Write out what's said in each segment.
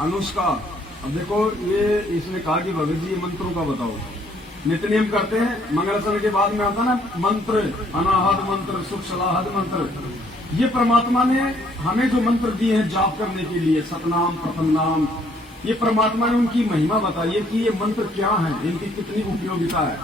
अनुष्का। अब देखो ये इसने कहा कि भगत जी ये मंत्रों का बताओ। नित्य नियम करते हैं, मंगलाचरण के बाद में आता ना मंत्र, अनाहत मंत्र, सुख सलाहत मंत्र। ये परमात्मा ने हमें जो मंत्र दिए हैं जाप करने के लिए, सतनाम प्रथम नाम, ये परमात्मा ने उनकी महिमा बताई है कि ये मंत्र क्या है, इनकी कितनी उपयोगिता है।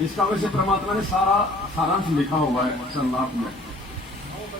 इसका वैसे परमात्मा ने सारा सारांश लिखा हुआ है संलाप में।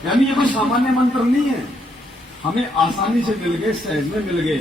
यानी ये कोई सामान्य मंत्र नहीं है, हमें आसानी से मिल गए, सहज में मिल गए,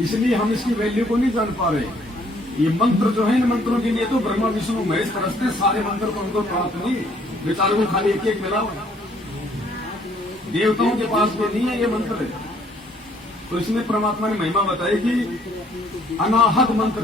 इसलिए हम इसकी वैल्यू को नहीं जान पा रहे। ये मंत्र जो है, इन मंत्रों के लिए तो ब्रह्मा विष्णु महेश तरसते, सारे मंत्र तो उनको प्राप्त नहीं, बेचारों को खाली एक एक मिला। देवताओं के पास भी नहीं है ये मंत्र। तो इसमें परमात्मा ने महिमा बताई कि अनाहत मंत्र,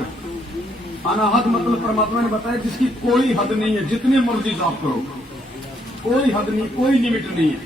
अनाहत मतलब परमात्मा ने बताया जिसकी कोई हद नहीं है, जितने मर्जी जाप करो, कोई हद नहीं, कोई लिमिट नहीं है,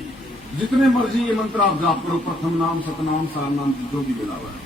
जितने मर्जी ये मंत्र आप जाप करो, प्रथम नाम, सतनाम, सार नाम, जो भी मिला हुआ है।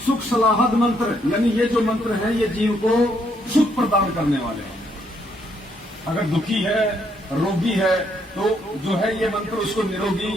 सुख सलाहत मंत्र, यानी ये जो मंत्र है ये जीव को सुख प्रदान करने वाले हैं। अगर दुखी है, रोगी है, तो जो है ये मंत्र उसको निरोगी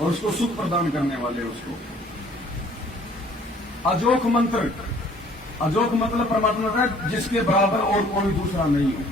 और उसको सुख प्रदान करने वाले हैं उसको। अजोख मंत्र, अजोख मतलब परमात्मा का जिसके बराबर और कोई दूसरा नहीं हो।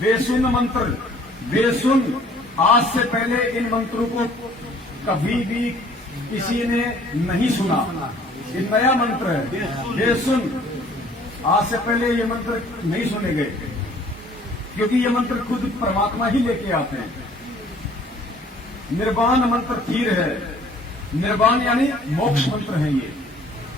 बेसुन मंत्र, बेसुन, आज से पहले इन मंत्रों को कभी भी किसी ने नहीं सुना, ये नया मंत्र है। बेसुन, आज से पहले ये मंत्र नहीं सुने गए, क्योंकि ये मंत्र खुद परमात्मा ही लेके आते हैं। निर्वाण मंत्र थीर है, निर्वाण यानी मोक्ष मंत्र है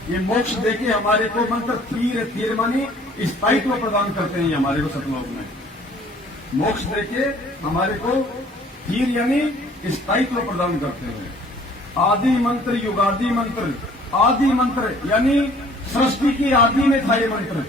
ये मोक्ष देके हमारे को मंत्र थीर, थीर मानी स्थायित्व प्रदान करते हैं हमारे को सतलोक में। मोक्ष देके हमारे को थीर यानी स्थायित्व प्रदान करते हैं। आदि मंत्र, युगादि मंत्र, आदि मंत्र यानी सृष्टि की आदि में था ये मंत्र,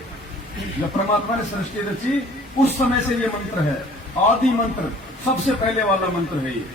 जब परमात्मा ने सृष्टि रची उस समय से ये मंत्र है। आदि मंत्र सबसे पहले वाला मंत्र है ये।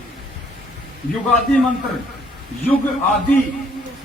युगादि मंत्र, युग आदि,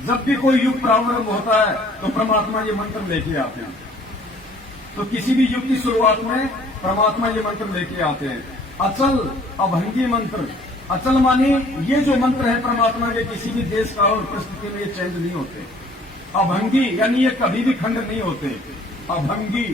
जब भी कोई युग प्रारंभ होता है तो परमात्मा ये मंत्र लेके आते हैं। तो किसी भी युग की शुरुआत में परमात्मा ये मंत्र लेके आते हैं। अचल अभंगी मंत्र, अचल मानी ये जो मंत्र है परमात्मा के, किसी भी देश काल और परिस्थिति में ये चेंज नहीं होते। अभंगी यानी ये कभी भी खंड नहीं होते। अभंगी,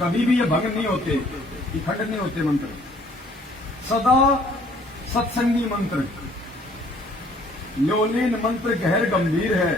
कभी भी ये भंग नहीं होते, ये खंड नहीं होते मंत्र। सदा सत्संगी मंत्र, न्योलीन मंत्र गहर गंभीर है।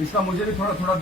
इसका मुझे भी थोड़ा थोड़ा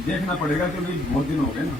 देखना पड़ेगा क्योंकि बहुत दिन हो गए ना।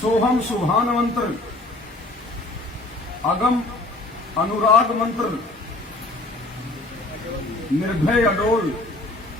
सोहम सुहान मंत्र, अगम अनुराग मंत्र, निर्भय अडोल,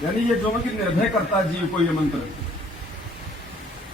यानी ये जो कि निर्भय करता है जीव को ये मंत्र।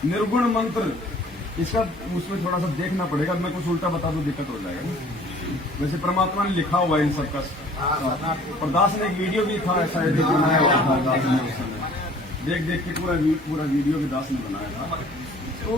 निर्गुण मंत्र, इसका उसमें थोड़ा सा देखना पड़ेगा, मैं कुछ उल्टा बता दूं दिक्कत हो जाएगा। वैसे परमात्मा ने लिखा हुआ है इन सबका। प्रदास ने एक वीडियो भी था ऐसा बनाया हुआ था दास ने उस समय, देख देख के पूरा वीडियो भी दास ने बनाया था। तो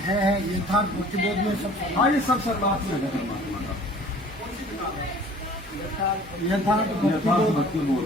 है ये था प्रतिबोध में सब। हाँ, ये सब सर्वात में है परमात्मा का। भक्ति बोध,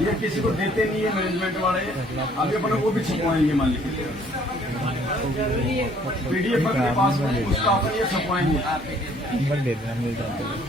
ये किसी को देते नहीं है मैनेजमेंट वाले, आगे अपने वो भी छपवाएंगे मालिक के लिए। पीडीएफ के पास में उसका अपन ये छपवाएंगे।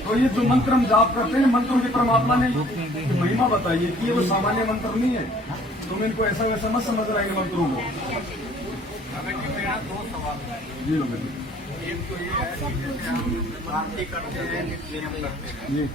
तो ये जो मंत्र हम जाप करते हैं, मंत्रों की परमात्मा ने महिमा बताई है कि ये वो सामान्य मंत्र नहीं है। तुम इनको ऐसा वैसा मत समझ रहे मंत्रों को। जी लोग, एक तो ये है कि जैसे हम आरती करते हैं, नित्य नियम करते हैं,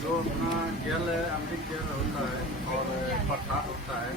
जो अपना जल अमृत जल होता है और प्रसाद होता है,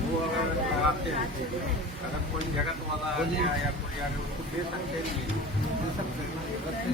वो अगर लगाते हैं, अगर कोई जगत वाला आ गया या कोई आ गया उसको दे सकते हैं।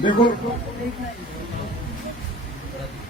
देखो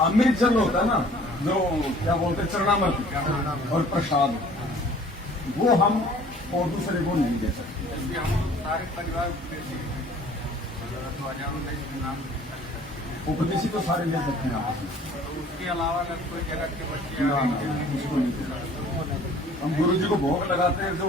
अमृत जल होता है ना, जो क्या बोलते हैं चरणामृत और प्रसाद, वो हम और दूसरे को नहीं दे सकते। हम सारे परिवार उपदेशी तो सारे ले सकते हैं आपस में, तो उसके अलावा अगर कोई जगत के बच्चे उसको नहीं दे सकते। हम गुरु जी को भोग लगाते हैं, जो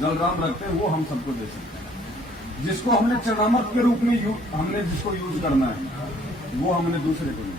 जलराम रखते हैं वो हम सबको दे सकते हैं। जिसको हमने चरणामृत के रूप में हमने जिसको यूज करना है वो हमने दूसरे को नहीं।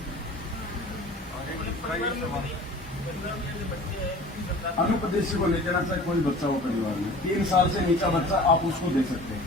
अनुपदेशी को ले जाना चाहे कोई बच्चा हो परिवार में, 3 साल से नीचा बच्चा आप उसको दे सकते हैं।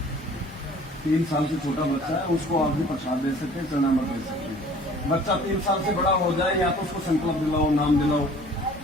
3 साल से छोटा बच्चा है, उसको आप भी प्रसाद दे सकते हैं, चना मत दे सकते हैं। बच्चा 3 साल से बड़ा हो जाए या तो उसको संकल्प दिलाओ, नाम दिलाओ,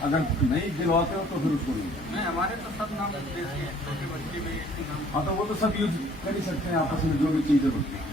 अगर नहीं दिलवाते हो तो फिर उसको नहीं। हमारे तो सब नाम देते हैं, छोटे बच्चे भी इसी नाम। हाँ, तो वो तो सब यूज कर ही सकते हैं आपस में, जो भी चीजें होती हैं।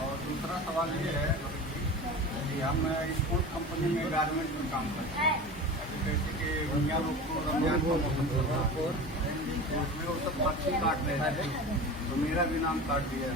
और दूसरा सवाल ये है कि हम स्पोर्ट कंपनी में गारमेंट में काम करते हैं, जैसे कि भैया लोग को रमजान को मौसम चल रहा है, तो उसमें वो सब पर्ची काट रहे थे, तो मेरा भी नाम काट दिया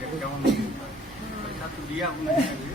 51 पैसा तो दिया उन्होंने अभी,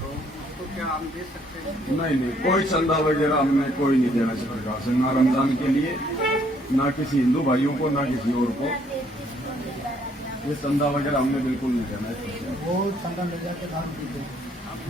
तो उसको क्या हम दे सकते हैं? नहीं, कोई चंदा वगैरह हमने कोई नहीं देना चाहिए सरकार से, ना रमजान के लिए, ना किसी हिंदू भाइयों को, ना किसी और को। ये चंदा वगैरह हमने बिल्कुल नहीं देना है। वो चंदा ले जाके दारू पीते हैं।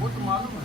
वो तो मालूम है,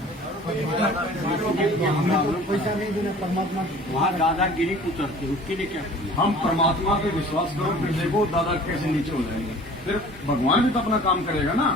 हमें तो पैसा नहीं देना, परमात्मा वहाँ दादागिरी उतरते, उसके लिए क्या करें? हम परमात्मा पे विश्वास करो, फिर देखो दादा कैसे नीचे हो जाएंगे। फिर भगवान भी तो अपना काम करेगा ना,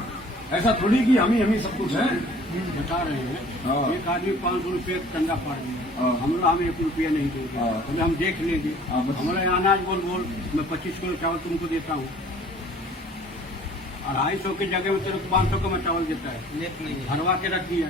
ऐसा थोड़ी कि हम ही सब कुछ है। बता रहे हाँ। हैं एक आदमी 500 रुपये चंदा पड़ हाँ। गया, हम लोग हमें 1 रुपया नहीं देंगे, हाँ। बोले हम देख लेंगे। हाँ, बस। हमारे अनाज बोल मैं 25 किलो चावल तुमको देता हूँ, 250 की जगह में तेरे को 500 का मैं चावल देता है, भरवा के रख दिया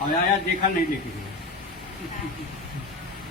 और आया देखा नहीं लेके गया,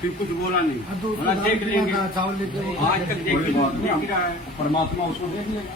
फिर कुछ बोला नहीं, बोला देख लेंगे, चावल लेके वो आज तक कोई बात देख नहीं, रहा है। परमात्मा उसको देख लेगा।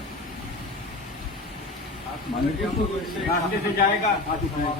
मान लीजिए उसको रास्ते से जाएगा हाथ उठाएगा,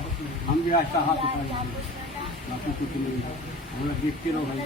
हम भी ऐसा हाथ उठा लेंगे, बाकी कुछ नहीं है, हम लोग देखते रहो भाई।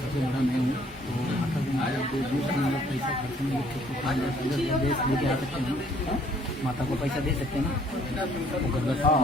सबसे बड़ा मैं हूँ, तो मतलब पैसा खर्च में देश लेके आ सकते हैं, माता को पैसा दे सकते हैं ना। हाँ,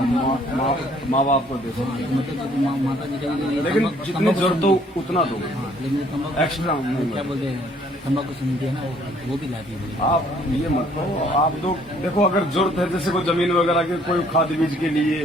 माँ बाप को दे सकते हैं। मतलब माता जी का, लेकिन जितनी जरूरत हो उतना दो, लेकिन तंबाकू एक्स्ट्रा नहीं। क्या बोलते हैं, तंबाकू सुनती है ना, वो भी लाती है। आप ये मत कहो, आप दो। देखो अगर जरूरत है, जैसे कोई जमीन वगैरह के, कोई खाद बीज के लिए,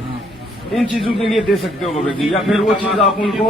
इन चीजों के लिए दे सकते हो भगत जी, या फिर वो चीज आप उनको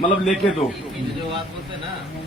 मतलब लेके दो।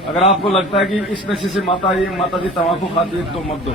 अगर आपको लगता है कि इस पैसे से माता जी तंबाकू खाती है तो मत दो।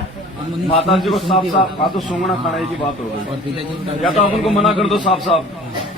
माता जी को साफ साफ हाँ, तो सूंघना खाने की बात हो गई, या तो आप उनको मना कर दो साफ साफ।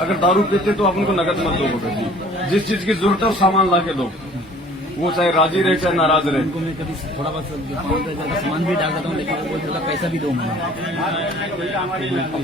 अगर दारू पीते तो आप उनको नकद मत दो भगत जी, जिस चीज की जरूरत है वो सामान ला के दो, वो चाहे राजी रहे चाहे नाराज रहे। उनको मैं कभी थोड़ा बहुत सामान भी डाल देता हूँ, लेकिन वो बोलते हैं पैसा भी दो मुझे।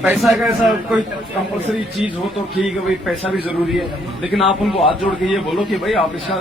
पैसा का ऐसा कोई कंपलसरी चीज हो तो ठीक है भाई, पैसा भी जरूरी है, लेकिन आप उनको हाथ जोड़ के ये बोलो कि भाई आप इसका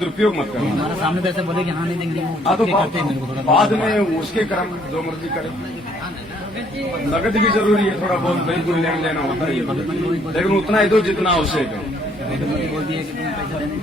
दुरुपयोग मत करो। हमारे सामने पैसे बोले कि हाँ नहीं देंगे, हाँ, तो करते हैं मेरे को थोड़ा बाद में उसके कर्म जो मर्जी करे। नकद भी जरूरी है, थोड़ा बहुत बैंक को लेना होता है, लेकिन उतना ही दो जितना आवश्यक है। बोल दिए कि तुम्हें पैसा देने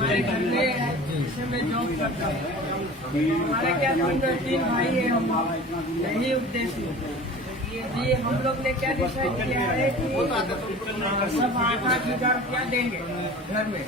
हमारे क्या 3 भाई है, हम यही उद्देश्य है। ये हम लोग ने क्या डिसाइड किया है कि सब 8-8 हजार रुपया देंगे घर में।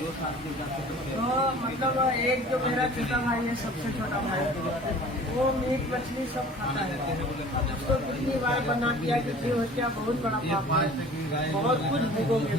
तो मतलब एक जो मेरा छोटा भाई है, सबसे छोटा भाई, वो मीट मछली सब खाता है। उसको कितनी बार बना दिया कि क्या बहुत बड़ा पाप है, बहुत कुछ भोगोगे।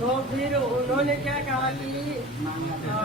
तो फिर उन्होंने क्या कहा कि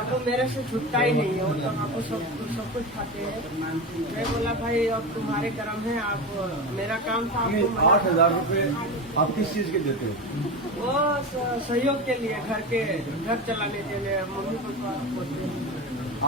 वो मेरे से छुटता ही नहीं है, वो तो आपको सब कुछ खाते हैं। मैं बोला भाई अब तुम्हारे कर्म है, आप मेरा काम था आपको 8,000 रुपए आप किस चीज के देते हो? वो सहयोग के लिए, घर चलाने के लिए, मम्मी पापा बोलते हैं।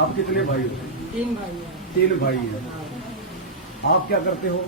आप कितने भाई हो? 3 भाई हैं। 3 भाई हैं। आप क्या करते हो?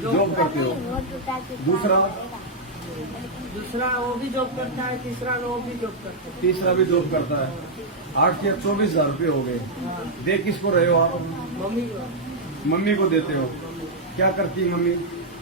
जॉब करते हो? दूसरा वो भी जॉब करता है, तीसरा वो भी जॉब करता है। तीसरा भी जॉब करता है। 8 या 24,000 रुपए हो गए। दे किसको रहे हो आप? मम्मी को। मम्मी को देते हो। क्या करती है मम्मी?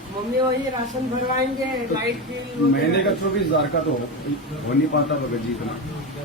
मम्मी वही राशन भरवाएंगे, लाइट बिल महीने का 24,000 का तो हो नहीं पाता भगत जी इतना।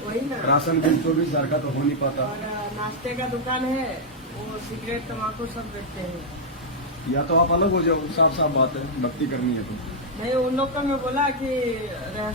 वही ना, राशन बिल 24,000 का तो हो नहीं पाता। और नाश्ते का दुकान है, वो सिगरेट तम्बाकू सब बेचते हैं। या तो आप अलग हो जाओ, साफ साफ बात है, भक्ति करनी है तो। नहीं, उन लोग का मैं बोला कि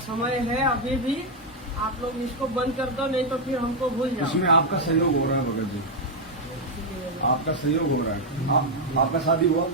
समय है अभी भी, आप लोग इसको बंद कर दो, नहीं तो फिर हमको भूल जाओ। इसमें आपका सहयोग हो रहा है भगत जी, आपका सहयोग हो रहा है। आपका शादी हुआ?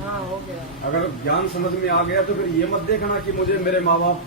हाँ, हो गया। अगर ज्ञान समझ में आ गया तो फिर ये मत देखना कि मुझे मेरे माँ बाप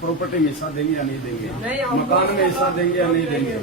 प्रॉपर्टी में हिस्सा देंगे या नहीं देंगे, नहीं, हमको मकान में हिस्सा देंगे या नहीं देंगे।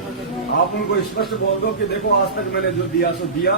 आप उनको स्पष्ट बोल दो कि देखो आज तक मैंने जो दिया सो दिया,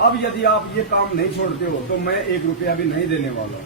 अब यदि आप ये काम नहीं छोड़ते हो तो मैं 1 रुपया भी नहीं देने वाला।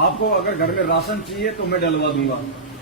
आपको अगर घर में राशन चाहिए तो मैं डलवा दूंगा,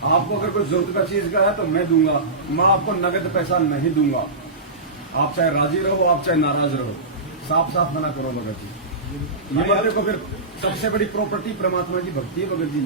आपको अगर कोई जरूरत का चीज का है तो मैं दूंगा, मैं आपको नगद पैसा नहीं दूंगा। आप चाहे राजी रहो, आप चाहे नाराज रहो, साफ साफ मना करो भगत जी। ये बातें को फिर सबसे बड़ी प्रॉपर्टी परमात्मा की भक्ति है भगत जी।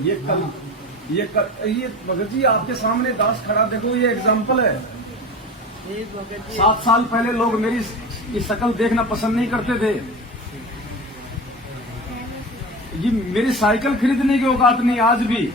ये भगत जी आपके सामने दास खड़ा, देखो ये एग्जाम्पल है। ये भगत जी 7 साल पहले लोग मेरी ये शक्ल देखना पसंद नहीं करते थे। ये मेरी साइकिल खरीदने की औकात नहीं आज भी,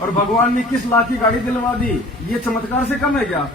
और भगवान ने किस लाख की गाड़ी दिलवा दी, ये चमत्कार से कम है क्या?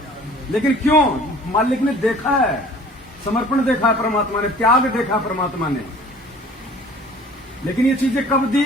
लेकिन क्यों? मालिक ने देखा है, समर्पण देखा है परमात्मा ने, त्याग देखा परमात्मा ने। लेकिन ये चीजें कब दी?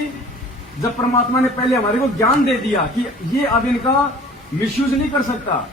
जब परमात्मा ने पहले हमारे को ज्ञान दे दिया कि ये अब इनका मिसयूज नहीं कर सकता,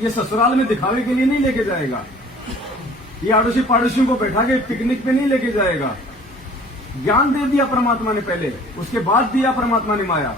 ये ससुराल में दिखावे के लिए नहीं लेके जाएगा, ये आड़ोसी पाड़ोसियों को बैठा के पिकनिक पे नहीं लेके जाएगा। ज्ञान दे दिया परमात्मा ने पहले, उसके बाद दिया परमात्मा ने माया।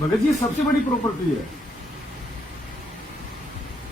भगत जी सबसे बड़ी प्रॉपर्टी है।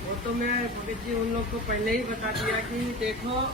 वो तो मैं भगत जी उन लोग को पहले ही बता दिया कि देखो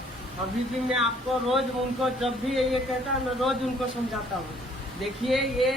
अभी भी मैं आपको रोज उनको जब भी ये कहता हूँ मैं रोज उनको समझाता हूँ। देखिए ये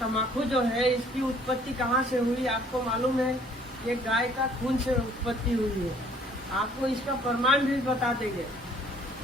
तम्बाकू जो है इसकी उत्पत्ति कहाँ से हुई आपको मालूम है? ये गाय का खून से उत्पत्ति हुई है। आपको इसका प्रमाण भी बता देंगे,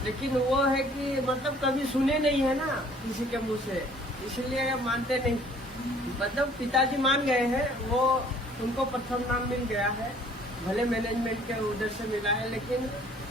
लेकिन वो है कि मतलब कभी सुने नहीं है ना किसी के मुंह से, इसलिए मानते नहीं। मतलब पिताजी मान गए हैं, वो उनको प्रथम नाम मिल गया है, भले मैनेजमेंट के उधर से मिला है, लेकिन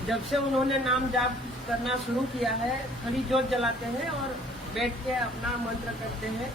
जब से उन्होंने नाम जाप करना शुरू किया है, खड़ी जोत जलाते हैं और बैठ के अपना मंत्र करते हैं।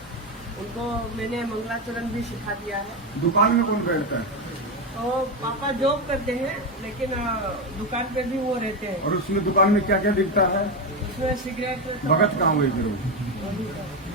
उनको मैंने मंगलाचरण भी सिखा दिया है। दुकान में कौन बैठता है? तो पापा जॉब करते हैं, लेकिन दुकान पे भी वो रहते हैं। और उसमें दुकान में क्या क्या बिकता है? उसमें सिगरेट भगत कहाँ हुए फिर?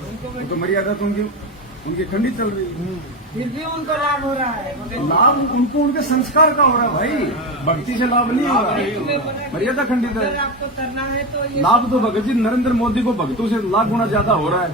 उनको वो तो मर्यादा तो उनकी ठंडी चल रही है। फिर भी उनको लाभ हो रहा है। लाभ उनको उनके संस्कार का हो रहा है भाई, भक्ति से लाभ नहीं हो रहा। मर्यादा खंडित अगर है। आपको करना है तो ये लाभ तो भगत जी नरेंद्र मोदी को भक्तों से लाख गुना ज्यादा हो रहा है,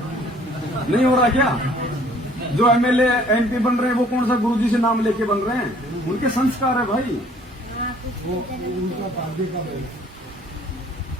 नहीं हो रहा क्या? जो एमएलए एमपी बन रहे हैं वो कौन सा गुरुजी से नाम लेके बन रहे हैं? उनके संस्कार है भाई।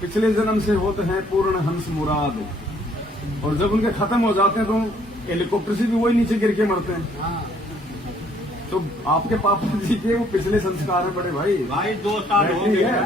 पिछले जन्म से होते हैं पूर्ण हंस मुराद, और जब उनके खत्म हो जाते हैं तो हेलीकॉप्टर से भी वही नीचे गिर के मरते हैं। तो आपके पापा जी के वो पिछले संस्कार है बड़े भाई। 2 साल हो ठीक गए है।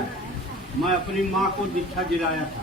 मैं अपनी माँ को दीक्षा दिलाया था,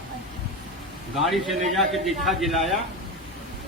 गाड़ी से ले जाके दीक्षा दिलाया।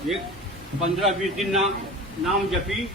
एक 15-20 दिन नाम जपी,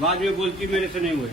बाद में बोलती मेरे से नहीं हुए,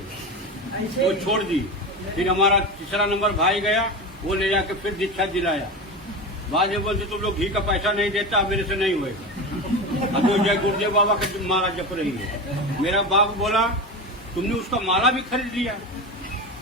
ऐसे वो छोड़ दी। फिर हमारा तीसरा नंबर भाई गया, वो ले जाके फिर दीक्षा दिलाया। बाद में बोलते तुम लोग घी का पैसा नहीं देता, मेरे से नहीं होएगा। अब वो जय गुरुदेव बाबा का माला जप रही है। मेरा बाप बोला तुमने उसका माला भी खरीद लिया।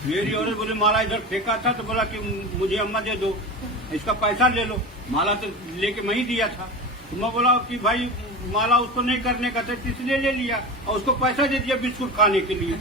मेरी औरत बोले माला इधर फेंका था, तो बोला कि मुझे अम्मा दे दो, इसका पैसा ले लो। माला तो लेके मैं ही दिया था। तो मैं बोला कि भाई माला उसको नहीं करने का था, इसलिए ले लिया, और उसको पैसा दे दिया बिस्कुट खाने के लिए।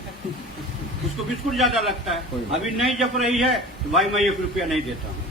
उसको बिस्कुट ज्यादा लगता है। अभी नहीं जप रही है तो भाई मैं 1 रुपया नहीं देता हूँ।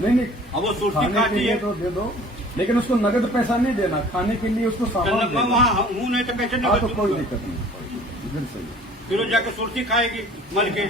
नहीं अब वो सुर्ती खाने के खाती लिए है तो दे दो, लेकिन उसको नगद पैसा नहीं देना, खाने के लिए उसको सामान मैं देना। वहाँ हूँ नहीं तो कैसे हाँ तो नहीं कोई बचूंगा? दिक्कत नहीं, इधर सही है। फिर वो जाके सुर्ती खाएगी मल के,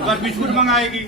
बस बिस्कुट मंगाएगी।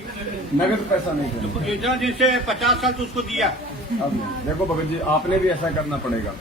नगद पैसा नहीं देना। तो इतना दिन से 50 साल तो उसको दिया। अब देखो भगत जी आपने भी ऐसा करना पड़ेगा।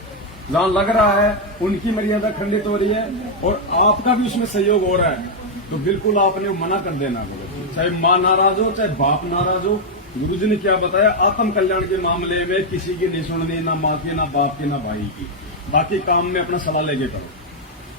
जहाँ लग रहा है उनकी मर्यादा खंडित हो रही है और आपका भी उसमें सहयोग हो रहा है, तो बिल्कुल आपने मना कर देना भगत जी। चाहे माँ नाराज हो, चाहे बाप नाराज हो। गुरुजी ने क्या बताया? आत्म कल्याण के मामले में किसी की नहीं सुननी, ना माँ की, ना बाप की, ना भाई की। बाकी काम में अपना सलाह लेके करो,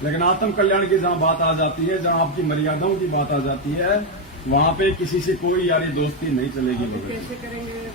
लेकिन आत्म कल्याण की जहाँ बात आ जाती है, जहाँ आपकी मर्यादाओं की बात आ जाती है, वहाँ पे किसी से कोई यारी दोस्ती नहीं चलेगी भगत जी। कैसे करेंगे?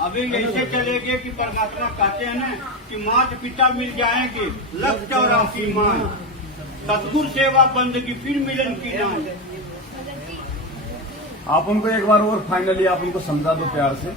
अभी ऐसे चलेगे कि परमात्मा कहते हैं ना कि माता पिता मिल जाएंगे, 184 मान, सतगुरु सेवा बंदगी फिर मिलन की नाम। आप उनको एक बार और फाइनली आप उनको समझा दो प्यार से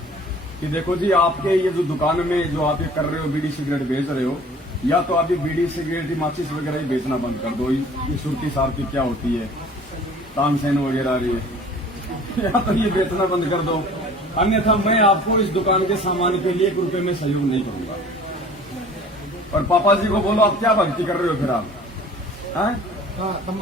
कि देखो जी आपके ये जो दुकान में जो आप ये कर रहे हो, बीड़ी सिगरेट बेच रहे हो, या तो आप ये बीड़ी सिगरेट माचिस वगैरह ही बेचना बंद कर दो। ये सुरती सार की क्या होती है, तानसेन वगैरह रही है, या तो ये बेचना बंद कर दो, अन्यथा मैं आपको इस दुकान के सामान के लिए 1 रुपए में सहयोग नहीं करूंगा। और पापा जी को बोलो आप क्या भक्ति कर रहे हो फिर आप,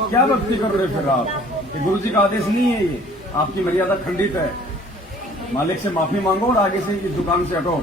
क्या भक्ति कर रहे हो फिर आप? ये गुरु जी का आदेश नहीं है, ये आपकी मर्यादा खंडित है। मालिक से माफी मांगो और आगे से इस दुकान से हटो।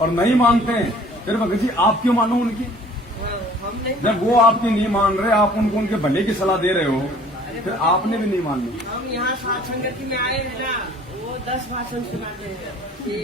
और नहीं मानते हैं फिर भगत जी आप क्यों मानो उनकी? हम नहीं जब वो आपकी नहीं मान रहे, आप उनको उनके भले की सलाह दे रहे हो, फिर आपने भी नहीं माननी। हम यहाँ सात संगति में आए हैं ना, वो 10 भाषण सुनाते हैं कि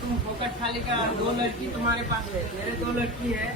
तुम फोकट खाली का 2 लड़की तुम्हारे पास है, मेरे 2 लड़की है।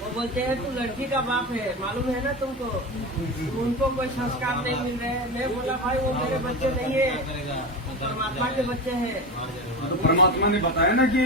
वो बोलते हैं तू लड़की का बाप है, मालूम है ना तुमको, उनको कोई संस्कार नहीं मिल रहे। मैं बोला भाई वो मेरे बच्चे नहीं है, परमात्मा के बच्चे हैं। तो परमात्मा ने बताया ना कि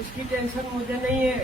उसकी टेंशन मुझे नहीं है,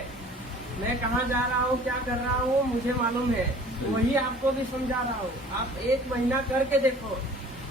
मैं कहाँ जा रहा हूँ, क्या कर रहा हूँ मुझे मालूम है, वही आपको भी समझा रहा हूँ। आप 1 महीना करके देखो,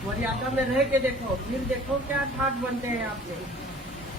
मर्यादा में रह के देखो, फिर देखो क्या ठाट बनते हैं आपके।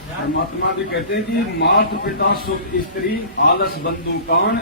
परमात्मा भी कहते हैं कि मात पिता सुख स्त्री आलस बंधु कान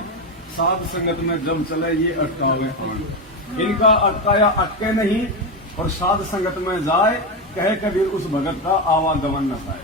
साध संगत में जब चले ये अटकावे आन। इनका अटकाया अटके नहीं और साध संगत में जाए, कहे कबीर उस भगत का आवागमन न पाए।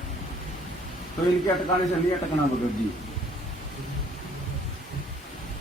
तो इनके अटकाने से नहीं अटकना भगत जी,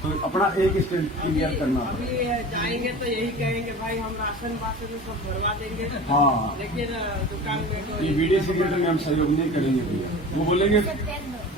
तो अपना एक स्टेज क्लियर करना अभी जाएंगे तो यही कहेंगे भाई हम राशन वाशन सब भरवा देंगे, हाँ। लेकिन दुकान में तो ये वीडियो सीक्रेट में हम सहयोग नहीं करेंगे भैया। वो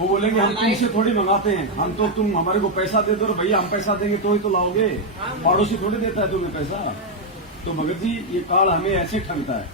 बोलेंगे हम तुमसे थोड़ी मंगाते हैं, हम तो तुम हमारे को पैसा दे दो और भैया हम पैसा देंगे तो ही तो लाओगे, पड़ोसी थोड़ी देता है तुम्हें पैसा। तो भगत जी ये काल हमें ऐसे ठगता है।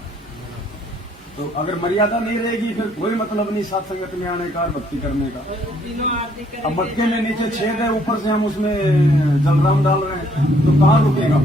तो अगर मर्यादा नहीं रहेगी फिर कोई मतलब नहीं साथ संगत में आने का और भक्ति करने का। तीनों आरती अब करेंगे। मटके में नीचे छेद है, ऊपर से हम उसमें जलराम डाल रहे हैं, तो कहाँ रुकेगा?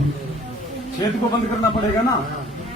छेद को बंद करना पड़ेगा ना।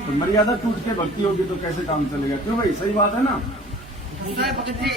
तो मर्यादा टूट के भक्ति होगी तो कैसे काम चलेगा? क्यों भाई, सही बात है ना? भगत जी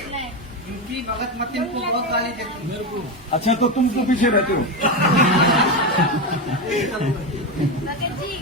इनकी भगत मत इनको बहुत गाली देती मेरे को। अच्छा तो तुम तो पीछे रहते हो।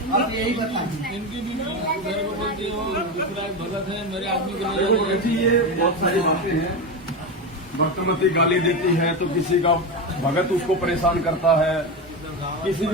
अब यही बता इनकी भी मेरे को बोलती हो भगत है, मेरे आदमी के देखो भगत जी ये बहुत सारी बातें हैं। भक्तमती गाली देती है तो किसी का भगत उसको परेशान करता है, किसी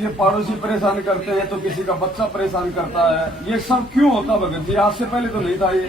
के पड़ोसी परेशान करते हैं तो किसी का बच्चा परेशान करता है। ये सब क्यों होता भगत जी? आज से पहले तो नहीं था ये।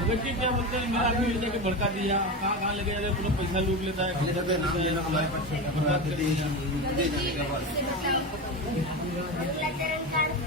भगत जी क्या बोलते हैं, मेरा आदमी ले जाके भड़का दिया, कहाँ लेके जा रहे, पूरा पैसा लूट लेता है,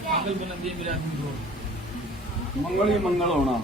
पागल बना दिया मेरे आदमी को। मंगल ही मंगल होना,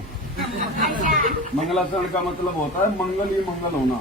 मंगलाचरण का मतलब होता है मंगल ही मंगल होना।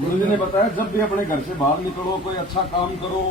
गुरु जी ने बताया जब भी अपने घर से बाहर निकलो, कोई अच्छा काम करो,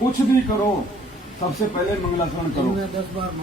कुछ भी करो, सबसे पहले मंगलाचरण करो।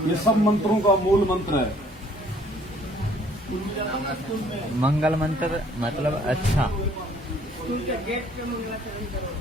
ये सब मंत्रों का मूल मंत्र है। मंगल मंत्र मतलब अच्छा। स्कूल के गेट पे मंगलाचरण करो,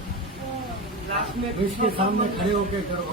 लास्ट में इसके सामने खड़े होके करो।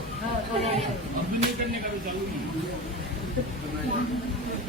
अभी नहीं करने का भी चालू नहीं।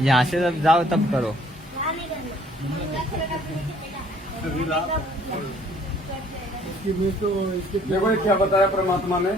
यहाँ से जब जाओ तब करो। देखो ये क्या बताया परमात्मा ने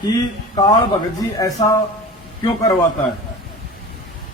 कि काल भगत जी ऐसा क्यों करवाता है।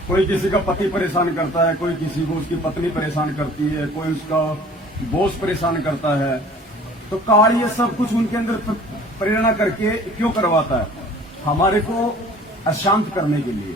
कोई किसी का पति परेशान करता है, कोई किसी को उसकी पत्नी परेशान करती है, कोई उसका बॉस परेशान करता है। तो काल ये सब कुछ उनके अंदर प्रेरणा करके क्यों करवाता है? हमारे को अशांत करने के लिए,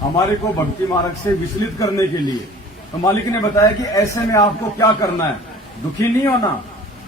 हमारे को भक्ति मार्ग से विचलित करने के लिए। तो मालिक ने बताया कि ऐसे में आपको क्या करना है, दुखी नहीं होना,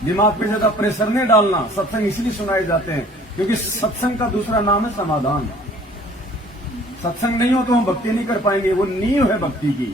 दिमाग पे ज्यादा प्रेशर नहीं डालना। सत्संग इसलिए सुनाए जाते हैं क्योंकि सत्संग का दूसरा नाम है समाधान। सत्संग नहीं हो तो हम भक्ति नहीं कर पाएंगे, वो नींव है भक्ति की।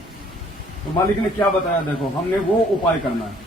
तो मालिक ने क्या बताया, देखो हमने वो उपाय करना है।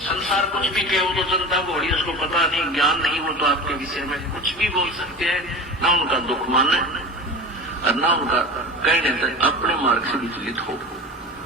संसार कुछ भी कहो तो जनता घोड़ी, उसको पता नहीं, ज्ञान नहीं, वो तो आपके विषय में कुछ भी बोल सकते हैं। ना उनका दुख माने और ना उनका कहने तक अपने मार्ग से विचलित हो।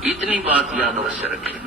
इतनी बात याद अवश्य रखें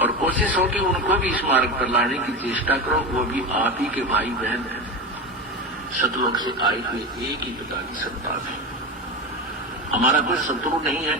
और कोशिश हो कि उनको भी इस मार्ग पर लाने की चेष्टा करो। वो भी आप ही के भाई बहन हैं, सतलोक से आए हुए एक ही पिता की संतान है। हमारा कोई शत्रु नहीं है,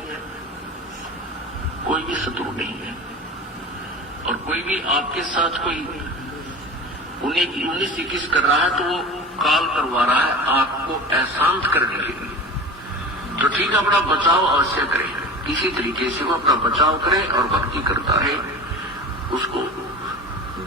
कोई भी शत्रु नहीं है। और कोई भी आपके साथ कोई 19-21 कर रहा है तो वो काल करवा रहा है आपको अशांत करने के लिए। तो ठीक अपना बचाव अवश्य करें, किसी तरीके से वो अपना बचाव करे और भक्ति करता है उसको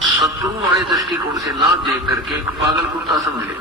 शत्रु वाले दृष्टिकोण से ना देख करके एक पागल कुत्ता समझ ले।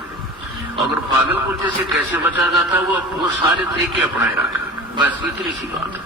अगर पागल कुत्ते से कैसे बचा जाता है वो सारे तरीके अपनाए रखा। बस इतनी सी बात है।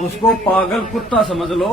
उसको पागल कुत्ता समझ लो,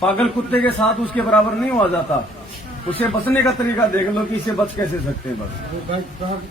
पागल कुत्ते के साथ उसके बराबर नहीं हुआ जाता। उसे बचने का तरीका देख लो कि इसे बच कैसे सकते हैं। बस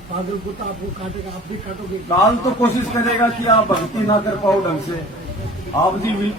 पागल कुत्ता आपको काटेगा, आप भी काटोगे। काल तो कोशिश करेगा कि आप भक्ति ना कर पाओ ढंग से, आप जी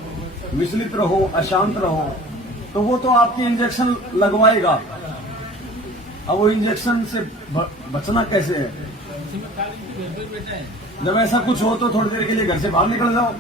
विचलित रहो, अशांत रहो, तो वो तो आपकी इंजेक्शन लगवाएगा। अब वो इंजेक्शन से बचना कैसे है? जब ऐसा कुछ हो तो थोड़ी देर के लिए घर से बाहर निकल जाओ,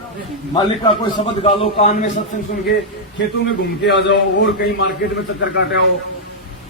मालिक का कोई शब्द गा लो, कान में सत्संग सुन के खेतों में घूम के आ जाओ, और कहीं मार्केट में चक्कर काटे आओ,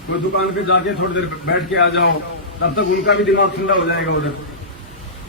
कोई दुकान पे जाके थोड़ी देर बैठ के आ जाओ, तब तक उनका भी दिमाग ठंडा हो जाएगा। उधर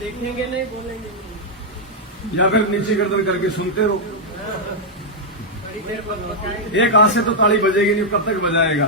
देखेंगे नहीं, बोलेंगे नहीं। या फिर नीचे गर्दन करके सुनते रहो। एक हाथ से तो ताली बजेगी नहीं, कब तक बजाएगा?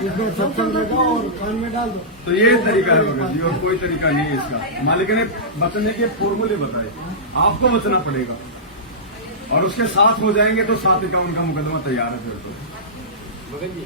इसमें सत्संग लगाओ और कान में डाल दो। तो ये तरीका है भगत जी, और कोई तरीका नहीं है इसका। मालिक ने बचने के फॉर्मूले बताए, आपको बचना पड़ेगा, और उसके साथ हो जाएंगे तो 751 का मुकदमा तैयार है फिर तो। भगत जी,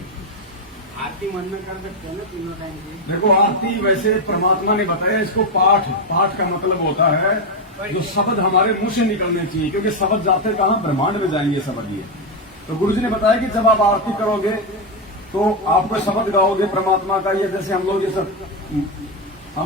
आरती मन में कर सकते हैं ना तीनों टाइम की? देखो, आरती वैसे परमात्मा ने बताया इसको पाठ का मतलब होता है जो शब्द हमारे मुंह से निकलने चाहिए, क्योंकि शब्द जाते कहाँ? ब्रह्मांड में जाएंगे शब्द। ये तो गुरु जी ने बताया कि जब आप आरती करोगे तो आपको शब्द गाओगे परमात्मा का। ये जैसे हम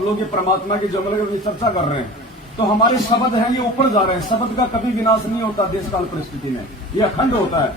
लोग ये परमात्मा की जो चर्चा कर रहे हैं, तो हमारे शब्द हैं ये ऊपर जा रहे हैं। शब्द का कभी विनाश नहीं होता देश काल परिस्थिति में, ये अखंड होता है।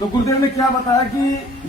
तो गुरुदेव ने क्या बताया कि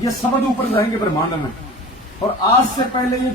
ये शब्द ऊपर जाएंगे ब्रह्मांड में, और आज से पहले ये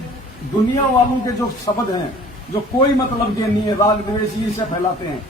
दुनिया वालों के जो शब्द हैं, जो कोई मतलब के नहीं है, राग द्वेष से फैलाते हैं,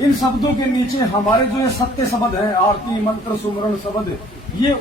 इन शब्दों के नीचे हमारे जो ये सत्य शब्द हैं, आरती मंत्र सुमरण शब्द, ये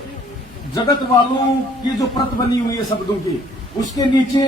जगत वालों की जो प्रत बनी हुई है शब्दों की, उसके नीचे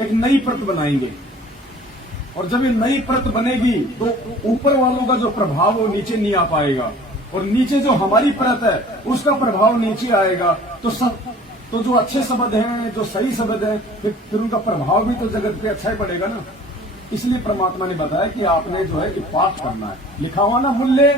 एक नई प्रत बनाएंगे। और जब ये नई प्रत बनेगी तो ऊपर वालों का जो प्रभाव वो नीचे नहीं आ पाएगा, और नीचे जो हमारी परत है उसका प्रभाव नीचे आएगा। तो जो अच्छे शब्द हैं, जो सही शब्द हैं, फिर उनका प्रभाव भी तो जगत पे अच्छा ही पड़ेगा ना। इसलिए परमात्मा ने बताया कि आपने जो है कि पाठ करना है। लिखा हुआ ना मूल्य,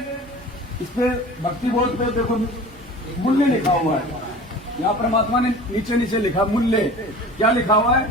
इस पे भक्ति बोर्ड पे देखो मूल्य लिखा हुआ है। यहाँ परमात्मा ने नीचे नीचे लिखा मूल्य। क्या लिखा हुआ है?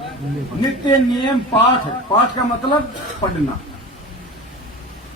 नित्य नियम पाठ। पाठ का मतलब पढ़ना।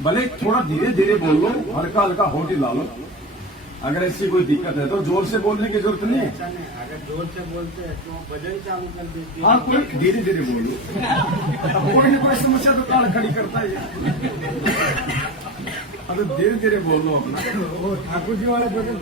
भले थोड़ा धीरे धीरे बोल लो, हल्का हल्का होठ ला लो। अगर ऐसी कोई दिक्कत है तो जोर से बोलने की जरूरत नहीं है। अगर जोर से बोलते हैं तो भजन चालू कर देते हैं। हाँ, कोई धीरे धीरे बोलो। कोई ना कोई समस्या तो काल खड़ी करता है। अगर धीरे धीरे बोल लो अपना। वो ठाकुर जी वाले भजन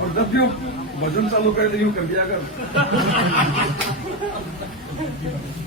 और जब भी भजन चालू कर यूं कर दिया कर,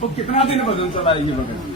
तो कितना दिन भजन चलाएगी? भजन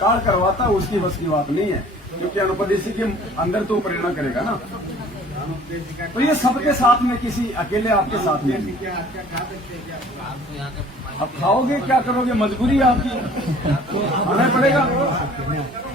काल करवाता उसकी बस की बात नहीं है, क्योंकि अनुपदेशी के अंदर तो प्रेरणा करेगा ना। तो ये सबके साथ में, किसी अकेले आपके साथ में नहीं। क्या खा सकते हैं क्या? अब खाओगे क्या करोगे? मजबूरी है आपकी, खाना पड़ेगा।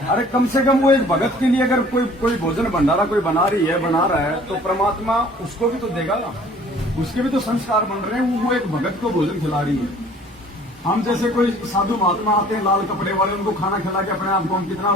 अरे कम से कम वो एक भगत के लिए अगर कोई भोजन भंडारा कोई बना रहा है तो परमात्मा उसको भी तो देगा ना। उसके भी तो संस्कार बन रहे हैं। वो एक भगत को भोजन खिला रही है। हम जैसे कोई साधु महात्मा आते हैं लाल कपड़े वाले, उनको खाना खिला के अपने आप को हम कितना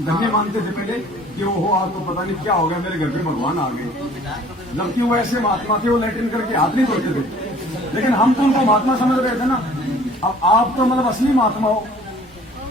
धन्य मानते थे पहले कि वो आज तो पता नहीं क्या हो गया, मेरे घर पे भगवान आ गए। जबकि वो ऐसे महात्मा थे, वो लैट्रिन करके हाथ नहीं धोते थे, लेकिन हम तो उनको महात्मा समझ रहे थे ना। अब आप तो मतलब असली महात्मा हो,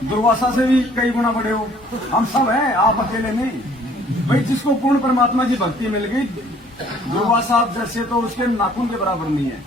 दुर्वासा से भी कई गुना बड़े हो। हम सब हैं, आप अकेले नहीं। भाई जिसको पूर्ण परमात्मा की भक्ति मिल गई, दुर्वासा जैसे तो उसके नाखून के बराबर नहीं है,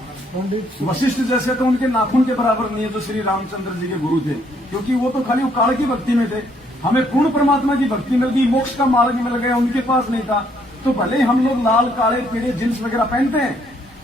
वशिष्ठ जैसे तो उनके नाखून के बराबर नहीं है जो श्री रामचंद्र जी के गुरु थे, क्योंकि वो तो खाली काल की भक्ति में थे। हमें पूर्ण परमात्मा की भक्ति मिल गई, मोक्ष का मार्ग मिल गया, उनके पास नहीं था। तो भले ही हम लोग लाल काले पीले जींस वगैरह पहनते हैं,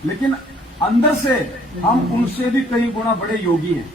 लेकिन अंदर से हम उनसे भी कई गुना बड़े योगी हैं।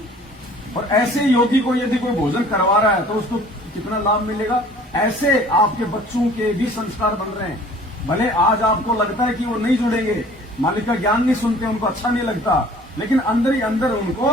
और ऐसे योगी को यदि कोई भोजन करवा रहा है तो उसको कितना लाभ मिलेगा? ऐसे आपके बच्चों के भी संस्कार बन रहे हैं। भले आज आपको लगता है कि वो नहीं जुड़ेंगे, मालिक का ज्ञान नहीं सुनते, उनको अच्छा नहीं लगता, लेकिन अंदर ही अंदर उनको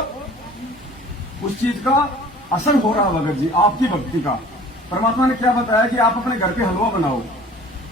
उस चीज का असर हो रहा है। भगत जी, आपकी भक्ति का। परमात्मा ने क्या बताया कि आप अपने घर पे हलवा बनाओ,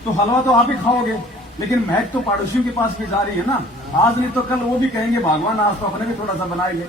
तो हलवा तो आप ही खाओगे, लेकिन महक तो पड़ोसियों के पास भी जा रही है ना। आज नहीं तो कल वो भी कहेंगे भगवान आज तो अपने भी थोड़ा सा बनाएंगे।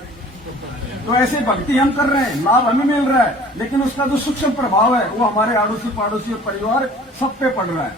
तो ऐसे भक्ति हम कर रहे हैं, लाभ हमें मिल रहा है, लेकिन उसका जो सूक्ष्म प्रभाव है वो हमारे अड़ोसी पड़ोसी और परिवार सब पे पड़ रहा है।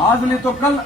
आज नहीं तो कल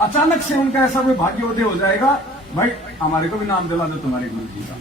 अचानक से उनका ऐसा कोई भाग्योदय हो जाएगा, भाई हमारे को भी नाम दिला दो तुम्हारे गुरु जी का।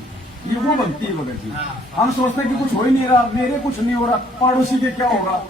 ये वो भक्ति है भगत जी। हम सोचते हैं कि कुछ हो ही नहीं रहा, मेरे कुछ नहीं हो रहा, पड़ोसी के क्या होगा।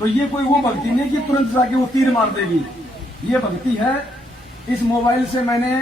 तो ये कोई वो भक्ति नहीं कि तुरंत जाके वो तीर मार देगी। ये भक्ति है, इस मोबाइल से मैंने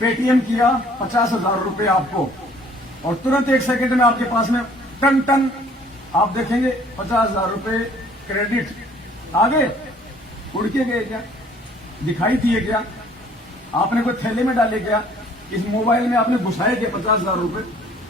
पेटीएम किया 50,000 रुपए आपको, और तुरंत 1 सेकंड में आपके पास में टन टन आप देखेंगे 50,000 रुपए क्रेडिट आगे उड़ के गए क्या, दिखाई दिए क्या, आपने कोई थैले में डाले क्या, इस मोबाइल में आपने घुसाए क्या 50,000 रुपए,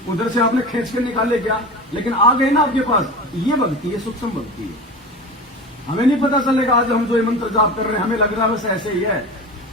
उधर से आपने खींच के निकाले क्या, लेकिन आ गए ना आपके पास। ये भक्ति है, सूक्ष्म भक्ति है। हमें नहीं पता चलेगा आज हम जो ये मंत्र जाप कर रहे हैं, हमें लग रहा है बस ऐसे ही है,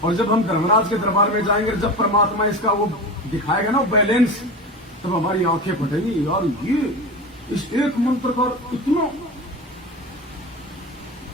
और जब हम धर्मराज के दरबार में जाएंगे, जब परमात्मा इसका वो दिखाएगा ना बैलेंस, तब हमारी आंखें फटेंगी, यार ये इस एक मंत्र का इतना।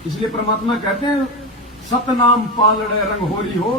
इसलिए परमात्मा कहते हैं सतनाम पालड़े रंग होरी हो,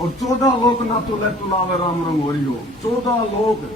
और 14 लोक ना तुले तुलावे राम रंग होरी हो। 14 लोक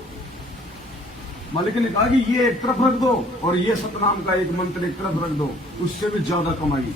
मालिक ने कहा कि ये एक तरफ रख दो और ये सतनाम का एक मंत्र एक तरफ रख दो, उससे भी ज्यादा कमाई।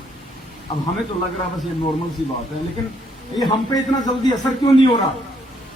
अब हमें तो लग रहा बस ये नॉर्मल सी बात है, लेकिन ये हम पे इतना जल्दी असर क्यों नहीं हो रहा,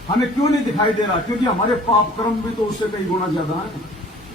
हमें क्यों नहीं दिखाई दे रहा? क्योंकि हमारे पाप कर्म भी तो उससे कई गुना ज्यादा है।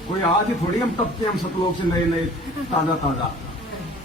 कोई आज ही थोड़ी हम टपके हम सतलोक से नए नए ताजा ताजा,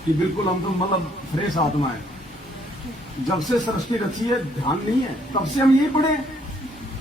कि बिल्कुल हम तो मतलब फ्रेश आत्मा है। जब से सृष्टि रची है ध्यान नहीं है, तब से हम यही पढ़े।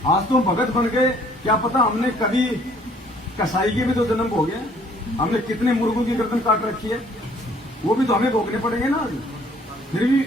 आज तो हम भगत बन गए, क्या पता हमने कभी कसाई के भी तो जन्म हो गए, हमने कितने मुर्गों की गर्दन काट रखी है, वो भी तो हमें भोगने पड़ेंगे ना। फिर भी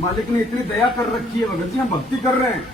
मालिक ने इतनी दया कर रखी है, भगत जी हम भक्ति कर रहे हैं,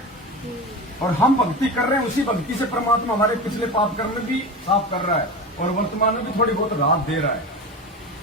और हम भक्ति कर रहे हैं, उसी भक्ति से परमात्मा हमारे पिछले पाप कर्म भी साफ कर रहा है, और वर्तमान में भी थोड़ी बहुत राहत दे रहा है।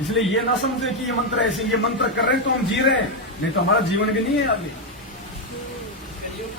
इसलिए ये ना समझे कि ये मंत्र ऐसे, ये मंत्र कर रहे हैं तो हम जी रहे हैं, नहीं तो हमारा जीवन भी नहीं है आगे।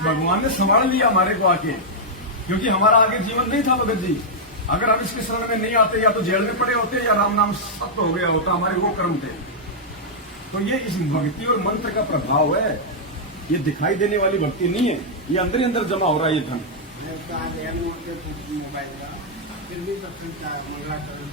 भगवान ने संभाल लिया हमारे को आके, क्योंकि हमारा आगे जीवन नहीं था भगत जी। अगर हम इसके शरण में नहीं आते, या तो जेल में पड़े होते, या राम नाम सत्य हो गया होता, हमारे वो कर्म थे। तो ये इस भक्ति और मंत्र का प्रभाव है, ये दिखाई देने वाली भक्ति नहीं है, ये अंदर ही अंदर जमा हो रहा है ये धन। मोबाइल का फिर भी मंगलाचरण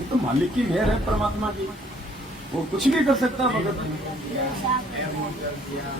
ये तो मालिक की मेहर है, परमात्मा की, वो कुछ भी कर सकता है भगत।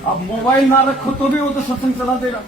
आप मोबाइल ना रखो तो भी वो तो सत्संग चला देगा,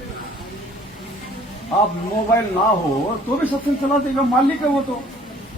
आप मोबाइल ना हो तो भी सत्संग चला देगा, मालिक है वो तो,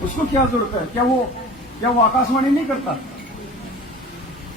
उसको क्या जरूरत है? क्या वो आकाशवाणी नहीं करता?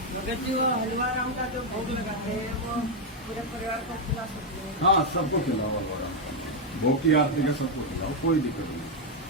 भगत जी वो हलवा राम का जो भोग लगाते हैं वो पूरे परिवार को खिला सकते हैं? हाँ, सबको खिलाओ हलवा राम का, भोग की आरती का सबको खिलाओ, कोई दिक्कत नहीं।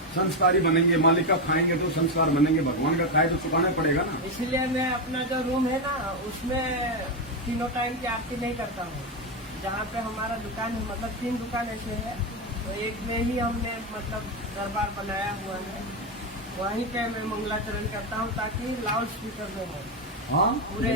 संस्कारी बनेंगे, मालिक का खाएंगे तो संस्कार बनेंगे, भगवान का खाए तो चुकाना पड़ेगा ना। इसलिए मैं अपना जो रूम है ना, उसमें तीनों टाइम की आरती नहीं करता हूँ। जहाँ पे हमारा दुकान है, मतलब 3 दुकान ऐसे है, तो एक में ही हमने मतलब दरबार बनाया हुआ है, वहीं पे मैं मंगलाचरण करता हूँ, ताकि लाउड स्पीकर में हो, हाँ पूरे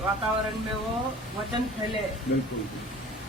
वातावरण में वो वचन फैले। बिल्कुल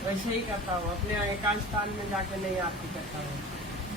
वैसे ही करता हूँ, अपने एकांत स्थान में जाके नहीं आरती करता हूँ,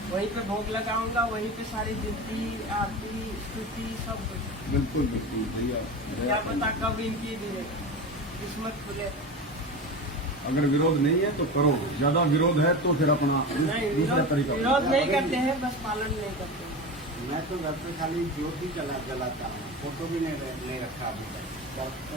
वहीं पे भोग लगाऊंगा, वहीं पे सारी गिनती आरती स्तुति सब कुछ। बिल्कुल बिल्कुल भैया, क्या पता कब इनकी किस्मत खुले। अगर विरोध नहीं है तो करो, ज्यादा विरोध है तो फिर अपना नहीं, दूसरा तरीका। विरोध नहीं करते हैं, बस पालन नहीं करते हैं। मैं तो घर पे खाली ज्योति जलाता हूँ, फोटो भी नहीं रखा अभी तक।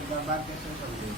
दरबार कैसे समझे?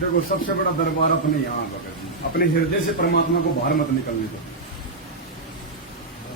देखो, सबसे बड़ा दरबार अपने यहाँ भगत जी, अपने हृदय से परमात्मा को बाहर मत निकलने दो,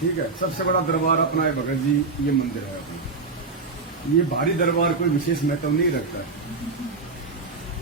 ठीक है? सबसे बड़ा दरबार अपना है भगत जी, ये मंदिर है अपना। ये भारी दरबार कोई विशेष महत्व नहीं रखता है।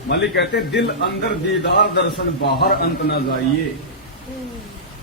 मालिक कहते हैं दिल अंदर दीदार दर्शन बाहर अंत न जाइए।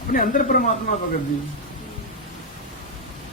अपने अंदर परमात्मा भगत जी,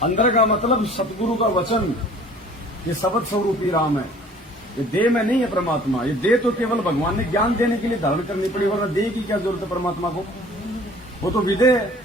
अंदर का मतलब सतगुरु का वचन, ये शब्द स्वरूपी राम है, ये देह में नहीं है परमात्मा। ये देह तो केवल भगवान ने ज्ञान देने के लिए धारण करनी पड़ी, वरना देह की क्या जरूरत है परमात्मा को? वो तो विदेह है।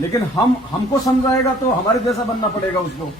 लेकिन हमको समझाएगा तो हमारे जैसा बनना पड़ेगा उसको।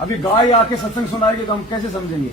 अभी गाय आके सत्संग सुनाएगी तो हम कैसे समझेंगे?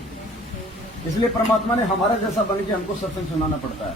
इसलिए परमात्मा ने हमारा जैसा बन के हमको सत्संग सुनाना पड़ता है,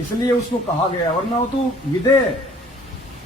इसलिए उसको कहा गया, वरना वो तो विदेह।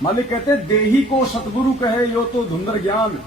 मालिक कहते देही को सतगुरु कहे यो तो धुंधर ज्ञान,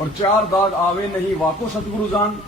और 4 दाग आवे नहीं वाको सतगुरु जान।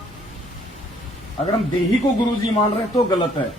अगर हम देही को गुरु जी मान रहे हैं तो गलत है।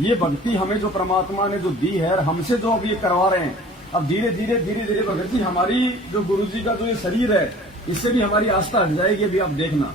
ये भक्ति हमें जो परमात्मा ने जो दी है, और हमसे जो अब ये करवा रहे हैं, अब धीरे धीरे भगत जी हमारी जो गुरु जी का जो ये शरीर है, इससे भी हमारी आस्था हट जाएगी। अभी आप देखना,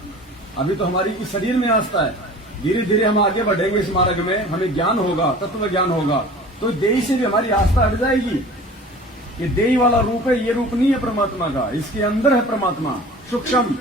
अभी तो हमारी इस शरीर में आस्था है, धीरे धीरे हम आगे बढ़ेंगे इस मार्ग में, हमें ज्ञान होगा, तत्व ज्ञान होगा, तो देही से भी हमारी आस्था हट जाएगी। ये देही वाला रूप है, ये रूप नहीं है परमात्मा का, इसके अंदर है परमात्मा सूक्ष्म।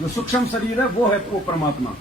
जो सूक्ष्म शरीर है वो है वो परमात्मा।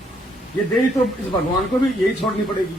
ये देही तो इस भगवान को भी यही छोड़नी पड़ेगी।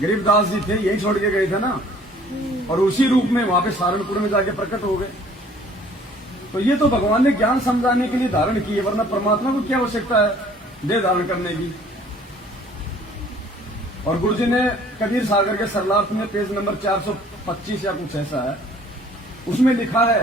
गरीबदास जी थे, यही छोड़ के गए थे ना, और उसी रूप में वहां पे सहारनपुर में जाके प्रकट हो गए। तो ये तो भगवान ने ज्ञान समझाने के लिए धारण किए, वरना परमात्मा को क्या आवश्यकता है देह धारण करने की। और गुरु जी ने कबीर सागर के सरलार्थ में पेज नंबर 425 या कुछ ऐसा है, उसमें लिखा है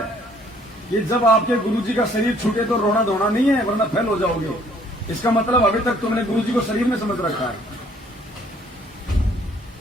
कि जब आपके गुरु जी का शरीर छूटे तो रोना धोना नहीं है, वरना फेल हो जाओगे। इसका मतलब अभी तक तुमने गुरु जी को शरीर में समझ रखा है।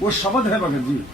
वो शब्द है भगत जी।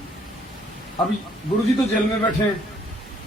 अब गुरु जी तो जेल में बैठे हैं,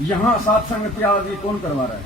यहां सात संगति आदि कौन करवा रहा है?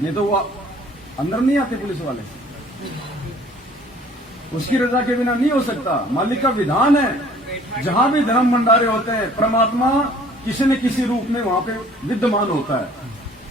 नहीं तो वो अंदर नहीं आते पुलिस वाले, उसकी रजा के बिना नहीं हो सकता। मालिक का विधान है, जहां भी धर्म भंडारे होते हैं परमात्मा किसी न किसी रूप में वहां पे विद्यमान होता है,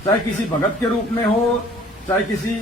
चाहे किसी भगत के रूप में हो, चाहे किसी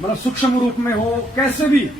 मतलब सूक्ष्म रूप में हो, कैसे भी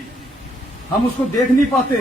हम उसको देख नहीं पाते,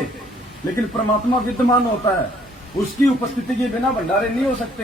लेकिन परमात्मा विद्यमान होता है। उसकी उपस्थिति के बिना भंडारे नहीं हो सकते।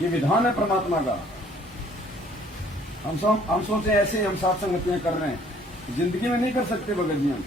ये विधान है परमात्मा का। हम सोचे ऐसे हम साथ संगतियां कर रहे हैं, जिंदगी में नहीं कर सकते भगत जी हम।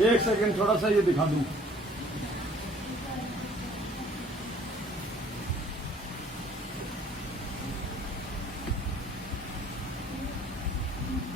एक सेकंड थोड़ा सा ये दिखा दूं।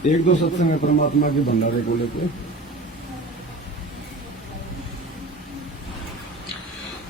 एक दो सत्संग है परमात्मा के भंडारे को लेकर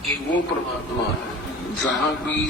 कि वो परमात्मा जहाँ भी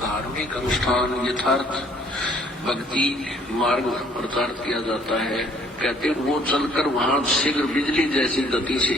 धार्मिक अनुष्ठान यथार्थ भक्ति मार्ग प्रचार किया जाता है, कहते वो चलकर वहां शीघ्र बिजली जैसी गति से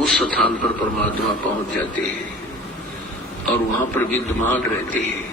उस स्थान पर परमात्मा पहुंच जाते हैं और वहां पर विद्यमान रहते हैं।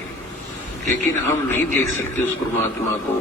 लेकिन हम नहीं देख सकते उस परमात्मा को,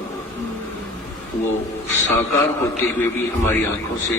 वो साकार होते हुए भी हमारी आंखों से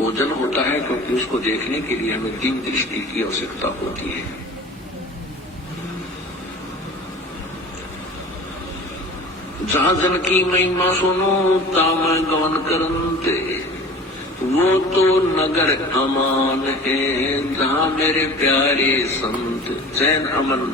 ओझल होता है, क्योंकि उसको देखने के लिए हमें दिव्य दृष्टि की आवश्यकता होती है। जहाँ जन की महिमा सुनो ताम गवन करते, वो तो नगर अमान है जहाँ मेरे प्यारे संत चैन अमन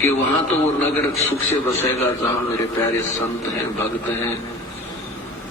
के, वहाँ तो वो नगर सुख से बसेगा जहाँ मेरे प्यारे संत हैं, भक्त हैं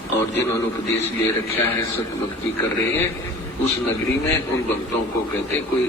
और जिन्होंने उपदेश ले रखा है, सत भक्ति कर रहे हैं। उस नगरी में उन भक्तों को कहते कोई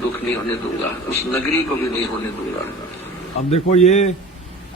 दुख नहीं होने दूंगा, उस नगरी को भी नहीं होने दूंगा। अब देखो ये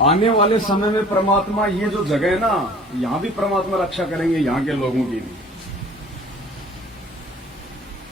आने वाले समय में परमात्मा, ये जो जगह है ना, यहाँ भी परमात्मा रक्षा करेंगे यहाँ के लोगों की भी।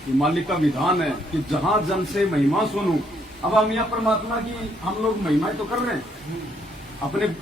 ये मालिक का विधान है कि जहां जन से महिमा सुनूं। अब हम यहाँ परमात्मा की हम लोग महिमाएं तो कर रहे हैं,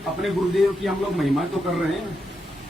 अपने गुरुदेव की हम लोग महिमाएं तो कर रहे हैं।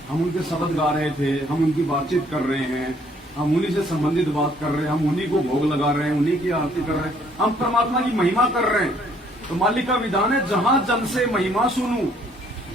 हम उनके शब्द गा रहे थे, हम उनकी बातचीत कर रहे हैं, हम उन्हीं से संबंधित बात कर रहे हैं, हम उन्हीं को भोग लगा रहे हैं, उन्हीं की आरती कर रहे हैं, हम परमात्मा की महिमा कर रहे हैं। तो मालिक का विधान है जहां जन से महिमा सुनूं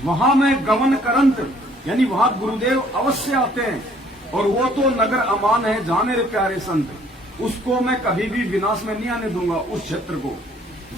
वहां मैं गवन करंत, यानी वहां गुरुदेव अवश्य आते हैं। और वो तो नगर अमान है जहां मेरे प्यारे संत, उसको मैं कभी भी विनाश में नहीं आने दूंगा। उस क्षेत्र को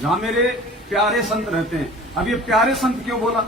जहां मेरे प्यारे संत रहते हैं। अब ये प्यारे संत क्यों बोला?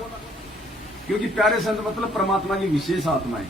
क्योंकि प्यारे संत मतलब परमात्मा की विशेष आत्माएं।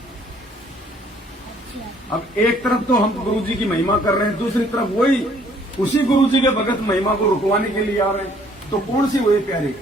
अब एक तरफ तो हम गुरु जी की महिमा कर रहे हैं, दूसरी तरफ वही उसी गुरु जी के भगत महिमा को रुकवाने के लिए आ रहे हैं। तो कौन से हुए प्यारे?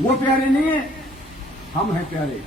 वो प्यारे नहीं है, हम हैं प्यारे।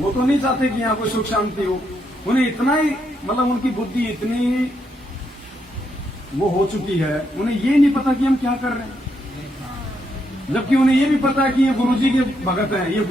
वो तो नहीं चाहते कि यहां कोई सुख शांति हो। उन्हें इतना ही मतलब उनकी बुद्धि इतनी वो हो चुकी है, उन्हें ये नहीं पता कि हम क्या कर रहे हैं। जबकि उन्हें ये भी पता है कि ये गुरुजी के भगत हैं, ये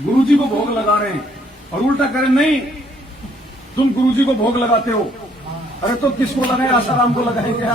गुरुजी को भोग लगा रहे हैं। और उल्टा करें, नहीं तुम गुरुजी को भोग लगाते हो। अरे तो किसको लगाए? आसाराम को लगाए क्या?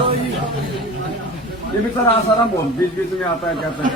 ये बेचारा आसाराम बहुत बीच बीच में आता है, कहता है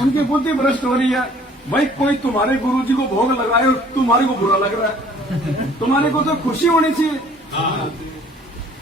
उनकी बुद्धि भ्रष्ट हो रही है। भाई कोई तुम्हारे गुरुजी को भोग लगाए और तुम्हारे को बुरा लग रहा है, तुम्हारे को तो खुशी होनी चाहिए।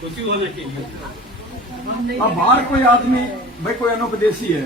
खुशी होना चाहिए। अब बाहर कोई आदमी भाई कोई अनुपदेशी है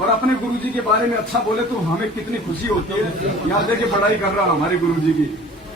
और अपने गुरुजी के बारे में अच्छा बोले तो हमें कितनी खुशी होती है। यहाँ देखिए पढ़ाई कर रहा है हमारे गुरुजी की,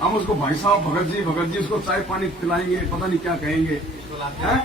हम उसको भाई साहब भगत जी उसको चाय पानी पिलाएंगे, पता नहीं क्या कहेंगे है?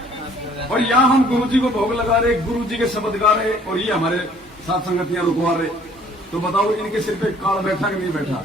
और यहाँ हम गुरुजी को भोग लगा रहे, गुरुजी के शब्द गा रहे और ये हमारे साथ संगतियां रुकवा रहे। तो बताओ इनके सिर पे काल बैठा कि नहीं बैठा?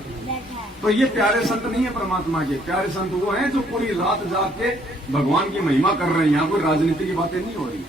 तो ये प्यारे संत नहीं है परमात्मा के। प्यारे संत वो हैं जो पूरी रात जाग के भगवान की महिमा कर रहे हैं। यहाँ कोई राजनीति की बातें नहीं हो रही,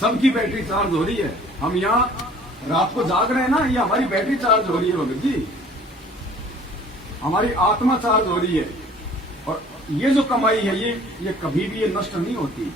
सबकी बैटरी चार्ज हो रही है। हम यहाँ रात को जाग रहे हैं ना, ये हमारी बैटरी चार्ज हो रही है भगत जी, हमारी आत्मा चार्ज हो रही है। और ये जो कमाई है ये कभी भी ये नष्ट नहीं होती।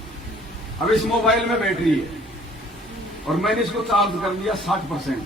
अब इस मोबाइल में बैटरी है और मैंने इसको चार्ज कर लिया 60%।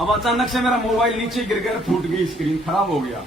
अब अचानक से मेरा मोबाइल नीचे गिर गया, फूट गई स्क्रीन, खराब हो गया।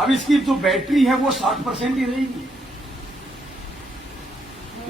अब इसकी जो बैटरी है वो 60% ही रहेगी।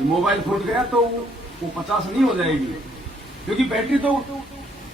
मोबाइल फूट गया तो वो 50 नहीं हो जाएगी, क्योंकि बैटरी तो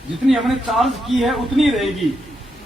जितनी हमने चार्ज की है उतनी रहेगी।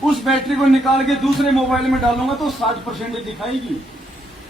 उस बैटरी को निकाल के दूसरे मोबाइल में डालूंगा तो 60% ही दिखाएगी।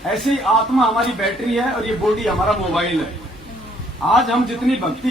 ऐसे ही आत्मा हमारी बैटरी है और ये बॉडी हमारा मोबाइल है। आज हम जितनी भक्ति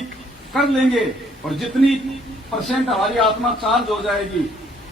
कर लेंगे और जितनी % हमारी आत्मा चार्ज हो जाएगी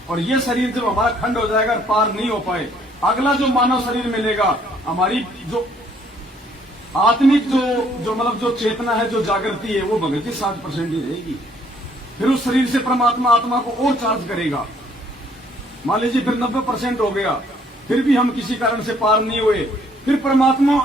और ये शरीर जब हमारा खंड हो जाएगा पार नहीं हो पाए, अगला जो मानव शरीर मिलेगा, हमारी जो आत्मिक जो मतलब जो चेतना है, जो जागृति है, वो भगत जी 60% ही रहेगी। फिर उस शरीर से परमात्मा आत्मा को और चार्ज करेगा। मान लीजिए फिर 90% हो गया, फिर भी हम किसी कारण से पार नहीं हुए, फिर परमात्मा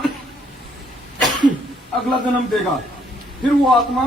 अगला जन्म देगा, फिर वो आत्मा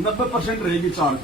90% रहेगी चार्ज।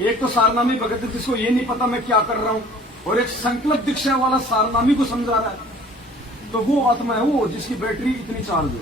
एक तो सारनामी भगत है जिसको ये नहीं पता मैं क्या कर रहा हूं, और एक संकल्प दीक्षा वाला सारनामी को समझा रहा है, तो वो आत्मा है वो जिसकी बैटरी इतनी चार्ज है।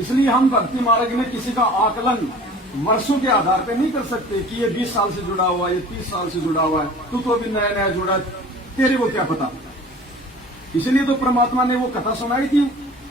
इसलिए हम भक्ति मार्ग में किसी का आकलन वर्षों के आधार पे नहीं कर सकते कि ये 20 साल से जुड़ा हुआ है, ये 30 साल से जुड़ा हुआ है, तू तो अभी नया नया जुड़ा है, तेरे को क्या पता। इसलिए तो परमात्मा ने वो कथा सुनाई थी,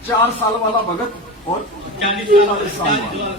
4 साल वाला भगत और 40 साल वाला।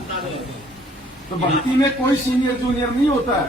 तो भक्ति में कोई सीनियर जूनियर नहीं होता है,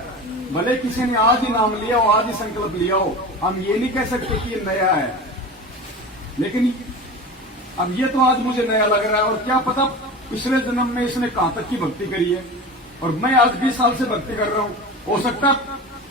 भले किसी ने आज ही नाम लिया हो, आज ही संकल्प लिया हो, हम ये नहीं कह सकते कि ये नया है। लेकिन अब ये तो आज मुझे नया लग रहा है, और क्या पता पिछले जन्म में इसने कहां तक की भक्ति करी है, और मैं आज 20 साल से भक्ति कर रहा हूं, हो सकता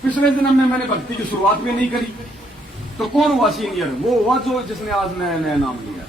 पिछले जन्म में मैंने भक्ति की शुरुआत भी नहीं करी। तो कौन हुआ सीनियर? वो हुआ जो जिसने आज नया नया नाम लिया।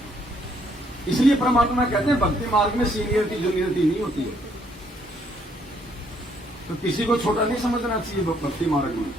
इसलिए परमात्मा कहते हैं भक्ति मार्ग में सीनियरिटी जूनियरिटी नहीं होती है। तो किसी को छोटा नहीं समझना चाहिए भक्ति मार्ग में।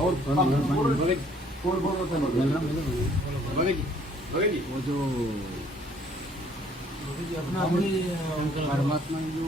और कौन बोल रहा था? वो जो अपना परमात्मा ने जो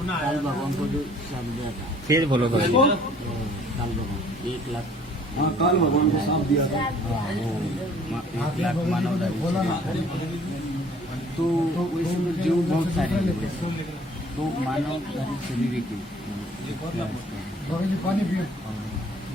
काल भगवान को जो साथ दिया था, फिर बोलो तो काल भगवान 1 लाख, हाँ काल भगवान को साथ दिया था, 1 लाख मानव तो उसमें जो बहुत सारे लोग, तो मानव शरीर की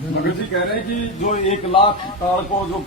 भगत जी कह रहे हैं कि जो 1 लाख काल को जो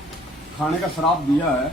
खाने का श्राप दिया है,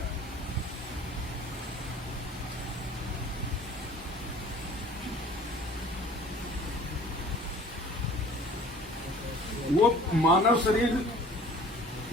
वो मानव शरीर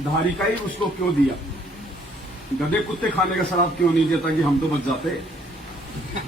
धारी का ही उसको क्यों दिया? गधे कुत्ते खाने का श्राप क्यों नहीं दिया ताकि हम तो बच जाते?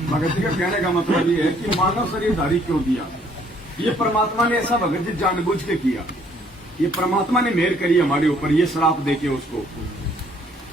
भगत जी का कहने का मतलब ये है कि मानव शरीर धारी क्यों दिया? ये परमात्मा ने ऐसा भगत जी जानबूझ के किया। ये परमात्मा ने मेहर करी हमारे ऊपर, ये श्राप देके उसको।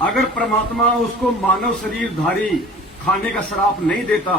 अगर परमात्मा उसको मानव शरीर धारी खाने का श्राप नहीं देता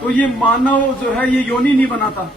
तो ये मानव जो है ये योनि नहीं बनाता,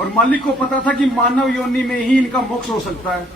और मालिक को पता था कि मानव योनि में ही इनका मोक्ष हो सकता है।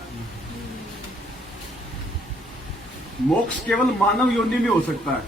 मोक्ष केवल मानव योनि में हो सकता है।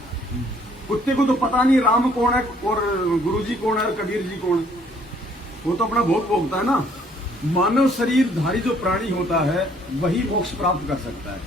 कुत्ते को तो पता नहीं राम कौन है और गुरुजी कौन है और कबीर जी कौन है, वो तो अपना भोग भोगता है ना। मानव शरीर धारी जो प्राणी होता है वही मोक्ष प्राप्त कर सकता है।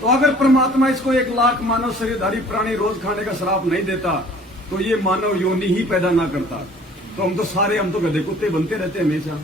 तो अगर परमात्मा इसको 1 लाख मानव शरीरधारी प्राणी रोज खाने का श्राप नहीं देता तो ये मानव योनि ही पैदा ना करता, तो हम तो गधे कुत्ते बनते रहते हमेशा।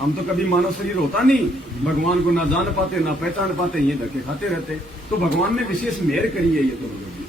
हम तो कभी मानव शरीर होता नहीं, भगवान को ना जान पाते ना पहचान पाते, ये धक्के खाते रहते। तो भगवान ने विशेष मेहर करी है ये तो भगत जी।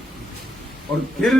और फिर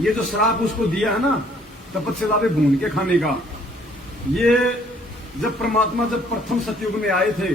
ये जो श्राप उसको दिया है ना तपस्या पे भून के खाने का, ये जब परमात्मा जब प्रथम सतयुग में आए थे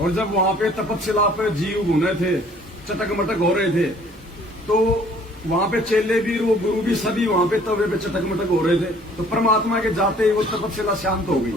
और जब वहां पे तपस्या पे जीव भूने थे, चटक मटक हो रहे थे, तो वहां पे चेले भी वो गुरु भी सभी वहां पे तवे पे चटक मटक हो रहे थे। तो परमात्मा के जाते ही वो तपस्या शांत हो गई,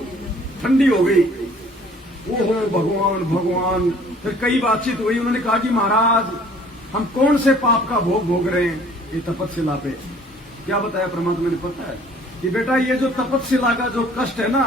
ठंडी हो गई। ओहो भगवान भगवान। फिर कई बातचीत हुई, उन्होंने कहा कि महाराज हम कौन से पाप का भोग भोग रहे हैं ये तपस्या पे। क्या बताया परमात्मा ने पता है कि बेटा ये जो तपस्या का जो कष्ट है ना,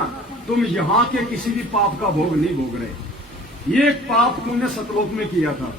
तुम यहाँ के किसी भी पाप का भोग नहीं भोग रहे। ये एक पाप तुमने सतलोक में किया था,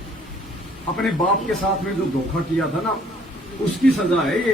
अपने बाप के साथ में जो धोखा किया था ना, उसकी सजा है ये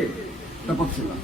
तपस्या।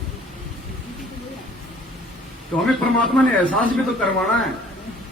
तो हमें परमात्मा ने एहसास भी तो करवाना है।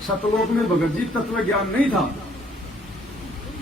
सतलोक में भगत जी तत्व ज्ञान नहीं था।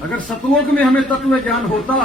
अगर सतलोक में हमें तत्व ज्ञान होता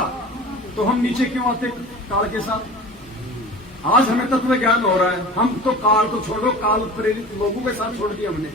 तो हम नीचे क्यों आते काल के साथ। आज हमें तत्व ज्ञान हो रहा है, हम तो काल तो छोड़ो, काल प्रेरित लोगों के साथ छोड़ दिया हमने,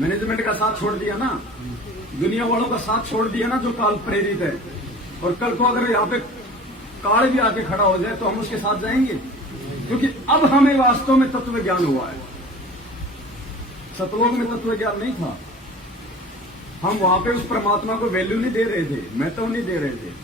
मैनेजमेंट का साथ छोड़ दिया ना, दुनिया वालों का साथ छोड़ दिया ना जो काल प्रेरित है। और कल को अगर यहाँ पे काल भी आके खड़ा हो जाए तो हम उसके साथ जाएंगे, क्योंकि अब हमें वास्तव में तत्व ज्ञान हुआ है। सतलोक में तत्व ज्ञान नहीं था, हम वहां पे उस परमात्मा को वैल्यू नहीं दे रहे थे, महत्व नहीं दे रहे थे।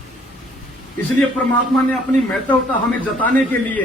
इसलिए परमात्मा ने अपनी महत्वता हमें जताने के लिए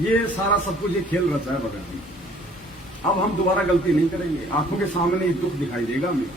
ये सारा सब कुछ ये खेल रचा है भगत जी। अब हम दोबारा गलती नहीं करेंगे, आंखों के सामने दुख दिखाई देगा हमें।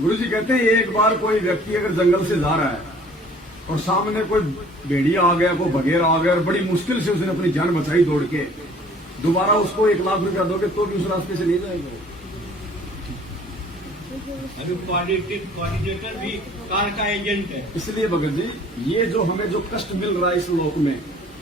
गुरु जी कहते हैं एक बार कोई व्यक्ति अगर जंगल से जा रहा है और सामने कोई भेड़िया आ गया, कोई बघेरा आ गया और बड़ी मुश्किल से उसने अपनी जान बचाई दौड़ के, दोबारा उसको 1 लाख रुपया दोगे तो भी उस रास्ते से नहीं जाएगा। अभी कोऑर्डिनेटर भी कार का एजेंट है। इसलिए भगत जी ये जो हमें जो कष्ट मिल रहा है इस लोक में,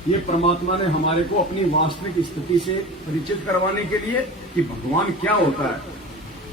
ये परमात्मा ने हमारे को अपनी वास्तविक स्थिति से परिचित करवाने के लिए कि भगवान क्या होता है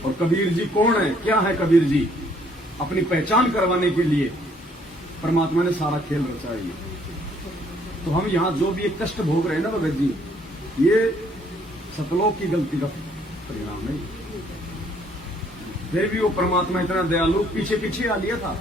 और कबीर जी कौन है, क्या है कबीर जी, अपनी पहचान करवाने के लिए परमात्मा ने सारा खेल रचा है। तो हम यहाँ जो भी एक कष्ट भोग रहे हैं ना भगत जी, ये सतलोक की गलती का परिणाम है। फिर भी वो परमात्मा इतना दयालु पीछे पीछे आ लिया था।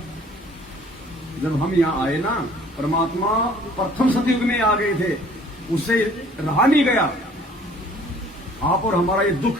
जब हम यहाँ आए ना, परमात्मा प्रथम सतयुग में आ गए थे, उससे रहा नहीं गया आप और हमारा ये दुख।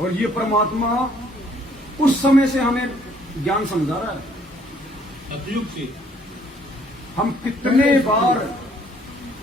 और ये परमात्मा उस समय से हमें ज्ञान समझा रहा है। सतयुग से हम कितने बार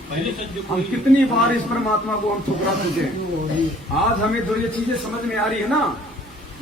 पहले सतयुग हम कितनी बार इस परमात्मा को हम ठुकरा चुके हैं। आज हमें जो ये चीजें समझ में आ रही है ना,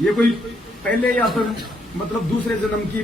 ये कोई पहले या फिर मतलब दूसरे जन्म की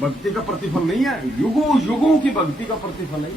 भक्ति का प्रतिफल नहीं है, युगों युगों की भक्ति का प्रतिफल है।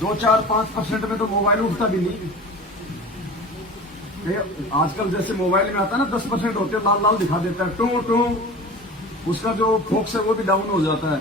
2-4-5% में तो मोबाइल उठता भी नहीं। आजकल जैसे मोबाइल में आता है ना 10% होते लाल लाल दिखा देता है, टू टू, उसका जो फोकस है वो भी डाउन हो जाता है।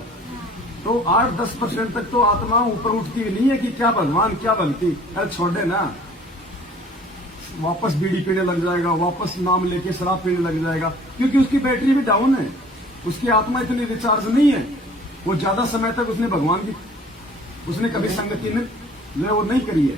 तो 8-10% तक तो आत्मा ऊपर उठती भी नहीं है कि क्या भगवान क्या भक्ति। अरे छोड़े ना, वापस बीड़ी पीने लग जाएगा, वापस नाम लेके शराब पीने लग जाएगा, क्योंकि उसकी बैटरी भी डाउन है, उसकी आत्मा इतनी रिचार्ज नहीं है। वो ज्यादा समय तक उसने भगवान की उसने कभी संगति में जो है वो नहीं करी है।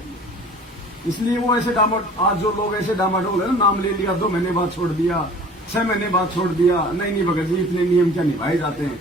इसलिए वो ऐसे आज जो लोग ऐसे डामाडोल है ना, नाम ले लिया 2 महीने बाद छोड़ दिया, 6 महीने बाद छोड़ दिया, नहीं भगत जी इतने नियम क्या निभाए जाते हैं।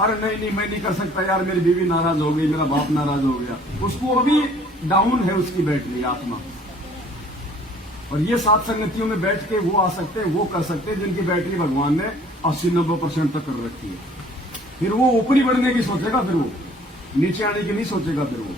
अरे नहीं मैं नहीं कर सकता यार, मेरी बीवी नाराज हो गई, मेरा बाप नाराज हो गया, उसको अभी डाउन है उसकी बैटरी आत्मा। और ये 7 संगतियों में बैठ के वो आ सकते हैं, वो कर सकते हैं जिनकी बैटरी भगवान ने 80-90% तक कर रखी है। फिर वो ऊपरी बढ़ने की सोचेगा, फिर वो नीचे आने की नहीं सोचेगा फिर वो।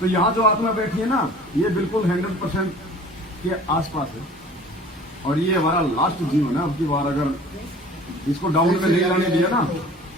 तो यहाँ जो आत्मा बैठी है ना, ये बिल्कुल 100% के आसपास है। और ये हमारा लास्ट जीवन है। अब की बार अगर इसको डाउन में नहीं लाने दिया ना,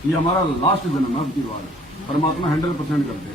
ये हमारा लास्ट जन्म है। अब की बार परमात्मा 100% कर दे।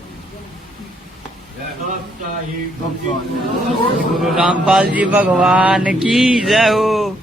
गुरु रामपाल जी भगवान की जय हो।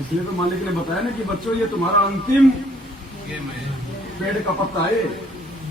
इसलिए तो मालिक ने बताया ना कि बच्चों ये तुम्हारा अंतिम पेड़ का पत्ता है,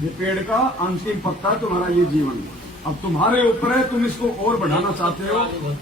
ये पेड़ का अंतिम पत्ता तुम्हारा ये जीवन। अब तुम्हारे ऊपर है, तुम इसको और बढ़ाना चाहते हो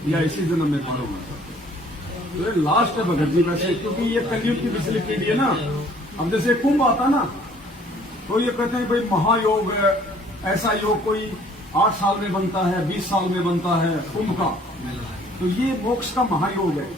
या इसी जन्म में पढ़ोना चाहते हो। तो ये लास्ट है भगत जी वैसे, क्योंकि ये कलयुग की पिछली पीढ़ी है ना। अब जैसे कुंभ आता ना, तो ये कहते हैं भाई महायोग है, ऐसा योग कोई 8 साल में बनता है, 20 साल में बनता है कुंभ का। तो ये मोक्ष का महायोग है,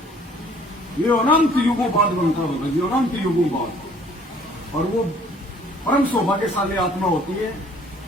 ये अनंत युगों बाद बनता होगा, ये अनंत युगों बाद। और वो परम सौभाग्यशाली आत्मा होती है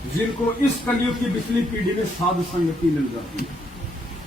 जिनको इस कलयुग की पिछली पीढ़ी में साध संगति मिल जाती है।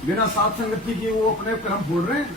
बिना साध संगति के वो अपने कर्म फोड़ रहे हैं,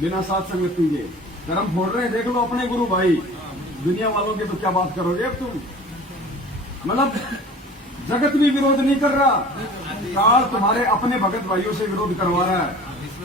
बिना साध संगति के कर्म फोड़ रहे हैं। देख लो अपने गुरु भाई, दुनिया वालों के तो क्या बात करोगे अब तुम। मतलब जगत भी विरोध नहीं कर रहा, काल तुम्हारे अपने भगत भाइयों से विरोध करवा रहा है,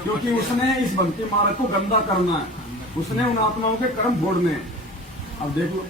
क्योंकि उसने इस भक्ति मार्ग को गंदा करना है, उसने उन आत्माओं के कर्म फोड़ने हैं। अब देख लो,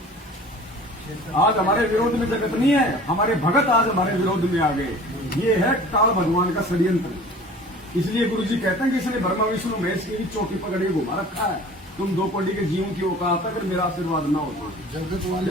आज हमारे विरोध में जगत नहीं है, हमारे भगत आज हमारे विरोध में आ गए। ये है काल भगवान का षड्यंत्र। इसलिए गुरु जी कहते हैं कि इसने ब्रह्मा विष्णु महेश की चौकी पकड़ी घुमा रखा है। तुम 2 कोटि के जीवों की औकात अगर मेरा आशीर्वाद ना हो तो।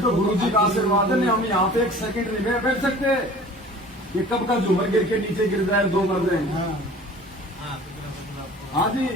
तो गुरु जी का आशीर्वाद है, हम यहाँ पे 1 सेकंड नहीं बैठ सकते। ये कब का झूमर गिर के नीचे गिर जाए, 2 मर जाए। हाँ जी,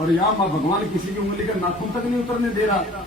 और यहाँ माँ भगवान किसी की उंगली का नाखून तक नहीं उतरने दे रहा,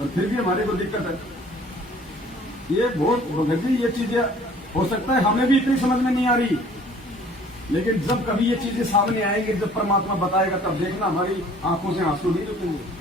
और फिर भी हमारे को दिक्कत है। ये बहुत गंदी ये चीजें, हो सकता है हमें भी इतनी समझ में नहीं आ रही, लेकिन जब कभी ये चीजें सामने आएंगी, जब परमात्मा बताएगा, तब देखना हमारी आंखों से आंसू नहीं रुकेंगे।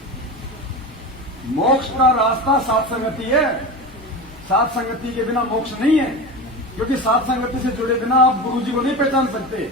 मोक्ष का रास्ता साध संगति है, साध संगति के बिना मोक्ष नहीं है, क्योंकि साध संगति से जुड़े बिना आप गुरु जी को नहीं पहचान सकते।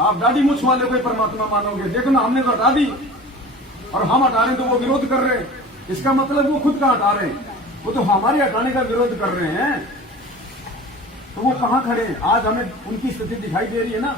आप दाढ़ी मूछ वाले को परमात्मा मानोगे, देखो ना हमने तो हटा दी, और हम हटा रहे हैं तो वो विरोध कर रहे हैं। इसका मतलब वो खुद का हटा रहे हैं, वो तो हमारे हटाने का विरोध कर रहे हैं। तो वो कहां खड़े हैं? आज हमें उनकी स्थिति दिखाई दे रही है ना।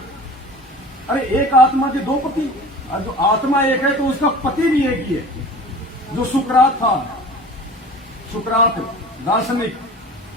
अरे एक आत्मा के 2 पति, और जो आत्मा एक है तो उसका पति भी एक ही है। जो सुकरात था, सुकरात दार्शनिक,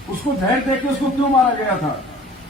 उसको जहर देके उसको क्यों मारा गया था?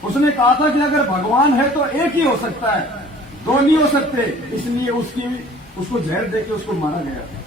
उसने कहा था कि अगर भगवान है तो एक ही हो सकता है, 2 नहीं हो सकते, इसलिए उसको जहर देके उसको मारा गया था।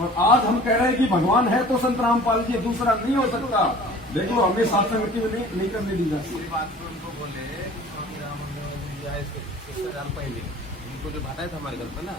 और आज हम कह रहे हैं कि भगवान है तो संत रामपाल जी, दूसरा नहीं हो सकता। देख लो, हमें साथ संगति में नहीं करने दी जाती। बात को उनको बोले, स्वामी रामानंद जी आए इसके 6 साल पहले, उनको जो बताया था हमारे घर पे ना,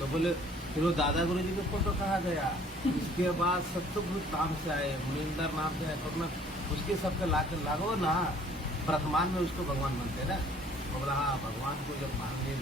तो बोले फिर वो दादा गुरु जी के फोटो कहा गया। उसके बाद सत्यव्रत नाम से आए, मुनिंदर नाम से आए, तो उसके सबके लागो ना, वर्तमान में उसको भगवान मानते ना। तो बोला हाँ, भगवान को जब मान लिए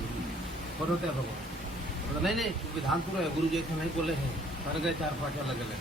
कौन होते हैं भगवान? बोला नहीं विधानपुर है, गुरु जी नहीं बोले हैं, कर गए 4-5 अलग अलग।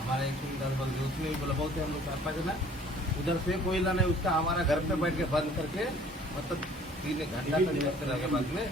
हमारे एक सुंदर बल उसमें भी बोला बहुत है, हम लोग 4-5 जना उधर से कोयला नहीं, उसका हमारा घर पे बैठ के बंद करके, मतलब 3 घंटा तक रह गए।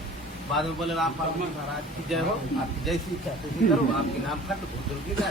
बाद में बोले राम पार्वती महाराज की जय हो, आपकी जैसी इच्छा तैसी करो, आपके नाम खट बुजुर्गी का।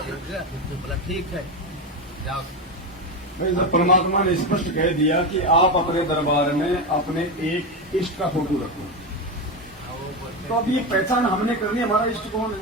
बोला ठीक है, जाओ। परमात्मा ने स्पष्ट कह दिया कि आप अपने दरबार में अपने एक इष्ट का फोटो रखो। तो अब ये पहचान हमने करनी, हमारा इष्ट कौन है?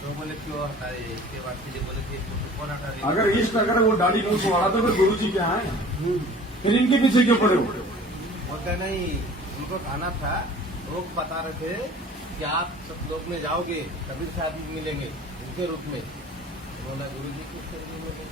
तो बोले क्यों हटा रहे? इसके बाद मुझे बोले कि कौन हटा रहे? अगर इष्ट, अगर वो दाढ़ी मूछ वाला तो फिर गुरु जी क्या है? फिर इनके पीछे क्यों पड़े हो? बोलते नहीं, उनको कहना था, वो बता रहे थे कि आप सब लोग में जाओगे, कबीर साहब मिलेंगे उनके रूप में। बोला गुरु जी किस तरह मिलेंगे?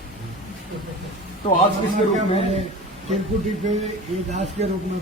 तो आज किसके रूप में? चिरकुटी पे ये दास के रूप में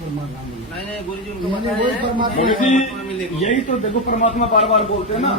परमात्मा मिले। नहीं गुरु जी उनको वही बताया परमात्मा गुरु है, जी यही तो देखो, परमात्मा बार बार बोलते हैं ना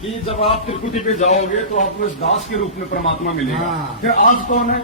कि जब आप त्रिकुटी पे जाओगे तो आपको इस दास के रूप में परमात्मा मिलेगा। हाँ। फिर आज कौन है?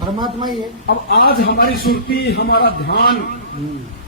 परमात्मा ही है। अब आज हमारी सुरती, हमारा ध्यान,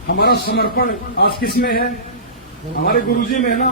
हमारा समर्पण आज किसमें है? हमारे गुरुजी में है ना।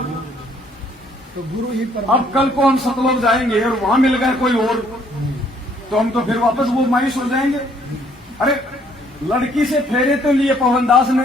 तो गुरु ही परमात्मा। अब कल को हम सतलोक जाएंगे और वहां मिल गए कोई और, तो हम तो फिर वापस वो मायूस हो जाएंगे। अरे लड़की से फेरे तो लिए पवनदास ने,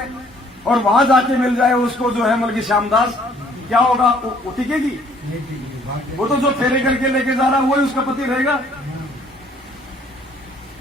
और वहां जाके मिल जाए उसको जो है मतलब श्यामदास, क्या होगा? वो टिकेगी? वो तो जो फेरे करके लेके जा रहा है वही उसका पति रहेगा।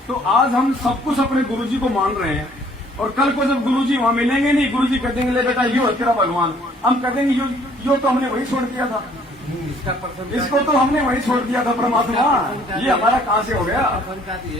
तो आज हम सब कुछ अपने गुरुजी को मान रहे हैं, और कल को जब गुरुजी वहां मिलेंगे नहीं, गुरुजी कह देंगे ले बेटा यो है तेरा भगवान, हम कह देंगे यो तो हमने वही छोड़ दिया था, इसको तो हमने वही छोड़ दिया था परमात्मा, ये हमारा कहां से हो गया?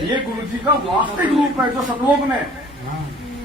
ये गुरुजी का वास्तविक रूप है जो सतलोक में,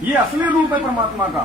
ये असली रूप है परमात्मा का।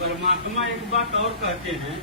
परमात्मा एक बात और कहते हैं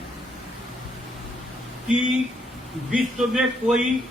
कि विश्व में कोई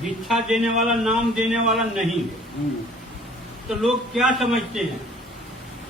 भिक्षा देने वाला, नाम देने वाला नहीं है। तो लोग क्या समझते हैं?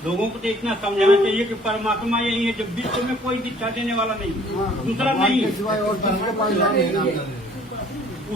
लोगों को तो इतना समझाना चाहिए कि परमात्मा यही है, जब विश्व में कोई भिक्षा देने वाला नहीं, दूसरा नहीं, और किसी के पास जाने नहीं।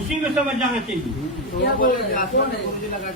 उसी में समझ जाना चाहिए। क्या बोल रहे हैं? कौन है?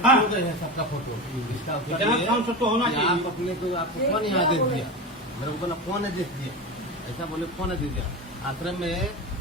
हाँ। छोड़ गए हैं सबका फोटो इसका इतना संसद तो होना आप चाहिए। अपने को आपको कौन यहाँ दे दिया? मेरे को बोला कौन है दे दिया, ऐसा बोले कौन है दे दिया? आश्रम में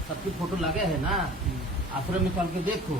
सबकी फोटो लगे है ना, आश्रम में चल के देखो।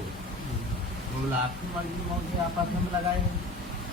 बोला आपकी मर्जी मौजी आप आश्रम में लगाए हैं,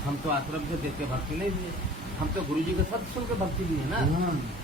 हम तो आश्रम से देख के भक्ति नहीं दिए, हम तो गुरु जी के सब सुन के भक्ति दिए ना।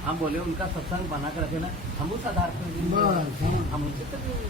हम बोले उनका सत्संग बना कर रखे ना, हम उस आधार पर हम उनसे करेंगे।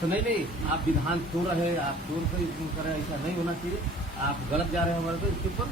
तो नहीं आप विधान तोड़ रहे, आप तोड़ कर करें, ऐसा नहीं होना चाहिए। आप गलत जा रहे हैं हमारे को इसके ऊपर।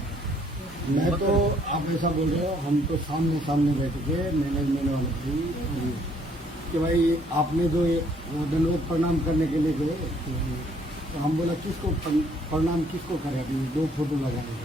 मैं तो आप ऐसा बोल रहे हो, हम तो सामने बैठ के मैनेजमेंट वाले थी कि भाई आपने जो वो दंडवत प्रणाम करने के लिए गए, तो हम बोला किसको प्रणाम किसको करें? अभी 2 फोटो लगाए,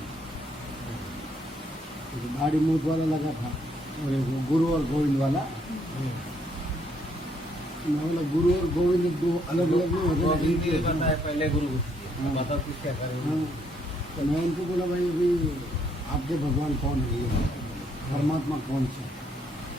दाढ़ी मूछ वाला लगा था और एक वो गुरु और गोविंद वाला। मैं बोला गुरु और गोविंद 2 अलग अलग नहीं होते ना? बताया पहले गुरु बताओ किस क्या हाँ, करें। तो मैं उनको बोला भाई अभी आपके भगवान कौन है? ये परमात्मा कौन सा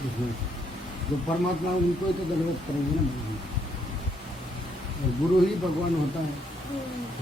इसमें? जो परमात्मा है उनको ही तो दंडवत करेंगे ना भगवान, और गुरु ही भगवान होता है।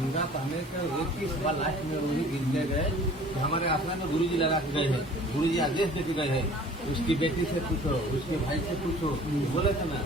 उनका पहले का एक ही सवाल लास्ट में वही गिर गए कि हमारे आश्रम में गुरु जी लगा के गए हैं, गुरु जी आदेश दे के गए हैं, उसकी बेटी से पूछो, उसके भाई से पूछो। बोले थे ना,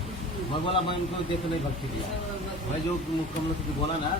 मैं बोला मैं उनको देख नहीं भक्ति दिया, मैं जो कमल से बोला ना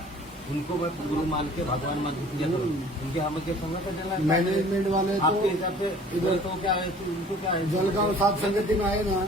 उनको मैं गुरु मान के भगवान मान के दिया, उनके हमें के संग से देना। मैनेजमेंट वाले आपके तो हिसाब से इधर तो क्या है, उनको क्या है, जलगांव सात संगति में आए ना,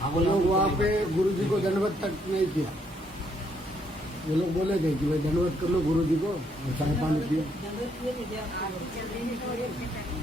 हाँ वो लोग वहाँ पे गुरु जी को दंडवत तक नहीं किया। वो लोग बोले थे कि भाई दंडवत कर लो गुरु जी को, और चाय पानी पिया।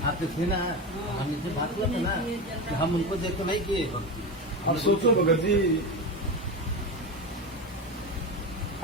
आपके थे ना, हम इनसे बात हुआ था ना कि हम उनको देख के नहीं किए भक्ति। अब सोचो भगत जी,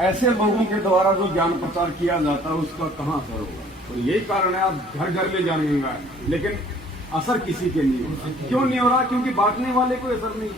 ऐसे लोगों के द्वारा जो ज्ञान प्रचार किया जाता है उसका कहाँ असर होगा? तो यही कारण है आप घर घर ले जानेंगे, लेकिन असर किसी के नहीं हो रहा। क्यों नहीं हो रहा? क्योंकि बांटने वाले को असर नहीं।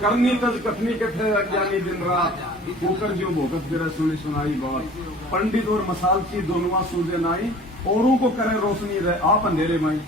करनी तज कथनी के थे अज्ञानी दिन रात, होकर जो भोगत गिरा सुनी सुनाई बात। पंडित और मसाल की दोनों सूर्य नाई, औरों को करे रोशनी रहे आप अंधेरे में।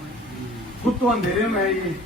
खुद तो अंधेरे में है ये,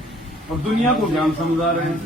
और दुनिया को ज्ञान समझा रहे हैं।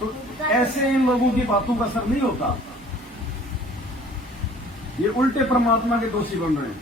तो ऐसे इन लोगों की बातों का असर नहीं होता, ये उल्टे परमात्मा के दोषी बन रहे हैं।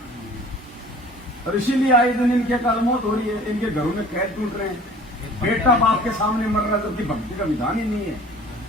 और इसीलिए आए दिन इनके काल मौत हो रही है, इनके घरों में कैद टूट रहे हैं। बेटा बाप के सामने मर रहा है, जबकि भक्ति का विधान ही नहीं है।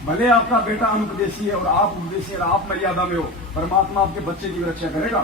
भले आपका बेटा अनुपदेशी है और आप उपदेशी है, आप मर्यादा में हो, परमात्मा आपके बच्चे की रक्षा करेगा,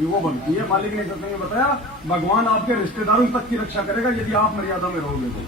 ये वो भक्ति है। मालिक ने सत्संग में बताया, भगवान आपके रिश्तेदारों तक की रक्षा करेगा यदि आप मर्यादा में रहोगे तो।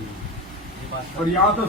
और यहाँ तो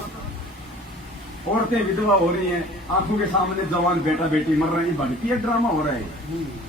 औरतें विधवा हो रही हैं, आंखों के सामने जवान बेटा बेटी मर रहे हैं, भक्ति एक ड्रामा हो रहा है।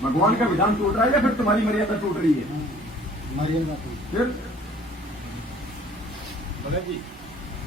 भगवान का विधान टूट रहा है या फिर तुम्हारी मर्यादा टूट रही है? मर्यादा फिर भगत जी,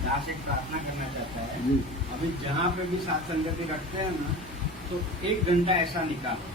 दास एक प्रार्थना करना चाहता है। जी। अभी जहाँ पे भी साथ संगति रखते हैं ना, तो 1 घंटा ऐसा निकालो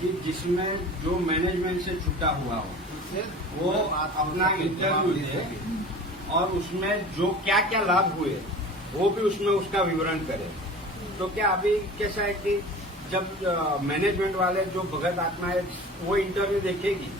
कि जिसमें जो मैनेजमेंट से छुटा हुआ हो वो अपना इंटरव्यू दे, और उसमें जो क्या क्या लाभ हुए वो भी उसमें उसका विवरण करे। तो क्या अभी कैसा है कि जब मैनेजमेंट वाले जो भगत आत्मा है वो इंटरव्यू देखेगी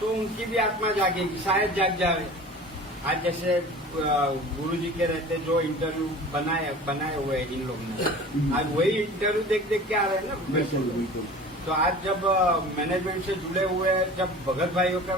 तो उनकी भी आत्मा जागेगी, शायद जाग जाए। आज जैसे गुरु जी के रहते जो इंटरव्यू बनाए हुए हैं इन लोगों ने, आज वही इंटरव्यू देख देख के आ रहे हैं ना। बिल्कुल। तो आज जब मैनेजमेंट से जुड़े हुए जब भगत भाइयों का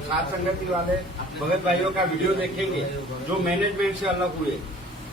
साथ संगति वाले भगत भाइयों का वीडियो देखेंगे जो मैनेजमेंट से अलग हुए,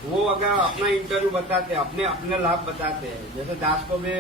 वो अगर अपना इंटरव्यू बताते हैं, अपने अपने लाभ बताते हैं। जैसे दास को भी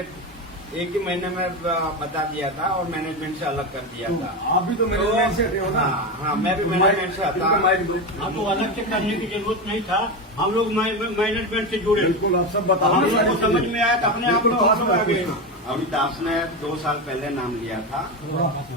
1 ही महीने में बता दिया था और मैनेजमेंट से अलग कर दिया था। आप भी तो मैनेजमेंट से थे हो ना? हाँ, मैं भी मैनेजमेंट से था। आपको अलग से करने की जरूरत नहीं था, हम लोग मैनेजमेंट से जुड़े। बिल्कुल, आप सब बताओ। हम लोग को समझ में आया तो अपने आप को हम लोग आ गए। अभी दास ने 2 साल पहले नाम लिया था,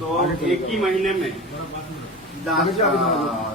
तो 1 ही महीने में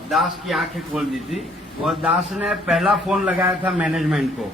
दास की आंखें खोल दी थी। और दास ने पहला फोन लगाया था मैनेजमेंट को,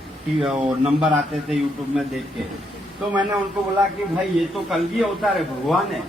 और नंबर आते थे यूट्यूब में देख के। तो मैंने उनको बोला कि भाई ये तो कल भी अवतार है, भगवान है।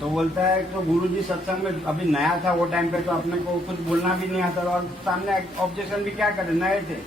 तो बोलता है तो गुरुजी सत्संग में अभी नया था वो टाइम पे, तो अपने को कुछ बोलना भी नहीं आता और सामने ऑब्जेक्शन भी क्या करे, नए थे।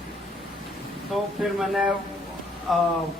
तो फिर मैंने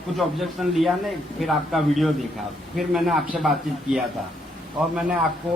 कुछ ऑब्जेक्शन लिया नहीं, फिर आपका वीडियो देखा, फिर मैंने आपसे बातचीत किया था और मैंने आपको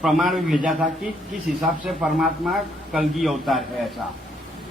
प्रमाण भी भेजा था कि किस हिसाब से परमात्मा कलगी अवतार है ऐसा।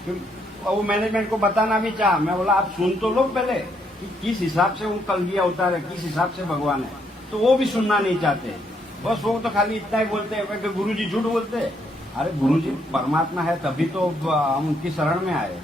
फिर वो मैनेजमेंट को बताना भी चाहा, मैं बोला आप सुन तो लो पहले, कि किस हिसाब से वो कलगी अवतार है, किस हिसाब से भगवान है, तो वो भी सुनना नहीं चाहते। बस वो तो खाली इतना ही बोलते हैं कि गुरुजी झूठ बोलते हैं। अरे गुरुजी परमात्मा है तभी तो हम उनकी शरण में आए।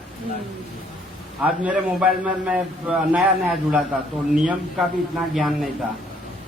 आज मेरे मोबाइल में मैं नया जुड़ा था तो नियम का भी इतना ज्ञान नहीं था,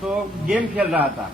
तो गेम खेल रहा था।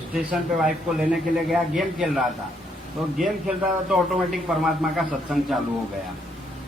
स्टेशन पे वाइफ को लेने के लिए गया, गेम खेल रहा था, तो गेम खेल रहा था तो ऑटोमेटिक परमात्मा का सत्संग चालू हो गया।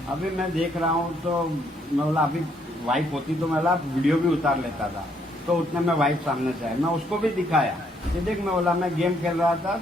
अभी मैं देख रहा हूँ तो मैं बोला अभी वाइफ होती तो मैं वीडियो भी उतार लेता था। तो उतने में वाइफ सामने से आई, मैं उसको भी दिखाया कि देख, मैं बोला मैं गेम खेल रहा था,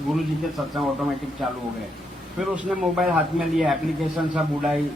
गुरुजी के सत्संग ऑटोमेटिक चालू हो गए। फिर उसने मोबाइल हाथ में लिया, एप्लीकेशन सब उड़ाई,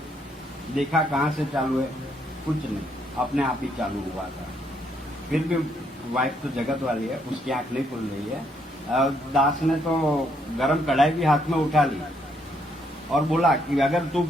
देखा कहाँ से चालू है, कुछ नहीं, अपने आप ही चालू हुआ था। फिर भी वाइफ तो जगत वाली है, उसकी आंख नहीं खुल रही है। दास ने तो गरम कढ़ाई भी हाथ में उठा ली और बोला कि अगर तू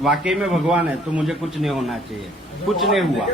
वाकई में भगवान है तो मुझे कुछ नहीं होना चाहिए। कुछ नहीं हुआ।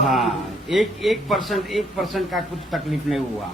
हाँ, 1% का कुछ तकलीफ नहीं हुआ।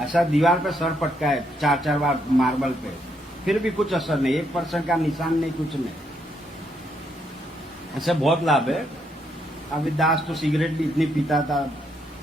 ऐसा दीवार पे सर पटका है 4 बार मार्बल पे, फिर भी कुछ असर नहीं, 1% का निशान नहीं, कुछ नहीं। ऐसे बहुत लाभ है। अभी दास तो सिगरेट भी इतनी पीता था,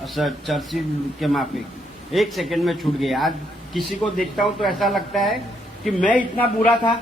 चर्ची के माफिक, 1 सेकंड में छूट गया। आज किसी को देखता हूँ तो ऐसा लगता है कि मैं इतना बुरा था,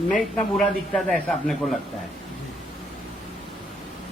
मैं इतना बुरा दिखता था, ऐसा अपने को लगता है।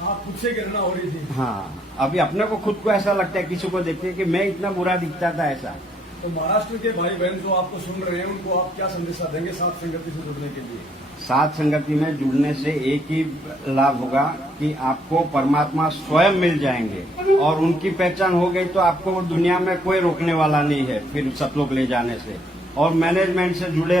आप खुद से घृणा हो रही थी। हाँ, अभी अपने को खुद को ऐसा लगता है किसी को देखते कि मैं इतना बुरा दिखता था, ऐसा। तो महाराष्ट्र के भाई बहन जो आपको सुन रहे हैं उनको आप क्या संदेशा देंगे साथ संगति से जुड़ने के लिए? साथ संगति में जुड़ने से एक ही लाभ होगा कि आपको परमात्मा स्वयं मिल जाएंगे, और उनकी पहचान हो गई तो आपको दुनिया में कोई रोकने वाला नहीं है फिर सतलोक ले जाने से। और मैनेजमेंट से जुड़े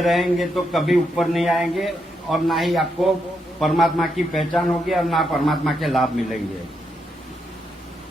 रहेंगे तो कभी ऊपर नहीं आएंगे, और ना ही आपको परमात्मा की पहचान होगी और ना परमात्मा के लाभ मिलेंगे।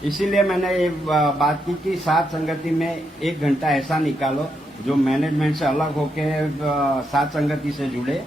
इसीलिए मैंने ये बात की कि साथ संगति में 1 घंटा ऐसा निकालो जो मैनेजमेंट से अलग होके साथ संगति से जुड़े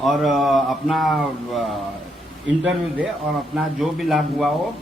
और अपना इंटरव्यू दे और अपना जो भी लाभ हुआ हो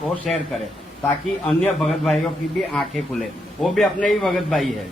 वो शेयर करे, ताकि अन्य भगत भाइयों की भी आंखें खुले। वो भी अपने ही भगत भाई है।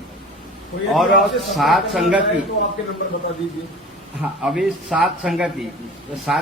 और साथ संगति, तो आपके नंबर बता दीजिए। हाँ, अभी साथ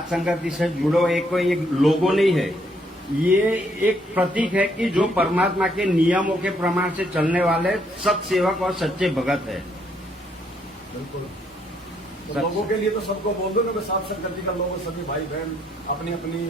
संगति से जुड़ो, एक कोई एक लोगो नहीं है, ये एक प्रतीक है कि जो परमात्मा के नियमों के प्रमाण से चलने वाले सत्सेवक और सच्चे भगत है। बिल्कुल। तो लोगों के लिए तो सबको बोल दो ना कि साथ संगति का लोग सभी भाई बहन अपनी अपनी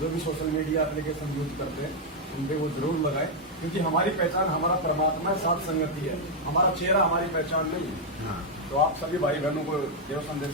जो भी सोशल मीडिया एप्लीकेशन यूज करते हैं उन पे वो जरूर लगाए, क्योंकि हमारी पहचान हमारा परमात्मा है, साथ संगति है, हमारा चेहरा हमारी पहचान नहीं है। हाँ। तो आप सभी भाई बहनों को देव संदेश।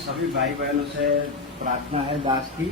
सभी भाई बहनों से प्रार्थना है दास की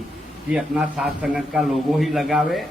कि अपना साथ संगत का लोगो ही लगावे,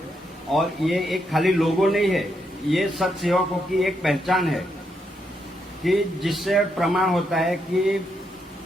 और ये एक खाली लोगो नहीं है, ये सत सेवकों की एक पहचान है कि जिससे प्रमाण होता है कि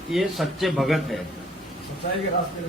ये सच्चे भगत है,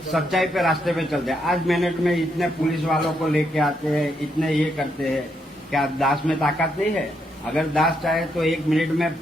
सच्चाई पे रास्ते पे चलते हैं। आज मिनट में इतने पुलिस वालों को लेके आते हैं, इतने ये करते हैं, क्या दास में ताकत नहीं है? अगर दास चाहे तो 1 मिनट में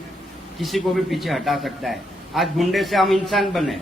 किसी को भी पीछे हटा सकता है। आज गुंडे से हम इंसान बने,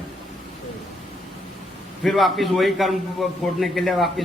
फिर वापस वही कर्म फोड़ने के लिए वापस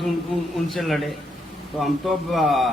उनसे लड़े, तो हम तो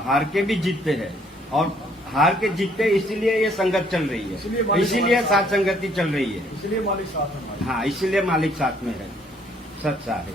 हार के भी जीतते हैं, और हार के जीतते इसीलिए ये संगत चल रही है, इसीलिए साथ संगति चल रही है, इसलिए मालिक साथ है। हाँ, इसीलिए मालिक साथ में है, सच है।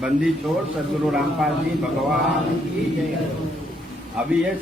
बंदी छोड़ सदगुरु रामपाल जी भगवान की जय। अभी ये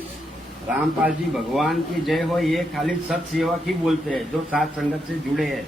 रामपाल जी भगवान की जय हो, ये खाली सत सेवक ही बोलते हैं जो साथ संगत से जुड़े हैं।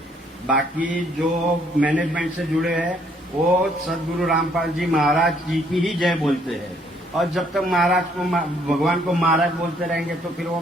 बाकी जो मैनेजमेंट से जुड़े हैं वो सदगुरु रामपाल जी महाराज जी की ही जय बोलते हैं। और जब तक महाराज को भगवान को महाराज बोलते रहेंगे तो फिर वो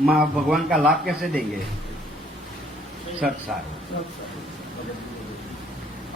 भगवान का लाभ कैसे देंगे? सच सारे।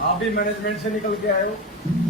आप भी मैनेजमेंट से निकल के आए हो?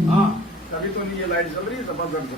हाँ, तभी तो नहीं ये लाइट जल रही है जबरदस्त।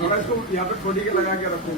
थोड़ा इसको यहाँ पे खोली के लगा के रखो।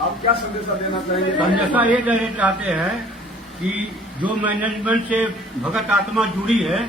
आप क्या संदेशा देना चाहेंगे? संदेशा ये देना चाहते हैं कि जो मैनेजमेंट से भगत आत्मा जुड़ी है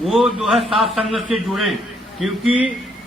वो जो है साथ संगत से जुड़े, क्योंकि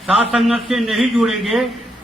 साथ संगत से नहीं जुड़ेंगे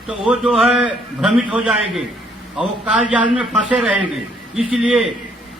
तो वो जो है भ्रमित हो जाएंगे और वो काल जाल में फंसे रहेंगे। इसलिए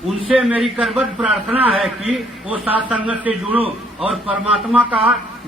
उनसे मेरी करबद्ध प्रार्थना है कि वो साथ संगत से जुड़ो और परमात्मा का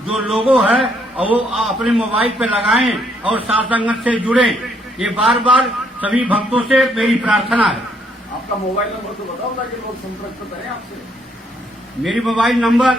जो लोगो है वो अपने मोबाइल पे लगाएं और साथ संगत से जुड़े। ये बार बार सभी भक्तों से मेरी प्रार्थना है। आपका मोबाइल नंबर तो बताओ ताकि लोग संपर्क करें आपसे। मेरी मोबाइल नंबर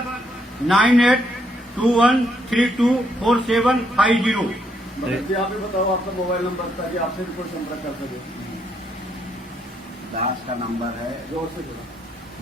9821324750। भगत जी आप ही बताओ आपका मोबाइल नंबर ताकि आपसे भी कोई संपर्क कर सके। दास का नंबर है, जोर से बोलो।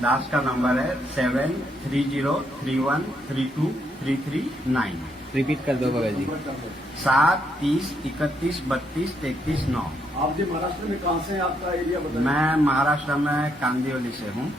दास का नंबर है 7303132339। रिपीट कर दो भगत जी। संपर्क कर दो। 7 30 31 32 33 9। आप जी महाराष्ट्र में कहाँ से हैं? आपका एरिया बताइए। मैं महाराष्ट्र में कांदिवली से हूँ।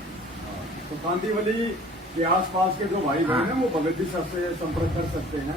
तो कांदीवली के आसपास के जो भाई बहन हैं वो भगत जी सर से संपर्क कर सकते हैं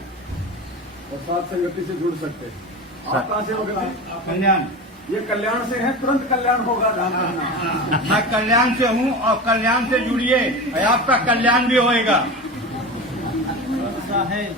और साथ संगति से जुड़ सकते हैं। आप कहाँ से भगत जी? कल्याण। ये कल्याण से हैं, तुरंत कल्याण होगा ध्यान रखना। मैं कल्याण से हूँ और कल्याण से जुड़िए और आपका कल्याण भी होएगा।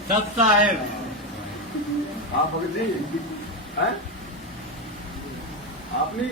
सत साहेब। आप भगत जी हैं? आप नहीं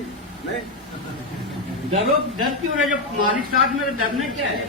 डरो, डर क्यों रहे? जब मालिक साथ में डरने क्या है?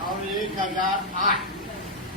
और 1008।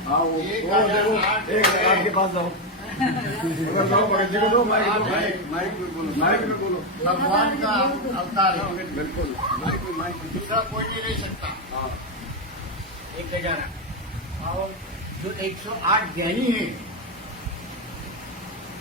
हाँ वो एक देखो, हजार एक आपके पास जाओ उधर जाओ, भगत जी को दो माइक दो, माइक में बोलो। भगवान का अवतार है, बिल्कुल दूसरा कोई नहीं रह सकता। हाँ 1000। और जो 108 ज्ञानी है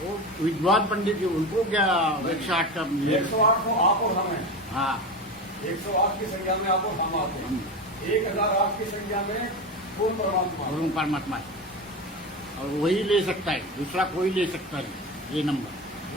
वो विद्वान पंडित जी, उनको क्या 108 का मिले? 108 तो आप और हम हैं। हाँ 108 की संख्या में आप और हम आते हैं। 1008 की संख्या में कौन परमात्मा? और परमात्मा है। और वही ले सकता है, दूसरा कोई ले सकता नहीं ये नंबर।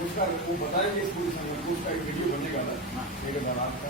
उसका वो बताएंगे इस पूरी संगत को, उसका एक वीडियो बनेगा ना हाँ। 1008 का।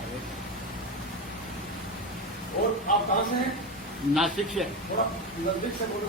और आप कहाँ से हैं? नासिक से। थोड़ा नजदीक से बोलो।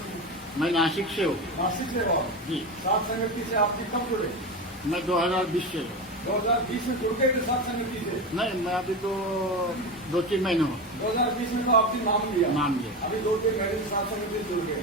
मैं नासिक से हूँ नासिक से हो आप? जी। सात संगति से आपकी कब जुड़े? मैं 2020 से हूँ। 2020 में जुड़ गए थे सात संगति से? नहीं, मैं अभी तो 2-3 महीने हूँ 2020 में तो आपने नाम लिया। नाम लिया। अभी 2-3 महीने से सात संगति से जुड़ गए।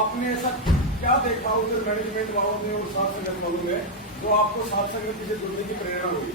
आपने ऐसा क्या देखा उधर मैनेजमेंट वालों ने और सात संगत वालों ने जो आपको सात संगति से जुड़ने की प्रेरणा हुई?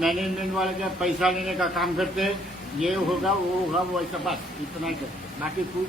मैनेजमेंट वाले क्या पैसा लेने का काम करते हैं, ये होगा वो होगा वो ऐसा, बस इतना ही करते, बाकी कुछ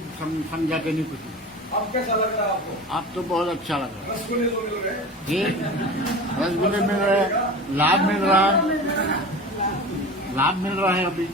समझाते नहीं कुछ। अब कैसा लग रहा है आपको? अब तो बहुत अच्छा लग रहा रसगुल्ले तो मिल रहे हैं? है। ये रसगुल्ले मिल रहे हैं, लाभ मिल रहा है, लाभ मिल रहा है। अभी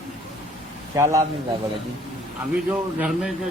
क्या लाभ मिल रहा है भगत जी? अभी जो घर में जो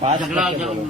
पास झगड़ा करके बोलो।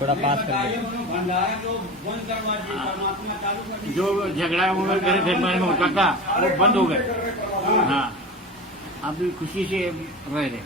थोड़ा पास करके। भंडारा जो बंद करवा दिए, परमात्मा चालू कर दिए। जो झगड़ा वगैरह घर घर में होता था वो बंद हो गए। हाँ अभी खुशी से रह रहे।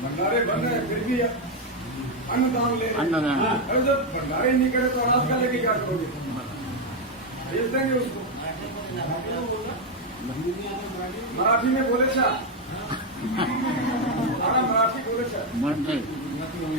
भंडारे बन रहे हैं, फिर भी अन्नदान ले रहे हैं। अन्नदान। अरे जब भंडारे नहीं करे तो अनाज का लेके क्या करोगे? भेज देंगे उसको। मराठी में बोले छा मराठी बोले छा म्हणते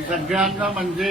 सगळ्यांना म्हणजे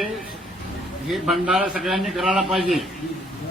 हे भंडारा सगळ्यांनी करायला पाहिजे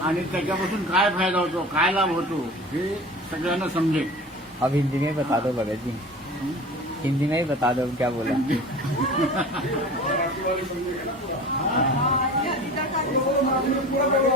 आणि त्याच्यापासून काय फायदा होतो, काय लाभ होतो हे सगळ्यांना समजेल। अब हिंदी में बता दो भगत जी, हिंदी में ही बता दो क्या बोला। मराठी वाले समझेगा ना पूरा। मराठी में पूरा बोलो।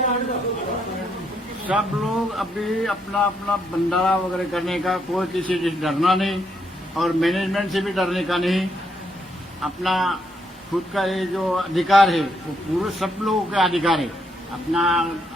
सब लोग अभी अपना अपना भंडारा वगैरह करने का कोई किसी से डरना नहीं और मैनेजमेंट से भी डरने का नहीं। अपना खुद का ये जो अधिकार है वो पूरे सब लोगों का अधिकार है। अपना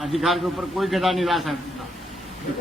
अधिकार के ऊपर कोई गदा नहीं ला सकता। जब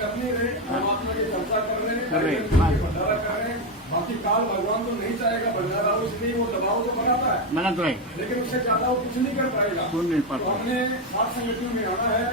करने रहे परमात्मा की चर्चा कर रहे हैं, कर रहे हैं। भंडारा कर रहे हैं। बाकी काल भगवान तो नहीं चाहेगा भंडारा, उसलिए वो दबाव तो बनाता है, मना तो है, लेकिन उससे ज्यादा वो कुछ नहीं कर पाएगा। सुन नहीं तो पाता। हमने सात संगठनों में आना है।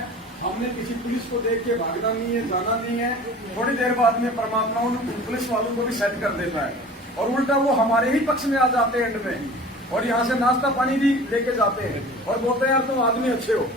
हमने किसी पुलिस को देख के भागना नहीं है, जाना नहीं है। थोड़ी देर बाद में परमात्मा उन पुलिस वालों को भी सेट कर देता है और उल्टा वो हमारे ही पक्ष में आ जाते हैं एंड में, और यहाँ से नाश्ता पानी भी लेके जाते हैं और बोलते हैं यार तुम आदमी अच्छे हो।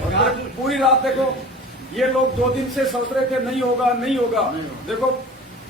और पूरी रात देखो ये लोग 2 दिन से सोच रहे थे नहीं होगा नहीं होगा। देखो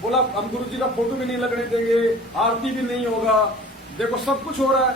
बोला हम गुरु जी का फोटो भी नहीं लगने देंगे, आरती भी नहीं होगा। देखो सब कुछ हो रहा है।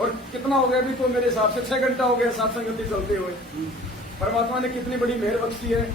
और कितना हो गया अभी तो मेरे हिसाब से 6 घंटा हो गया सात संगति चलते हुए। परमात्मा ने कितनी बड़ी मेहर बख्शी है।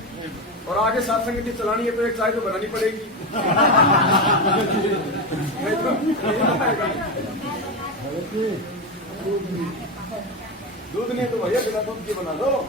और आगे सात संगति चलानी है तो एक चाय तो बनानी पड़ेगी। नहीं तो दूध नहीं तो भैया बिना दूध की बना दो।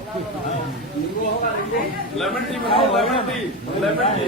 लेमन टी बनाओ, लेमन टी, लेमन टी।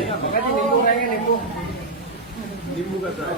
नींबू खाएंगे, नींबू, नींबू का चाय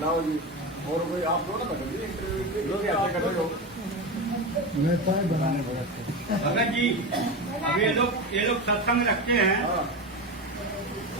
लाओ जी। और कोई आप लोग ना इंटरव्यू कर रहे हो। मैं चाय बनाने वाला भगत जी अब ये लोग सत्संग रखते हैं।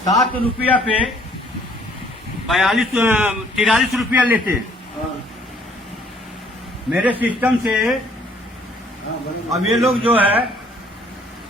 7 रुपया पे 43 रुपया लेते हैं। मेरे सिस्टम से अब ये लोग जो है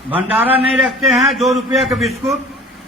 भंडारा नहीं रखते हैं, 2 रुपया का बिस्कुट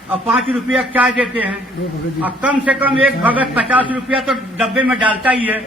और 5 रुपया चाय देते हैं। और कम से कम एक भगत 50 रुपया तो डब्बे में डालता ही है,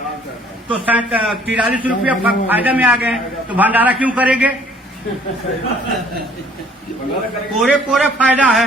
तो 43 रुपया फायदा में आ गए, तो भंडारा क्यों करेंगे? पूरे फायदा है।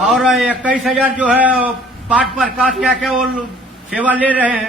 और 21,000 जो है पाठ प्रकाश क्या क्या वो सेवा ले रहे हैं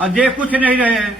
और दे कुछ नहीं रहे हैं।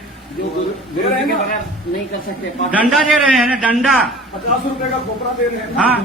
नहीं कर सकते, डंडा दे रहे हैं ना, डंडा 50 रुपए का खोपरा दे रहे हैं। हाँ,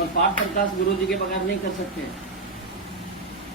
और पाठ प्रकाश गुरु जी के बगैर नहीं कर सकते।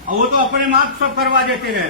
और वो तो अपने मार्ग सब करवा देते रहे।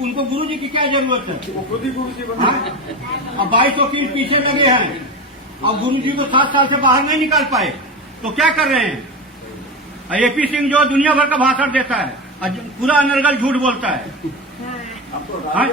उनको गुरु जी की क्या जरूरत है? वो खुद ही गुरु जी बने। हाँ? और 22 वकील पीछे लगे हैं और गुरु जी को 7 साल से बाहर नहीं निकाल पाए, तो क्या कर रहे हैं? AP सिंह जो दुनिया भर का भाषण देता है और पूरा अनर्गल झूठ बोलता है। हाँ?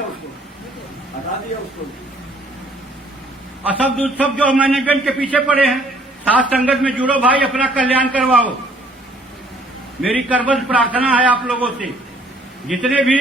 हटा दिया उसको। और सब जो मैनेजमेंट के पीछे पड़े हैं। साथ संगत में जुड़ो भाई, अपना कल्याण करवाओ। मेरी करबद्ध प्रार्थना है आप लोगों से, जितने भी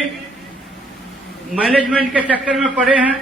मैनेजमेंट के चक्कर में पड़े हैं,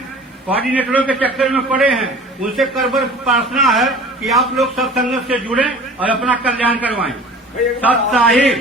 कोऑर्डिनेटरों के चक्कर में पड़े हैं, उनसे करबद्ध प्रार्थना है कि आप लोग सब संगत से जुड़े और अपना कल्याण करवाएं। सब साहिब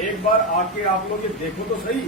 एक बार आके आप लोग ये देखो तो सही,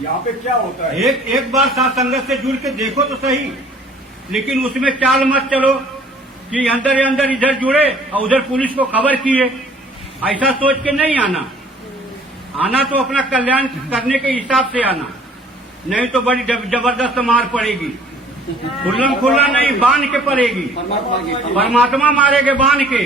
यहाँ पे क्या होता है। एक बार साथ संगत से जुड़ के देखो तो सही, लेकिन उसमें चाल मत चलो कि अंदर इधर जुड़े और उधर पुलिस को खबर किए। ऐसा सोच के नहीं आना तो अपना कल्याण करने के हिसाब से आना, नहीं तो बड़ी जबरदस्त मार पड़ेगी। खुल्ला नहीं, बांध के पड़ेगी। परमात्मा मारेगे बांध के।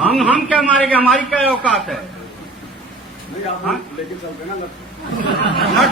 हम क्या मारेंगे? हमारी क्या औकात है? लेके चलते ना लट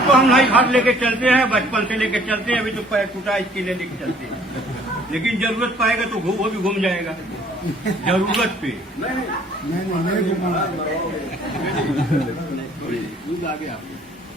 तो हम नहीं घर लेके चलते हैं, बचपन से लेके चलते हैं। अभी तो पैर टूटा इसके लिए लेके चलते हैं, लेकिन जरूरत पाएगा तो वो भी घूम जाएगा जरूरत पे। नहीं दूध आ गया,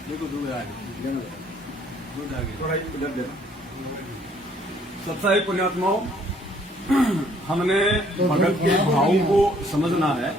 देखो दूध आ गया, दूध आ गया, थोड़ा इधर देना। सत्साई पुण्यात्माओं, हमने भगत के भावों को समझना है।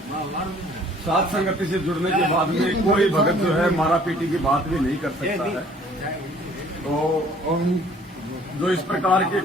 साथ संगति से जुड़ने के बाद में कोई भगत जो है मारा पीटी की बात भी नहीं कर सकता है। तो जो इस प्रकार के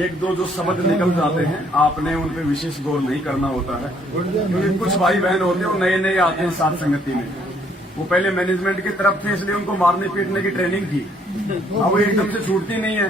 1-2 जो शब्द निकल जाते हैं, आपने उन पे विशेष गौर नहीं करना होता है, क्योंकि कुछ भाई बहन होते हैं वो नए आते हैं साथ संगति में। वो पहले मैनेजमेंट की तरफ थे, इसलिए उनको मारने पीटने की ट्रेनिंग थी। अब वो एकदम से छूटती नहीं है,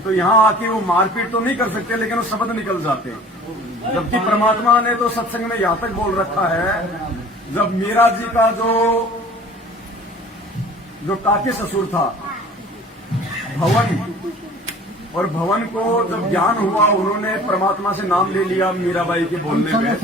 तो यहाँ आके वो मारपीट तो नहीं कर सकते, लेकिन वो शब्द निकल जाते हैं। जबकि परमात्मा ने तो सत्संग में यहाँ तक बोल रखा है, जब मीरा जी का जो काके ससुर था भवन, और भवन को जब ज्ञान हुआ, उन्होंने परमात्मा से नाम ले लिया मीराबाई के बोलने में,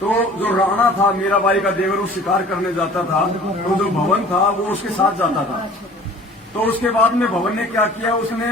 तो जो राणा था मीराबाई का देवर, वो शिकार करने जाता था, तो जो भवन था वो उसके साथ जाता था। तो उसके बाद में भवन ने क्या किया, उसने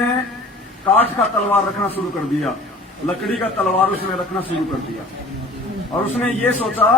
काठ का तलवार रखना शुरू कर दिया, लकड़ी का तलवार उसने रखना शुरू कर दिया, और उसने ये सोचा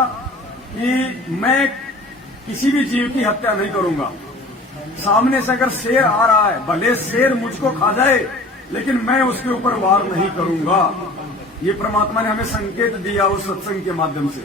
कि मैं किसी भी जीव की हत्या नहीं करूंगा। सामने से अगर शेर आ रहा है, भले शेर मुझको खा जाए, लेकिन मैं उसके ऊपर वार नहीं करूंगा। ये परमात्मा ने हमें संकेत दिया उस सत्संग के माध्यम से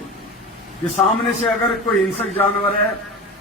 कि सामने से अगर कोई हिंसक जानवर है,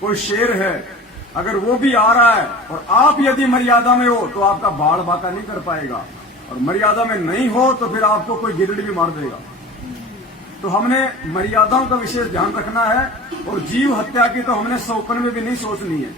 कोई शेर है, अगर वो भी आ रहा है और आप यदि मर्यादा में हो तो आपका बाढ़ बाका नहीं कर पाएगा, और मर्यादा में नहीं हो तो फिर आपको कोई गिरडी भी मार देगा। तो हमने मर्यादाओं का विशेष ध्यान रखना है, और जीव हत्या की तो हमने सौपन में भी नहीं सोचनी है।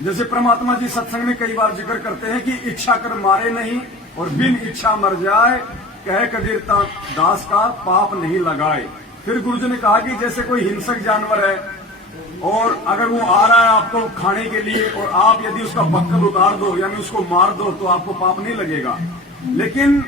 जैसे परमात्मा जी सत्संग में कई बार जिक्र करते हैं कि इच्छा कर मारे नहीं और बिन इच्छा मर जाए, कहे कबीर दास का पाप नहीं लगाए। फिर गुरुजी ने कहा कि जैसे कोई हिंसक जानवर है और अगर वो आ रहा है आपको खाने के लिए, और आप यदि उसका बक्कल उतार दो यानी उसको मार दो, तो आपको पाप नहीं लगेगा। लेकिन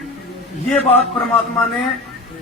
ये बात परमात्मा ने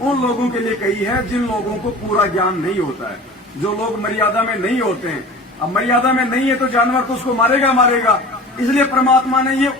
उन लोगों के लिए कही है जिन लोगों को पूरा ज्ञान नहीं होता है, जो लोग मर्यादा में नहीं होते हैं। अब मर्यादा में नहीं है तो जानवर तो उसको मारेगा। इसलिए परमात्मा ने ये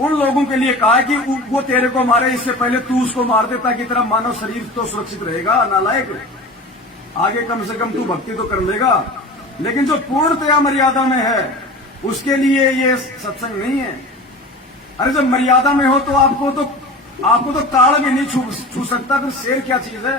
उन लोगों के लिए कहा है कि वो तेरे को मारे, इससे पहले तू उसको मार दे, ताकि तेरा मानव शरीर तो सुरक्षित रहेगा। नालायक, आगे कम से कम तू भक्ति तो कर लेगा। लेकिन जो पूर्णतया मर्यादा में है उसके लिए ये सत्संग नहीं है। अरे जब मर्यादा में हो तो आपको तो ताड़ भी नहीं छू सकता, फिर शेर क्या चीज है।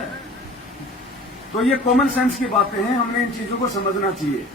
तो ये कॉमन सेंस की बातें हैं, हमने इन चीजों को समझना चाहिए।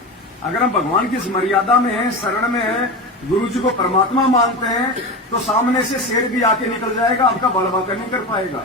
अगर हम भगवान की इस मर्यादा में हैं, शरण में हैं, गुरु जी को परमात्मा मानते हैं, तो सामने से शेर भी आके निकल जाएगा, आपका बड़बाका नहीं कर पाएगा।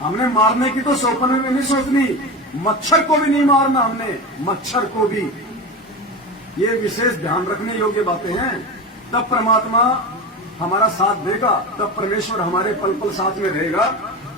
हमने मारने की तो सौपन में नहीं सोचनी, मच्छर को भी नहीं मारना हमने, मच्छर को भी। ये विशेष ध्यान रखने योग्य बातें हैं। तब परमात्मा हमारा साथ देगा, तब परमेश्वर हमारे पल पल साथ में रहेगा।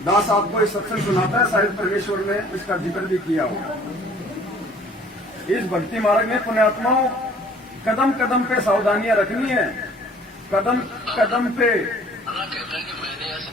दास आपको इस सत्संग सुनाता है, शायद परमेश्वर ने इसका जिक्र भी किया होगा। इस भक्ति मार्ग में पुण्यात्माओं कदम कदम पे सावधानियां रखनी है, कदम कदम पे। कहता है कि मैंने ऐसा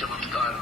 चमत्कार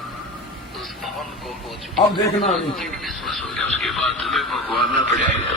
उस भवन को हो चुका। अब देखना विश्वास हो गया, उसके बाद तुम्हें भगवान न पड़ेगा।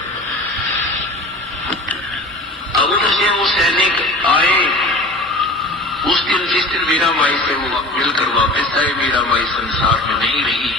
अब उधर वो सैनिक आए, उस दिन जिस दिन मीराबाई से वो मिलकर वापस आए, मीराबाई संसार में नहीं रही।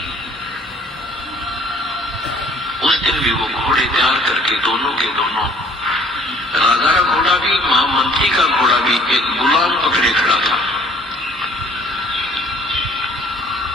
उस दिन भी वो घोड़े तैयार करके दोनों के दोनों, राजा का घोड़ा भी, महामंत्री का घोड़ा भी, एक गुलाम पकड़े खड़ा था।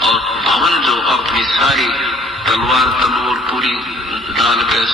और भवन जो अपनी सारी तलवार तलवार पूरी डाल कर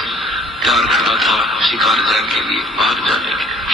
तैयार खड़ा था शिकार जाने के लिए, बाहर जाने के लिए।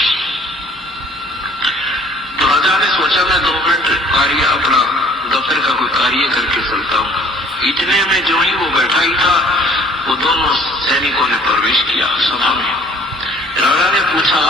तो राजा ने सोचा मैं 2 मिनट कार्य, अपना दफ्तर का कोई कार्य करके चलता हूँ। इतने में जो ही वो बैठा ही था, वो दोनों सैनिकों ने प्रवेश किया सभा में। राजा ने पूछा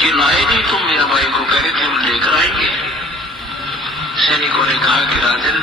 कि लाए नहीं तुम मीराबाई को? कह रहे थे हम लेकर आएंगे। सैनिकों ने कहा कि राजन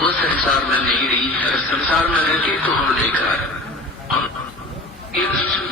वो संसार में नहीं रही, अगर संसार में रहती तो हम लेकर आए।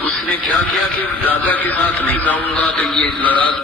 उसने क्या किया कि राजा के साथ नहीं जाऊंगा तो ये नाराज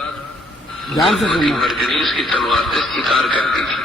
ध्यान से सुनना, मरकनी उसकी तलवार से शिकार करती थी।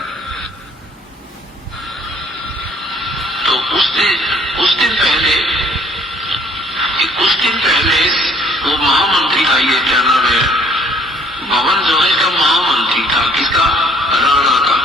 तो उस दिन पहले वो महामंत्री था, ये क्या नाम है, भवन जो है इसका महामंत्री था, किसका? राणा का।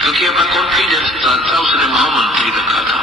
क्योंकि अपना कॉन्फिडेंस था, उसने महामंत्री रखा था।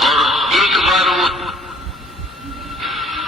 और एक बार वो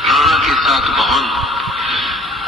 राणा के साथ भवन,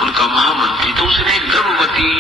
उनका महामंत्री, तो उसने गर्भवती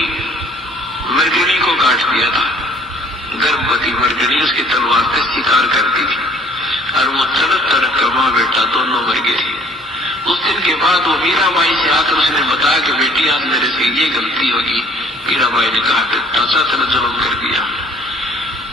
मरकनी को काट दिया था। गर्भवती मरकनी उसकी तलवार से शिकार करती थी, और वो तड़प तड़प कर मां बेटा दोनों मर गए थे। उस दिन के बाद वो मीराबाई से आकर उसने बताया कि बेटी आज मेरे से ये गलती होगी। मीराबाई ने कहा कि चाचा तेरा जुल्म कर दिया,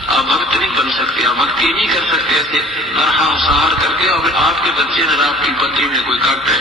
आप भक्त नहीं बन सकते, आप भक्ति नहीं कर सकते, ऐसे नरसंहार करके। और आपके बच्चे ने, आपकी पति ने कोई काट है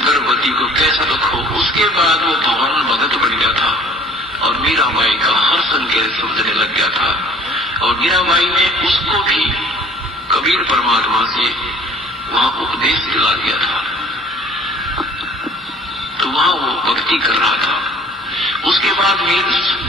गर्भवती को, कैसा दुख हो। उसके बाद वो भवन भगत बन गया था और मीराबाई का हर संकेत समझने लग गया था। और मीराबाई ने उसको भी कबीर परमात्मा से वहां उपदेश दिला दिया था, तो वहां वो भक्ति कर रहा था। उसके बाद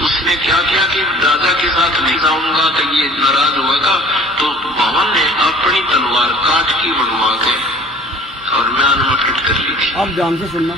उसने क्या किया कि राजा के साथ नहीं जाऊंगा तो ये नाराज होगा। तो भवन ने अपनी तलवार काट की बनवा के और म्यान मटकट कर ली थी। आप ध्यान से सुनना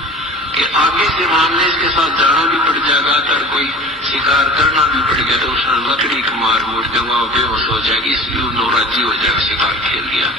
कि आगे से मामले इसके साथ जाना भी पड़ जाएगा, अगर कोई शिकार करना भी पड़ गया तो उसने लकड़ी की मार मोड़ देगा, बेहोश हो जाएगी, इसलिए नौराजी हो जाएगा, शिकार खेल दिया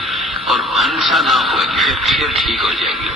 और हिंसा ना होगी, फिर ठीक हो जाएगी।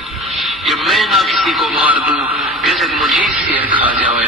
कि मैं ना किसी को मार दूं, जैसे मुझे शेर खा जाए,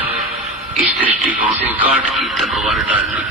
इस दृष्टिकोण से काट की तलवार डाल दी।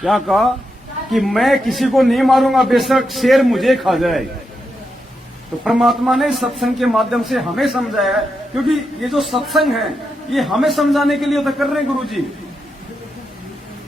क्या कहा कि मैं किसी को नहीं मारूंगा, बेशक शेर मुझे खा जाए। तो परमात्मा ने सत्संग के माध्यम से हमें समझाया, क्योंकि ये जो सत्संग है ये हमें समझाने के लिए तो कर रहे हैं गुरु जी।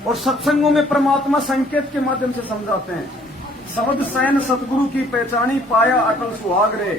और सत्संगों में परमात्मा संकेत के माध्यम से समझाते हैं। शब्द सैन सतगुरु की पहचानी, पाया अटल सुहाग रे।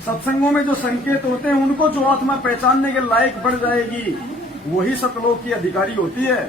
सत्संगों में जो संकेत होते हैं उनको जो आत्मा पहचानने के लायक बढ़ जाएगी, वही सतलोक की अधिकारी होती है।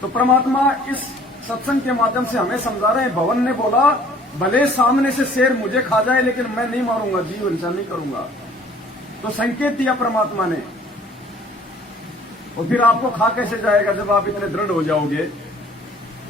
तो परमात्मा इस सत्संग के माध्यम से हमें समझा रहे हैं। भवन ने बोला भले सामने से शेर मुझे खा जाए लेकिन मैं नहीं मारूंगा, जीव हिंसा नहीं करूंगा। तो संकेत दिया परमात्मा ने। और फिर आपको खा कैसे जाएगा जब आप इतने दृढ़ हो जाओगे?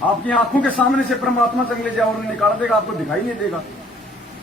आपकी आंखों के सामने से परमात्मा जंगले जाओ निकाल देगा, आपको दिखाई नहीं देगा।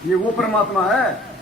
ये वो परमात्मा है,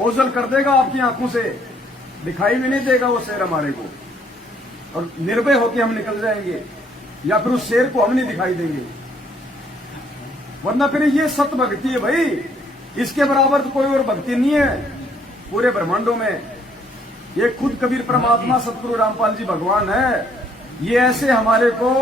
ओझल कर देगा आपकी आंखों से, दिखाई भी नहीं देगा वो शेर हमारे को, और निर्भय होकर हम निकल जाएंगे, या फिर उस शेर को हम नहीं दिखाई देंगे। वरना फिर ये सत भक्ति है भाई, इसके बराबर तो कोई और भक्ति नहीं है पूरे ब्रह्मांडों में। ये खुद कबीर परमात्मा सतगुरु रामपाल जी भगवान है। ये ऐसे हमारे को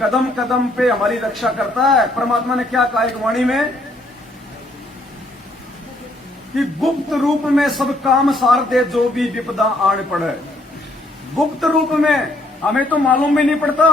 कदम कदम पे हमारी रक्षा करता है। परमात्मा ने क्या कहा एक वाणी में कि गुप्त रूप में सब काम सार दे जो भी विपदा आड़ पड़े। गुप्त रूप में हमें तो मालूम भी नहीं पड़ता,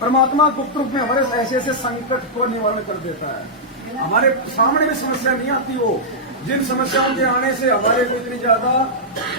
परमात्मा गुप्त रूप में हमारे ऐसे ऐसे संकट को निवारण कर देता है। हमारे सामने भी समस्या नहीं आती, वो जिन समस्याओं के आने से हमारे को इतनी ज्यादा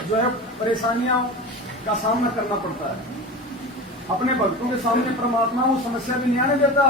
जो है परेशानियों का सामना करना पड़ता है, अपने भक्तों के सामने परमात्मा वो समस्या भी नहीं आने देता,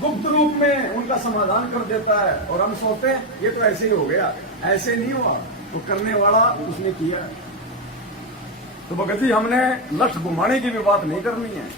गुप्त रूप में उनका समाधान कर देता है। और हम सोचते हैं ये तो ऐसे ही हो गया, ऐसे नहीं हुआ, वो करने वाला उसने किया है। तो भगत जी हमने लठ घुमाने की भी बात नहीं करनी है,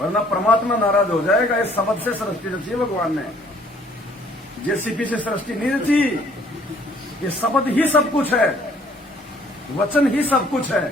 वरना परमात्मा नाराज हो जाएगा। इस शब्द से सृष्टि रची भगवान ने, जेसीबी से सृष्टि नहीं रची। ये शब्द ही सब कुछ है, वचन ही सब कुछ है,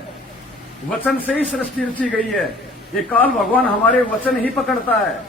वचन से ही सृष्टि रची गई है। ये काल भगवान हमारे वचन ही पकड़ता है,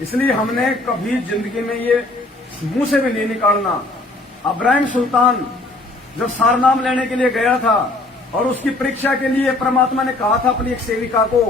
इसलिए हमने कभी जिंदगी में ये मुंह से भी नहीं निकालना। अब्राहिम सुल्तान जब सारनाम लेने के लिए गया था और उसकी परीक्षा के लिए परमात्मा ने कहा था अपनी एक सेविका को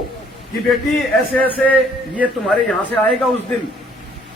कि बेटी ऐसे ऐसे ये तुम्हारे यहां से आएगा उस दिन,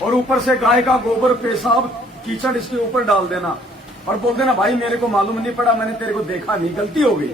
और ऊपर से गाय का गोबर पेशाब कीचड़ इसके ऊपर डाल देना और बोल देना भाई मेरे को मालूम नहीं पड़ा, मैंने तेरे को देखा नहीं, गलती हो गई।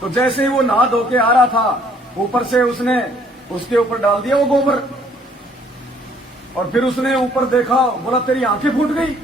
तो जैसे ही वो नहा धो के आ रहा था, ऊपर से उसने उसके ऊपर डाल दिया वो गोबर, और फिर उसने ऊपर देखा, बोला तेरी आंखें फूट गई,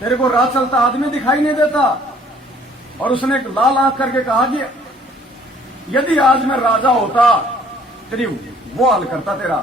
तेरे को राह चलता आदमी दिखाई नहीं देता। और उसने लाल आंख करके कहा कि यदि आज मैं राजा होता तेरी वो हाल करता तेरा।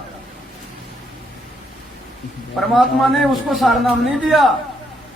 परमात्मा ने उसको सारनाम नहीं दिया।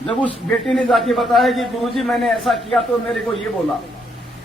जब उस बेटी ने जाके बताया कि गुरुजी मैंने ऐसा किया, तो मेरे को ये बोला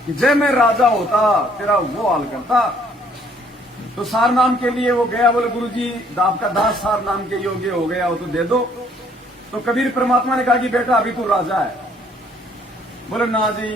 कि जय मैं राजा होता तेरा वो हाल करता। तो सारनाम के लिए वो गया, बोले गुरुजी आपका दास सारनाम के योग्य हो गया हो तो दे दो। तो कबीर परमात्मा ने कहा कि बेटा अभी तू राजा है। बोले ना जी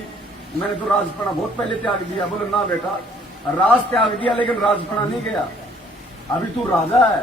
मैंने तो राजपना बहुत पहले त्याग दिया। बोले ना बेटा राज त्याग दिया लेकिन राजपना नहीं गया, अभी तू राजा है।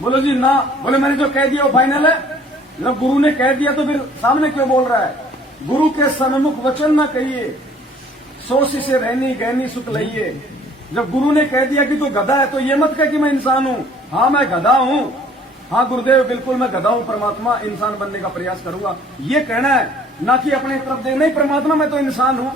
बोलो जी ना। बोले मैंने जो कह दिया वो फाइनल है। जब गुरु ने कह दिया तो फिर सामने क्यों बोल रहा है? गुरु के सन्मुख वचन ना कहिए, सोच से रहनी गहनी सुख लइए। जब गुरु ने कह दिया कि तू गधा है तो ये मत कह कि मैं इंसान हूं। हाँ मैं गधा हूं, हाँ गुरुदेव बिल्कुल मैं गधा हूं, परमात्मा इंसान बनने का प्रयास करूंगा, ये कहना है, ना कि अपने तरफ दे नहीं परमात्मा मैं तो इंसान हूं।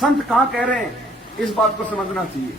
संत कहां कह रहे हैं, इस बात को समझना चाहिए।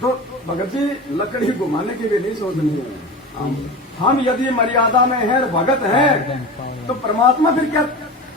तो भगत जी लकड़ी घुमाने की भी नहीं सोचनी है। हम यदि मर्यादा में है भगत है तो परमात्मा फिर क्या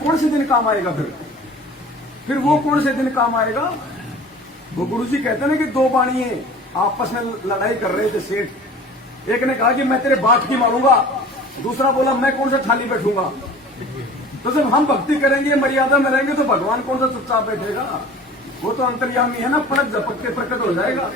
कौन से दिन काम आएगा? फिर वो कौन से दिन काम आएगा? वो गुरु जी कहते ना कि दो बाणिये आपस में लड़ाई कर रहे थे सेठ। एक ने कहा कि मैं तेरे बाट की मारूंगा, दूसरा बोला मैं कौन सा थाली बैठूंगा। तो जब हम भक्ति करेंगे मर्यादा में रहेंगे तो भगवान कौन सा चुपचाप बैठेगा? वो तो अंतर्यामी है ना, पलक झपक के प्रकट हो जाएगा।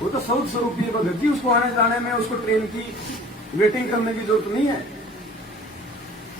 वो तो स्वरूप स्वरूप ही भगत जी, उसको आने जाने में उसको ट्रेन की वेटिंग करने की जरूरत नहीं है।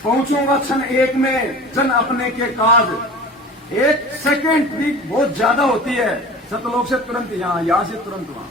पहुंचूंगा क्षण एक में जन अपने के काज, एक सेकंड भी बहुत ज्यादा होती है। सतलोक से तुरंत यहां से तुरंत वहां।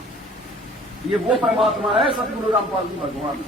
ये वो परमात्मा है सतगुरु रामपाल जी भगवान।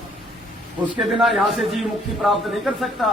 उसके बिना यहां से जीव मुक्ति प्राप्त नहीं कर सकता,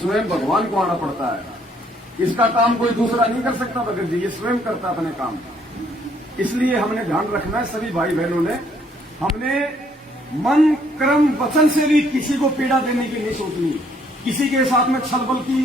स्वयं भगवान को आना पड़ता है। इसका काम कोई दूसरा नहीं कर सकता भगत जी, ये स्वयं करता अपने काम। इसलिए हमने ध्यान रखना है सभी भाई बहनों ने, हमने मन कर्म वचन से भी किसी को पीड़ा देने की नहीं सोचनी, किसी के साथ में छलबल की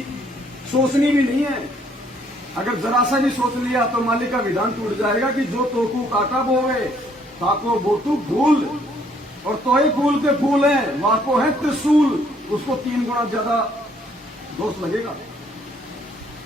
सोचनी भी नहीं है। अगर जरा सा भी सोच लिया तो मालिक का विधान टूट जाएगा कि जो तोकू काका बोवे ताको बोतू फूल, और तोय फूल के फूल है वाको है त्रिशूल, उसको 3 गुना ज्यादा दोष लगेगा।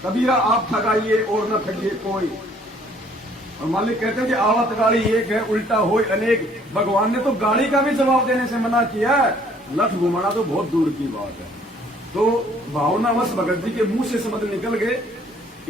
कबीरा आप ठगाइए और न ठगिए कोई। और मालिक कहते हैं कि आवत गाड़ी एक है उल्टा हो अनेक। भगवान ने तो गाड़ी का भी जवाब देने से मना किया है, लठ घुमाना तो बहुत दूर की बात है। तो भावनावश भगत जी के मुंह से शब्द निकल गए,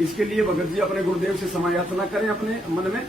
इसके लिए भगत जी अपने गुरुदेव से समायाचना करें अपने मन में,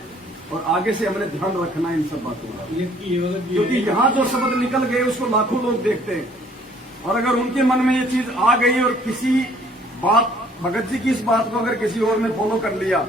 और आगे से हमने ध्यान रखना इन सब बातों का। क्योंकि यहाँ जो शब्द निकल गए उसको लाखों लोग देखते हैं, और अगर उनके मन में ये चीज आ गई और किसी बात भगत जी की इस बात को अगर किसी और ने फॉलो कर लिया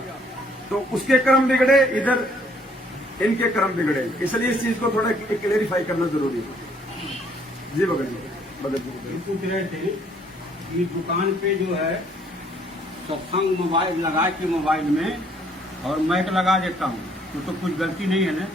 तो उसके कर्म बिगड़े, इधर इनके कर्म बिगड़े। इसलिए इस चीज को थोड़ा क्लेरिफाई करना जरूरी है। जी भगत जी पूछ रहे थे कि दुकान पे जो है सत्संग मोबाइल लगा के मोबाइल में और माइक लगा देता हूँ, तो कुछ गलती नहीं है ना।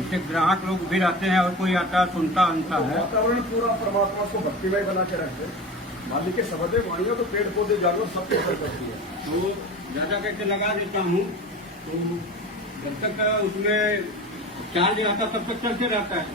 इससे ग्राहक लोग भी रहते हैं और कोई आता सुनता अंता है। वातावरण पूरा परमात्मा को भक्तिमय बना के रखते, मालिक के सबदे वाणियों तो पेड़ पौधे जानवर सबके असर करती है। तो ज्यादा करके लगा देता हूँ, तो जब तक उसमें चार्ज रहता तब तक चलते रहता है।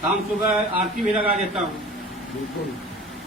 शाम सुबह आरती भी लगा देता हूँ। बिल्कुल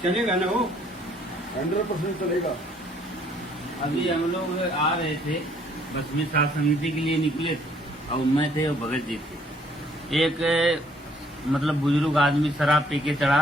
चलेगा ना वो? 100% चलेगा। अभी हम लोग आ रहे थे, बस में साथ समिति के लिए निकले थे, और मैं थे और भगत जी थे। एक मतलब बुजुर्ग आदमी शराब पी के चढ़ा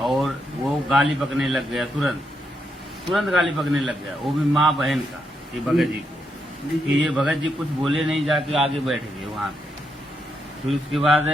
और वो गाली पकने लग गया, तुरंत गाली पकने लग गया, वो भी माँ बहन का, ये भगत जी को। कि ये भगत जी कुछ बोले नहीं, जाके आगे बैठ गए वहाँ पे। फिर उसके बाद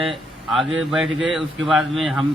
आगे बैठ गए, उसके बाद में हम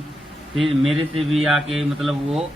फिर मेरे से भी आके मतलब वो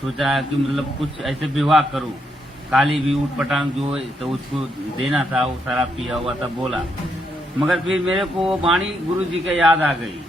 सोचा कि मतलब कुछ ऐसे विवाह करूं, काली भी उठ पटांग जो तो उसको देना था, वो शराब पिया हुआ था बोला। मगर फिर मेरे को वो वाणी गुरु जी का याद आ गई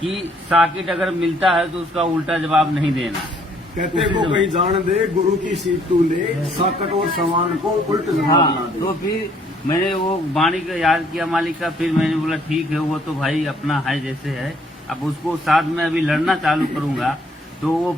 कि साकिट अगर मिलता है तो उसका उल्टा जवाब नहीं देना। कहते को कहीं जान दे, गुरु की सीट तू ले, साकट और समान को उल्ट जवाब ना दे। तो फिर मैंने वो वाणी का याद किया मालिक का। फिर मैंने बोला ठीक है, वो तो भाई अपना है जैसे है, अब उसको साथ में अभी लड़ना चालू करूंगा तो वो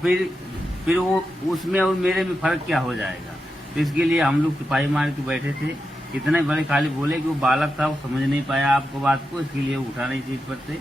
फिर वो उसमें और मेरे में फर्क क्या हो जाएगा। तो इसके लिए हम लोग सिपाही मार के बैठे थे। इतने बड़े खाली बोले कि वो बालक था, वो समझ नहीं पाया आपको बात को, इसके लिए उठा नहीं सीट पर से।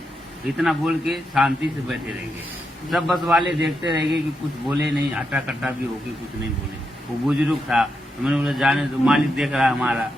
इतना बोल के शांति से बैठे रहेंगे। सब बस वाले देखते रहेंगे कि कुछ बोले नहीं, हट्टा कट्टा भी होके कुछ नहीं बोले। वो बुजुर्ग था, तो मैंने बोला जाने तो, मालिक देख रहा है हमारा,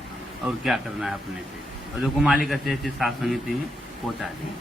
और क्या करना है अपने से। और जो को मालिक अच्छे अच्छे साथ समिति में पहुंचा दिए।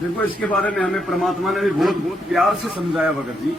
देखो, इसके बारे में हमें परमात्मा ने भी बहुत प्यार से समझाया भगत जी।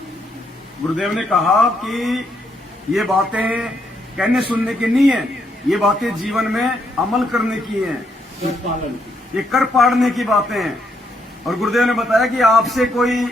गुरुदेव ने कहा कि ये बातें कहने सुनने की नहीं है, ये बातें जीवन में अमल करने की हैं, ये कर पाड़ने की बातें हैं। और गुरुदेव ने बताया कि आपसे कोई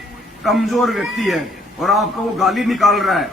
कमजोर व्यक्ति है और आपको वो गाली निकाल रहा है,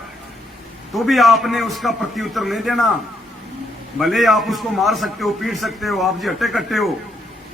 तो भी आपने उसका प्रत्युत्तर नहीं देना। भले आप उसको मार सकते हो, पीट सकते हो, आप जी हट्टे कट्टे हो।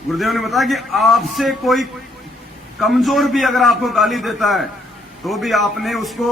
गुरुदेव ने बताया कि आपसे कोई कमजोर भी अगर आपको गाली देता है तो भी आपने उसको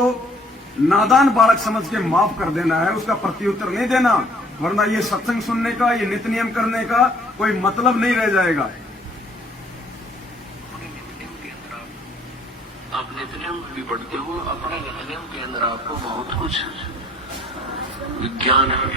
नादान बालक समझ के माफ कर देना है, उसका प्रत्युत्तर नहीं देना, वरना ये सत्संग सुनने का, ये नित्य नियम करने का कोई मतलब नहीं रह जाएगा। आप नित्य नियम भी पढ़ते हो, अपने नित्य नियम के अंदर आपको बहुत कुछ विज्ञान है,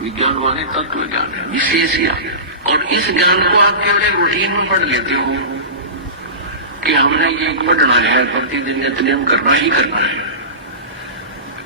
विज्ञान माने तत्व ज्ञान है, विशेष ज्ञान। और इस ज्ञान को आप केवल रूटीन में पढ़ लेते हो कि हमने ये पढ़ना है, प्रतिदिन नित्य नियम करना ही करना है,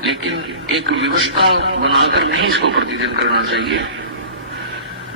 लेकिन एक व्यवस्था बनाकर नहीं इसको प्रतिदिन करना चाहिए।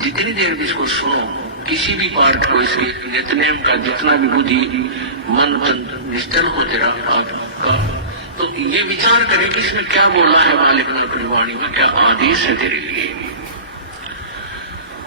जितनी देर भी इसको सुनो, किसी भी पार्ट को, इसके नित्य नियम का जितना भी बुद्धि मन तन निश्चल हो तेरा आपका, तो ये विचार करें कि इसमें क्या बोला है मालिक ने अपनी वाणी में, क्या आदेश है तेरे लिए।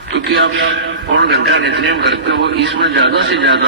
क्योंकि आप पौन घंटा नित्य नियम करते हो, इसमें ज्यादा से ज्यादा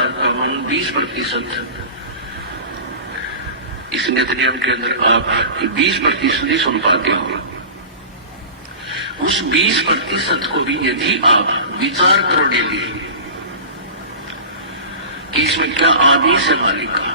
20% इस नित्य नियम के अंदर आप 20% ही सुन पाते हो। उस 20% को भी यदि आप विचार करो डेली कि इसमें क्या आदेश है मालिक का,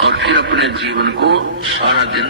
और फिर अपने जीवन को सारा दिन,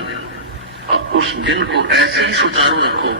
उस दिन को ऐसे ही सुचारू रखो।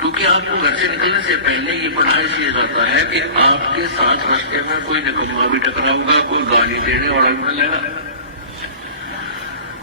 क्योंकि आपको घर से निकलने से पहले ये पढ़ाई किया जाता है कि आपके साथ रास्ते में कोई निकम्मा भी टकराऊंगा, कोई गाली देने वाला भी मिलेगा,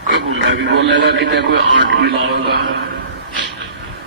कोई गुंडा भी बोलेगा कि मैं कोई आंट भी लाऊंगा।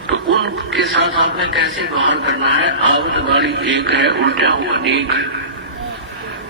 तो उनके साथ आपने कैसे व्यवहार करना है। आवत गाड़ी एक है, उल्टा हुआ अनेक है,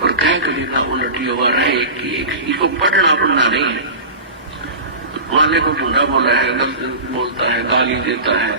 और कह कभी ना उलटी हुआ रहे एक। इसको पढ़ना नहीं है। वाले को गुंडा बोला है, गलत बोलता है, गाली देता है,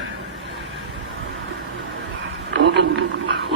तो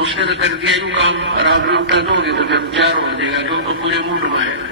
उसने तो कर दिया यूं काम, और आप उल्टा दोगे तो फिर 4 हो जाएगा, तो उनको पूरे मुंड बहेगा,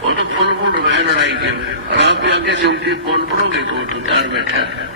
वो तो फुल मुंड बहे लड़ाई के में। और आप आगे से उनकी फोन पढ़ोगे तो 4 बैठा है।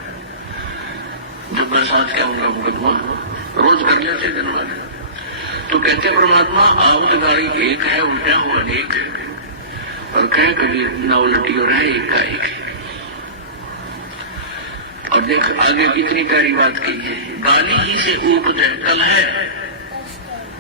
जब मैं साथ क्या होगा मुकदमा रोज कर लेते दिन वाले। तो कहते परमात्मा आवत गाड़ी एक है, उल्टा हुआ अनेक है, और कह कभी ना उलटी और है एक का एक। और देख आगे कितनी प्यारी बात की है, गाली ही से उपजे कलह,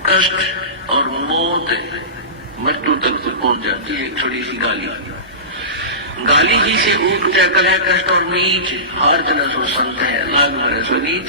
कष्ट और मौत, मृत्यु तक से पहुंच जाती है एक छोटी सी गाली। गाली जी से ऊट कलह कष्ट और नीच, हार चला सो संत है, लाग मरे सो नीच।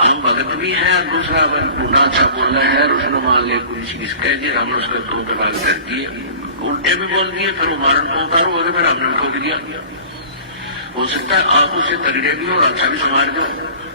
हम भगत भी है और दूसरा गुना अच्छा बोल रहा है और उसने मान लिया कुछ किस कह दिया, हमने उसका तो तबाह कर दिए, उल्टे भी बोल दिए, फिर वो मारन को उतारो हो गए, फिर हमने ठोक दिया। हो सकता है आप उसे तगड़े भी और अच्छा भी संभाल दो,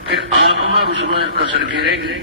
फिर आप में उसमें कसर घेरेंगे।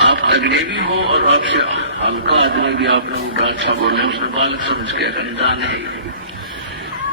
आप तगड़े भी हो और आपसे हल्का आदमी भी आपने उल्टा अच्छा बोले, उसमें बालक समझ के अनुदान है,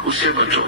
उससे बचो।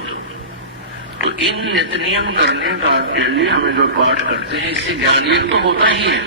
तो इन नित नियम करने का डेली हमें जो पाठ करते हैं, इससे ज्ञान योग तो होता ही है।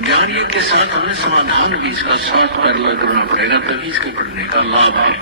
ज्ञान योग के साथ हमें समाधान भी इसका साथ पैरेलल करना पड़ेगा, तभी इसके पढ़ने का लाभ है।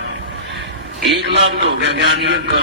एक लाभ तो हो गया ज्ञान योग का,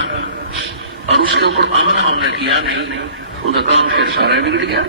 और उसके ऊपर अमल हमने किया नहीं, उसका काम फिर सारा बिगड़ गया।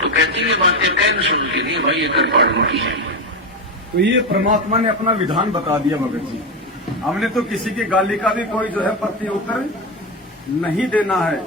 तो कहती है बातें कह न सुन के नहीं भाई, ये कर पढ़ने की है। तो ये परमात्मा ने अपना विधान बता दिया भगत जी। हमने तो किसी की गाली का भी कोई जो है प्रत्युत्तर नहीं देना है।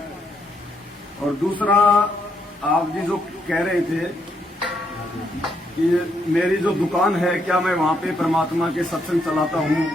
और दूसरा, आप जी जो कह रहे थे कि मेरी जो दुकान है, क्या मैं वहां पे परमात्मा के सत्संग चलाता हूँ,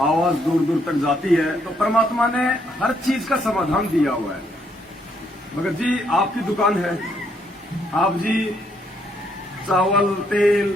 आवाज दूर दूर तक जाती है, तो परमात्मा ने हर चीज का समाधान दिया हुआ है। भगत जी आपकी दुकान है, आप जी चावल, तेल,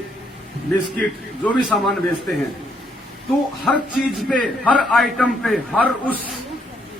बिस्किट जो भी सामान बेचते हैं, तो हर चीज पे, हर आइटम पे, हर उस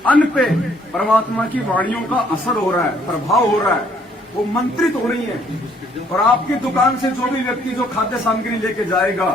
अन्न पे परमात्मा की वाणियों का असर हो रहा है, प्रभाव हो रहा है, वो मंत्रित हो रही है। और आपकी दुकान से जो भी व्यक्ति जो खाद्य सामग्री लेके जाएगा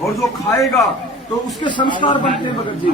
और जो खाएगा, तो उसके संस्कार बनते हैं। भगत जी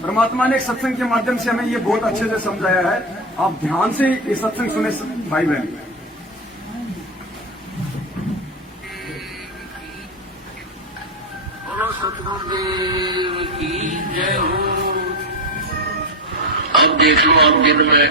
परमात्मा ने एक सत्संग के माध्यम से हमें ये बहुत अच्छे से समझाया है। आप ध्यान से ये सत्संग सुने भाई बहन। सतगुरुदेव की जय हो। अब देख लो, आप दिन में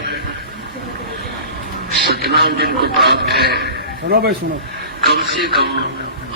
सतनाम जिनको प्राप्त है, सुनो भाई सुनो, कम से कम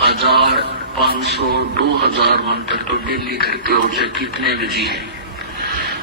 1000, 500, 2000 मंत्र तो डेली करते हो, चाहे कितने बिजी है,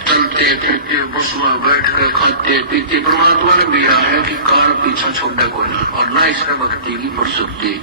चलते फिरते बस में बैठ कर खाते पीते। परमात्मा ने दिया है कि कार पीछा छोड़ना कोई ना, और ना इसमें भक्ति की फुर्सती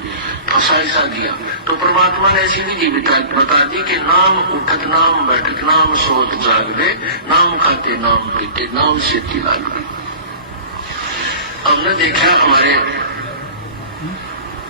फसाइसा दिया। तो परमात्मा ने ऐसी विधि बता दी कि नाम उठत नाम बैठत नाम सोत जागते, नाम खाते नाम पीते नाम से लागते। हमने देखा हमारे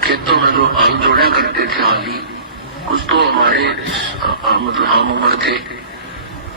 खेतों में जो हल जोड़ा करते थे हाली, कुछ तो हमारे मतलब हम उम्र थे,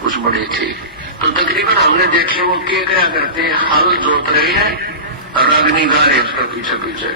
कुछ बड़े थे, तो तकरीबन हमने देखे वो क्या करते, हल जोत रहे हैं, रागनी गा रहे उसका पीछे पीछे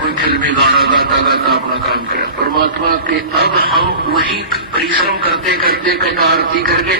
कोई फिल्मी गाना गाता गाता अपना काम करे। परमात्मा के अब हम वही परिश्रम करते करते कथा आरती करके,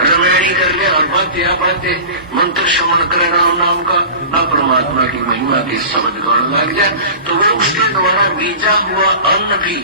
रमैणी करके और बातें मंत्र श्रवण करे राम नाम का, ना परमात्मा की महिमा की समझ गान लग जाए, तो वो उसके द्वारा बीजा हुआ अन्न भी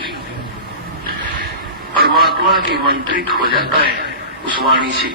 परमात्मा की मंत्रित हो जाता है उस वाणी से।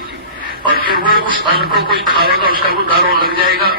और फिर वो उस अन्न को कोई खाएगा, उसका वो दारों लग जाएगा,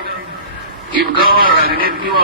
गावा रागने पीवा,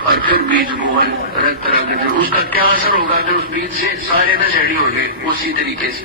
और फिर बीज बोवन रक्त रंग, उसका क्या असर होगा जो उस बीज से सारे नशेड़ी हो गए उसी तरीके से।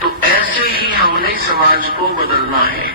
तो ऐसे ही हमने समाज को बदलना है,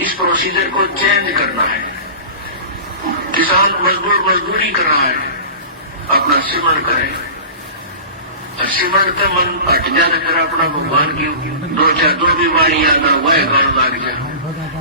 इस प्रोसीजर को चेंज करना है। किसान मजदूरी कर रहा है, अपना सिमरण करे, सिमरण का मन हट जाए, फिर अपना भगवान की दो भी वाणी याद हुआ है गान लाग जाए,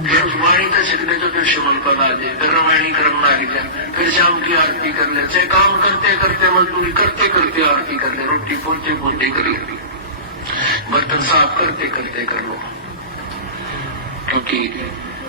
फिर उस वाणी का सीखने तो फिर सिमरण पद आ जाए, फिर रामायणी क्रम लाग जाए, फिर शाम की आरती कर ले, चाहे काम करते करते मजदूरी करते करते आरती कर ले, रोटी पोते पोते करिए, बर्तन साफ करते करते कर लो, क्योंकि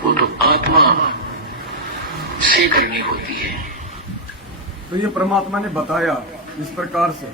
वो तो आत्मा से करनी होती है। तो ये परमात्मा ने बताया इस प्रकार से।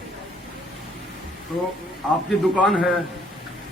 तो आपकी दुकान है,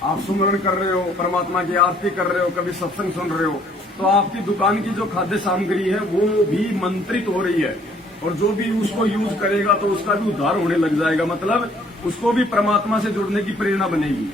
आप सुमरण कर रहे हो, परमात्मा की आरती कर रहे हो, कभी सत्संग सुन रहे हो, तो आपकी दुकान की जो खाद्य सामग्री है वो भी मंत्रित हो रही है, और जो भी उसको यूज करेगा तो उसका भी उद्धार होने लग जाएगा, मतलब उसको भी परमात्मा से जुड़ने की प्रेरणा बनेगी।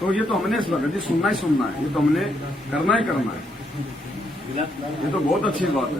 तो ये तो हमने इस वक्त जी सुनना ही सुनना है, ये तो हमने करना ही करना है, ये तो बहुत अच्छी बात है।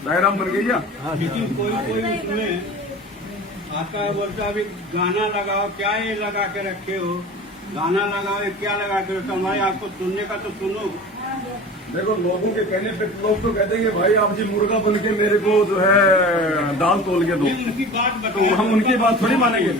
डायराम बन गई क्या? लेकिन कोई उसमें आता है, बोलता अभी गाना लगाओ, क्या ये लगा के रखे हो, गाना लगाओ क्या लगा के रखे हो, हमारे आपको सुनने का तो सुनो, देखो लोगों के कहने पे लोग तो कहते हैं कि भाई आप जी मुर्गा बन के मेरे को जो है दाल तोल के दो, उनकी बात तो बताओ, हम उनकी बात थोड़ी मानेंगे।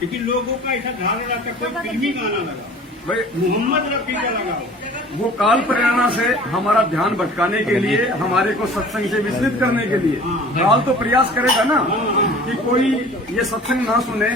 लेकिन लोगों का ऐसा धारणा था, कोई फिल्मी गाना लगा, भाई मोहम्मद रफी का लगा, वो काल प्रेरणा से हमारा ध्यान भटकाने के लिए, हमारे को सत्संग से विचलित करने के लिए काल तो प्रयास करेगा ना कि कोई ये सत्संग ना सुने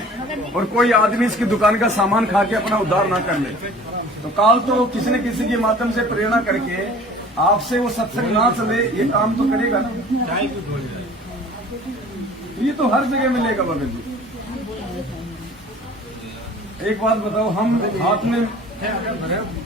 और कोई आदमी इसकी दुकान का सामान खा के अपना उद्धार ना कर ले। तो काल तो किसी न किसी के माध्यम से प्रेरणा करके आपसे वो सत्संग ना चले, ये काम तो करेगा ना। ये तो हर जगह मिलेगा भगत जी। एक बात बताओ, हम हाथ में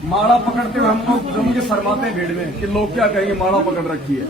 माला पकड़ते हुए हम लोग जम के शर्माते हैं भीड़ में कि लोग क्या कहेंगे, माला पकड़ रखी है।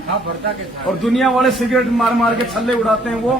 और दुनिया वाले सिगरेट मार मार के छल्ले उड़ाते हैं, वो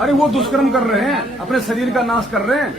अरे वो दुष्कर्म कर रहे हैं, अपने शरीर का नाश कर रहे हैं।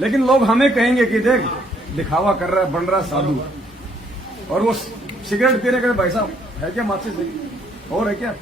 लेकिन लोग हमें कहेंगे कि देख दिखावा कर रहा है, बन रहा है साधु, और वो सिगरेट पी रहे कहते भाई साहब है क्या माचिस और है क्या।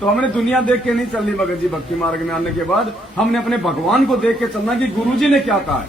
तो हमने दुनिया देख के नहीं चलनी भगत जी। भक्ति मार्ग में आने के बाद हमने अपने भगवान को देख के चलना कि गुरुजी ने क्या कहा है,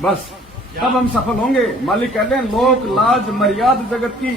बस तब हम सफल होंगे। मालिक कहते हैं लोक लाज मर्याद जगत की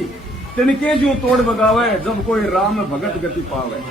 तिनके जो तोड़ बगावे, जब कोई राम भगत गति पावे।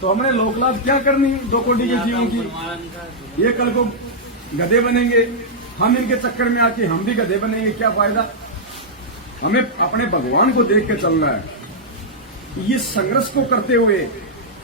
तो हमने लोक लाज क्या करनी 2 कोटि के जीवों की। ये कल को गधे बनेंगे, हम इनके चक्कर में आके हम भी गधे बनेंगे, क्या फायदा। हमें अपने भगवान को देख के चलना है। ये संघर्ष को करते हुए,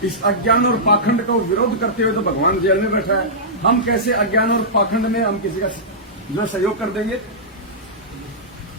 इस अज्ञान और पाखंड का विरोध करते हुए तो भगवान जेल में बैठा है। हम कैसे अज्ञान और पाखंड में हम किसी का जो सहयोग कर देंगे।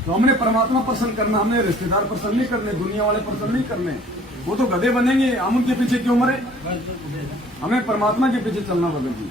तो हमने परमात्मा प्रसन्न करना, हमने रिश्तेदार प्रसन्न नहीं करने, दुनिया वाले प्रसन्न नहीं करने। वो तो गधे बनेंगे, हम उनके पीछे क्यों मरे। हमें परमात्मा के पीछे चलना भगत जी।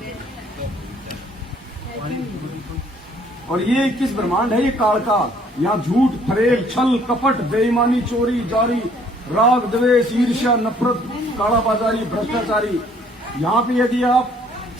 और ये 21 ब्रह्मांड है, ये काल का। यहाँ झूठ फरेब छल कपट बेईमानी चोरी जारी राग द्वेष ईर्ष्या नफरत कालाबाजारी भ्रष्टाचारी। यहाँ पे यदि आप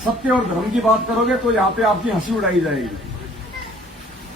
सत्य और धर्म की बात करोगे तो यहाँ पे आपकी हंसी उड़ाई जाएगी,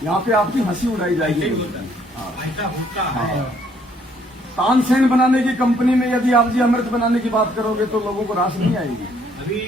यहाँ पे आपकी हंसी उड़ाई जाएगी। ऐसा होता है। तानसेन बनाने की कंपनी में यदि आप जी अमृत बनाने की बात करोगे तो लोगों को रास नहीं आएगी। अभी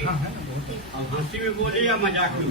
हंसी में बोले या मजाक में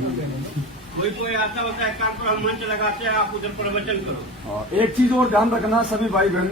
बोले, कोई आता होता है काम पर हम मंच लगाते हैं, आप उधर प्रवचन करो। एक चीज और ध्यान रखना सभी भाई बहन,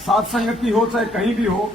साथ संगति हो चाहे कहीं भी हो,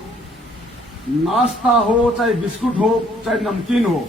नाश्ता हो चाहे बिस्कुट हो चाहे नमकीन हो,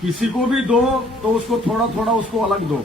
किसी को भी दो तो उसको थोड़ा थोड़ा उसको अलग दो।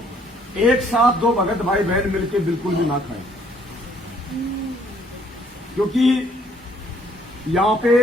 एक साथ 2 भगत भाई बहन मिलके बिल्कुल भी ना खाएं, क्योंकि यहाँ पे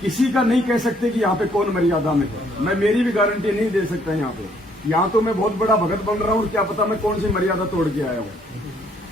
किसी का नहीं कह सकते कि यहाँ पे कौन मर्यादा में है। मैं मेरी भी गारंटी नहीं दे सकता यहाँ पे। यहाँ तो मैं बहुत बड़ा भगत बन रहा हूँ, क्या पता मैं कौन सी मर्यादा तोड़ के आया हूँ।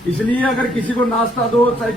इसलिए अगर किसी को नाश्ता दो, चाहे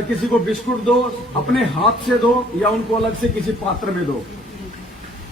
किसी को बिस्कुट दो, अपने हाथ से दो या उनको अलग से किसी पात्र में दो।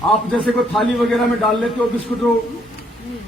आप जैसे कोई थाली वगैरह में डाल लेते हो बिस्कुट,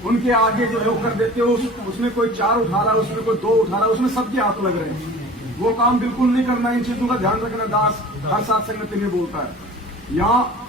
उनके आगे जो लोग कर देते हो, उसमें कोई 4 उठा रहा है, उसमें कोई 2 उठा रहा है, उसमें सबके हाथ लग रहे हैं। वो काम बिल्कुल नहीं करना। इन चीजों का ध्यान रखना। दास हर साथ संगति में बोलता है। यहाँ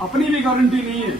अपनी भी गारंटी नहीं है,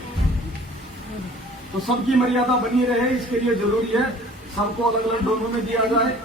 तो सबकी मर्यादा बनी रहे, इसके लिए जरूरी है सबको अलग अलग डोलों में दिया जाए,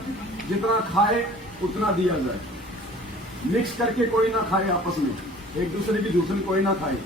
जितना खाए उतना दिया जाए। मिक्स करके कोई ना खाए आपस में, एक दूसरे की दूसरी कोई ना खाए,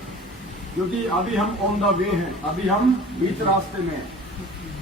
क्योंकि अभी हम ऑन द वे हैं, अभी हम बीच रास्ते में हैं,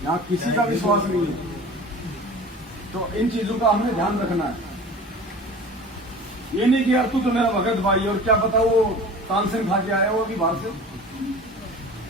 यहाँ किसी का विश्वास नहीं है। तो इन चीजों का हमें ध्यान रखना है। ये नहीं कि यार तू तो मेरा भगत भाई और क्या पता वो तानसेन खा के आया हो अभी बाहर से।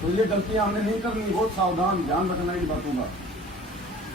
तो ये गलतियां हमने नहीं करनी, बहुत सावधान ध्यान रखना इन बातों का।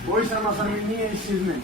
कोई शर्मा शर्मी नहीं है इस चीज में।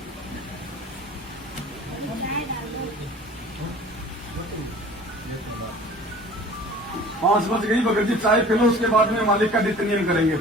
पांच बज गई भगत जी, चाय पी लो, उसके बाद में मालिक का नित्यनियम करेंगे।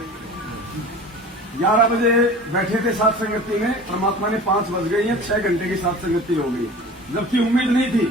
11 बजे बैठे थे साथ संगति में, परमात्मा ने 5 बज गई है, 6 घंटे की साथ संगति हो गई, जबकि उम्मीद नहीं थी।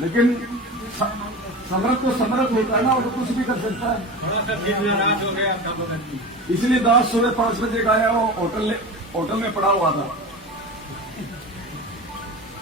लेकिन समर्थ तो समर्थ होता है ना, वो तो कुछ भी कर सकता है। थोड़ा सा दिन नाराज हो गया था, इसलिए दास सुबह 5 बजे का आया, वो होटल में पड़ा हुआ था।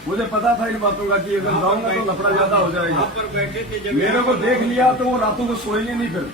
मुझे पता था इन बातों का कि अगर जाऊंगा तो लफड़ा ज्यादा हो जाएगा। पर बैठे थे जब मेरे को देख लिया तो वो रातों को सोएंगे नहीं, फिर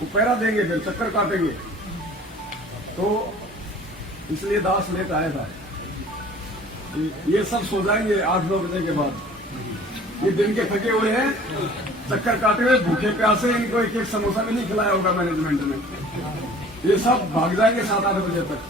वो पैरा देंगे, फिर चक्कर काटेंगे। तो इसलिए दास लेट आया था। ये सब सो जाएंगे 8-9 बजे के बाद। ये दिन के थके हुए हैं, चक्कर काटे हुए भूखे प्यासे, इनको एक एक समोसा भी नहीं खिलाया होगा मैनेजमेंट ने। ये सब भाग जाएंगे 7-8 बजे तक।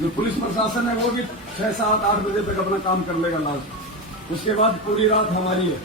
जो पुलिस प्रशासन है वो भी 6-7-8 बजे तक अपना काम कर लेगा लास्ट। उसके बाद पूरी रात हमारी है।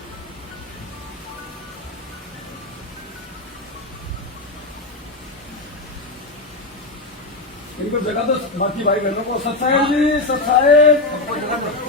इनको जगह दो बाकी भाई बहनों को। सत्साहेब जी, सत्साहेब,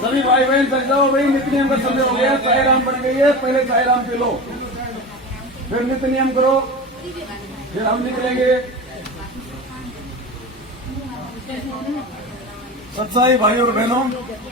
सभी भाई बहन चल जाओ भाई, नित्य नियम का समय हो गया, चाय राम बन गई है, पहले चाय राम पी लो, फिर नित्य नियम करो, फिर हम निकलेंगे। सत्साई भाई और बहनों,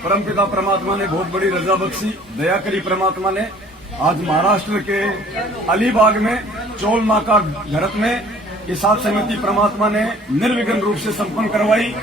परमपिता परमात्मा ने बहुत बड़ी रजा बख्शी, दया करी परमात्मा ने। आज महाराष्ट्र के अलीबाग में चोल नाका घरत में ये सात समिति परमात्मा ने निर्विघ्न रूप से संपन्न करवाई।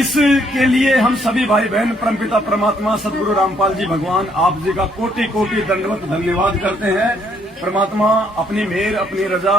इसके लिए हम सभी भाई बहन परमपिता परमात्मा सदगुरु रामपाल जी भगवान आप जी का कोटि कोटि दंडवत धन्यवाद करते हैं। परमात्मा अपनी मेहर, अपनी रजा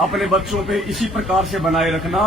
अपने बच्चों पे इसी प्रकार से बनाए रखना।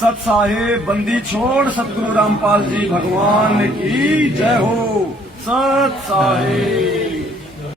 सत साहेब बंदी छोड़ सदगुरु रामपाल जी भगवान की जय हो। सत साहेब।